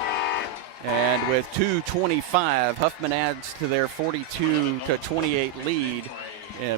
And with 2:25, Huffman adds to their 42-28 lead,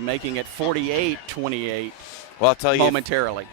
making it 48-28. Well, I'll tell you, momentarily.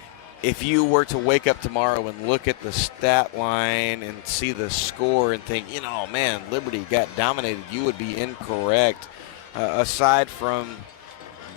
If you were to wake up tomorrow and look at the stat line and see the score and think, man, Liberty got dominated, you would be incorrect. Aside from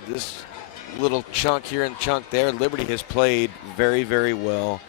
this little chunk here and chunk there, Liberty has played very, very well.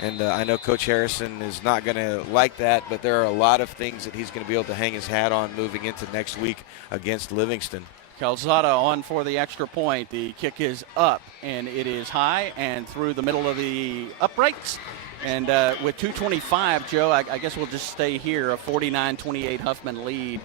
And I know Coach Harrison is not going to like that, but there are a lot of things that he's going to be able to hang his hat on moving into next week against Livingston. Calzada on for the extra point. The kick is up, and it is high and through the middle of the uprights. And with 2:25, Joe, I guess we'll just stay here, a 49-28 Huffman lead.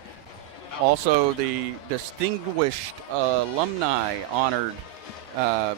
Also, the distinguished alumni honored at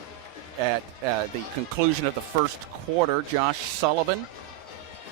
the conclusion of the first quarter. Josh Sullivan,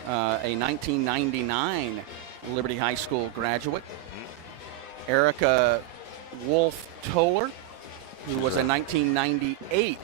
a 1999 Liberty High School graduate. Erica Wolf Toller, who was a 1998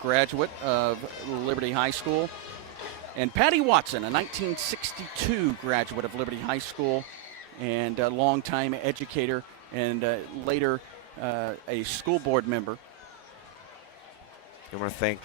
graduate of Liberty High School. And Patty Watson, a 1962 graduate of Liberty High School and a longtime educator and later a school board member. I want to thank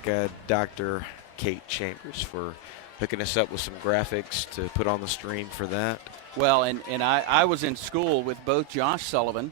Dr. Kate Chambers for hooking us up with some graphics to put on the stream for that. Well, and I was in school with both Josh Sullivan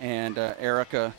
and Erica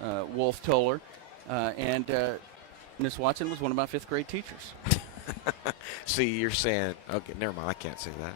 Wolf Toller, and Miss Watson was one of my 5th grade teachers. See, you're saying, okay, never mind, I can't say that.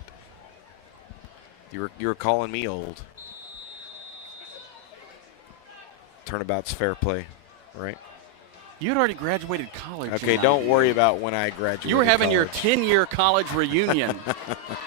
You were calling me old. Turnabout's fair play, right? You had already graduated college. Okay, don't worry about when I graduated. You were having college. your 10-year college reunion.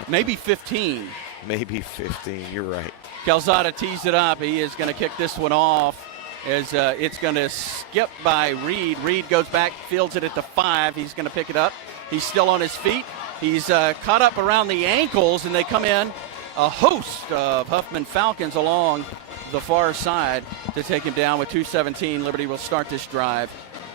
Maybe 15. Maybe 15, you're right. Calzada tees it up. He is going to kick this one off as it's going to skip by Reed. Reed goes back, fields it at the 5. He's going to pick it up. He's still on his feet. He's caught up around the ankles, and they come in, a host of Huffman Falcons along the far side to take him down with 2:17. Liberty will start this drive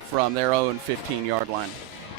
from their own 15-yard line.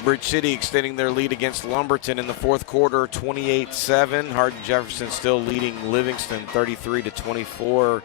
Bridge City extending their lead against Lumberton in the 4th quarter, 28-7. Hardin Jefferson still leading Livingston 33-24.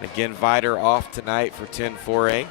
And again, Vider off tonight for 10-4A.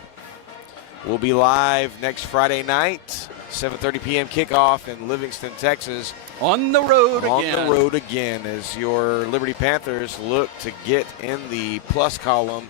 We'll be live next Friday night, 7:30 p.m. kickoff in Livingston, Texas. On the road again as your Liberty Panthers look to get in the plus column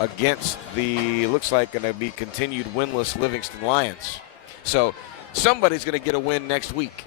against the, looks like going to be continued winless Livingston Lions. So somebody's going to get a win next week.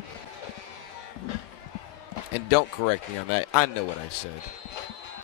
And don't correct me on that. I know what I said.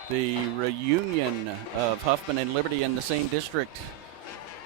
The reunion of Huffman and Liberty in the same district.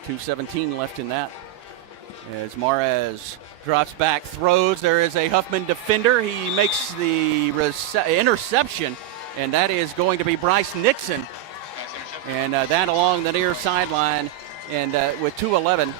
2:17 left in that. As Mares drops back, throws. There is a Huffman defender. He makes the interception, and that is going to be Bryce Nixon. And that along the near sideline. And with 2:11,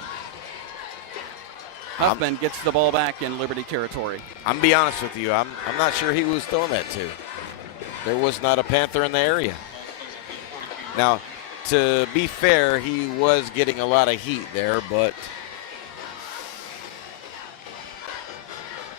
Huffman gets the ball back in Liberty territory. I'm be honest with you. I'm not sure he was throwing that to. There was not a Panther in the area. Now, to be fair, he was getting a lot of heat there, but,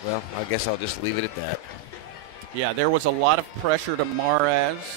well, I guess I'll just leave it at that. Yeah, there was a lot of pressure to Mares,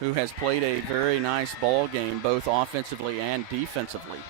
who has played a very nice ball game, both offensively and defensively.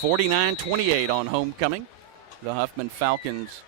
49-28 on homecoming. The Huffman Falcons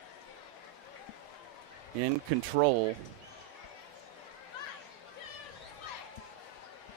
in control.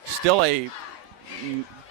Still a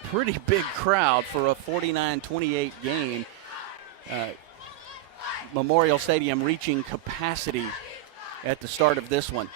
pretty big crowd for a 49-28 game. Memorial Stadium reaching capacity at the start of this one.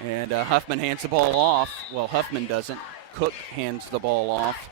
And Huffman hands the ball off. Well, Huffman doesn't. Cook hands the ball off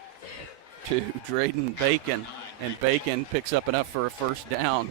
to Drayden Bacon. And Bacon picks up enough for a first down.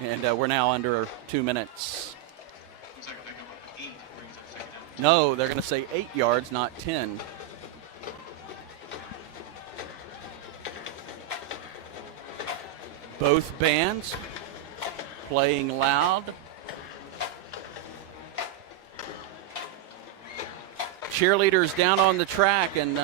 And we're now under 2 minutes. No, they're going to say 8 yards, not 10. Both bands playing loud. Cheerleaders down on the track and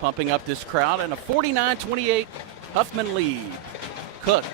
pumping up this crowd, and a 49-28 Huffman lead. Cook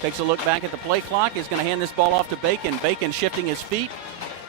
takes a look back at the play clock, is going to hand this ball off to Bacon. Bacon shifting his feet,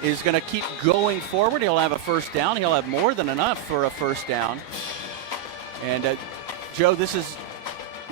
is going to keep going forward. He'll have a first down. He'll have more than enough for a first down. And Joe, this is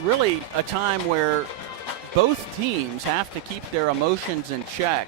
really a time where both teams have to keep their emotions in check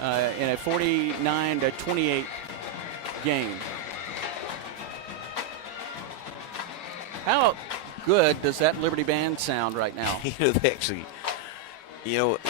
in a 49-28 game. How good does that Liberty band sound right now? They actually,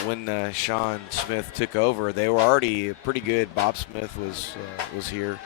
when Sean Smith took over, they were already pretty good. Bob Smith was here,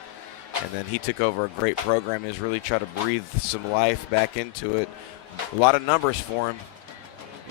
and then he took over a great program. Has really tried to breathe some life back into it. A lot of numbers for him.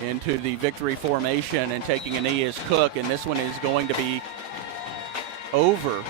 Into the victory formation and taking a knee is Cook, and this one is going to be over.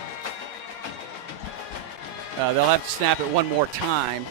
They'll have to snap it one more time,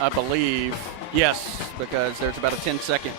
I believe. Yes, because there's about a 10-second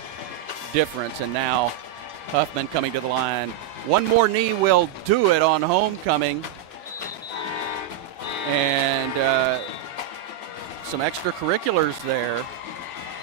difference, and now Huffman coming to the line. One more knee will do it on homecoming. And some extracurriculars there.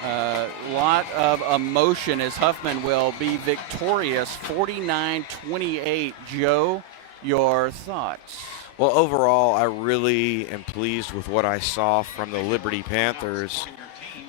A lot of emotion as Huffman will be victorious, 49-28. Joe, your thoughts? Well, overall, I really am pleased with what I saw from the Liberty Panthers.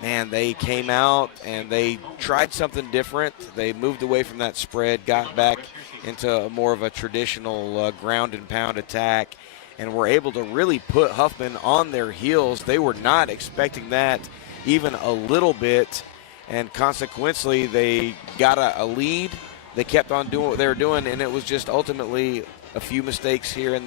Man, they came out and they tried something different. They moved away from that spread, got back into more of a traditional ground and pound attack, and were able to really put Huffman on their heels. They were not expecting that even a little bit, and consequently they got a lead. They kept on doing what they were doing, and it was just ultimately a few mistakes here and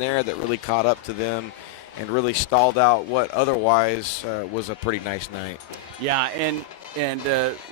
there that really caught up to them and really stalled out what otherwise was a pretty nice night. Yeah, and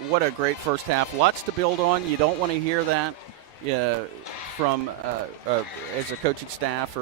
what a great first half. Lots to build on. You don't want to hear that from as a coaching staff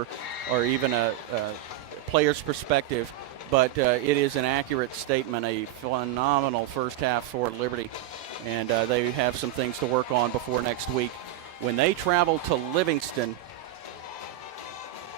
or even a player's perspective. But it is an accurate statement, a phenomenal first half for Liberty. And they have some things to work on before next week when they travel to Livingston.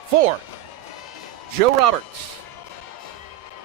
For Joe Roberts,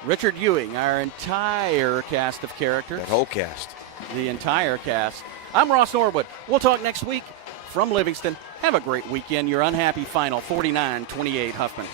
Richard Ewing, our entire cast of characters. That whole cast. The entire cast. I'm Ross Norwood. We'll talk next week from Livingston. Have a great weekend. Your unhappy final, 49-28 Huffman.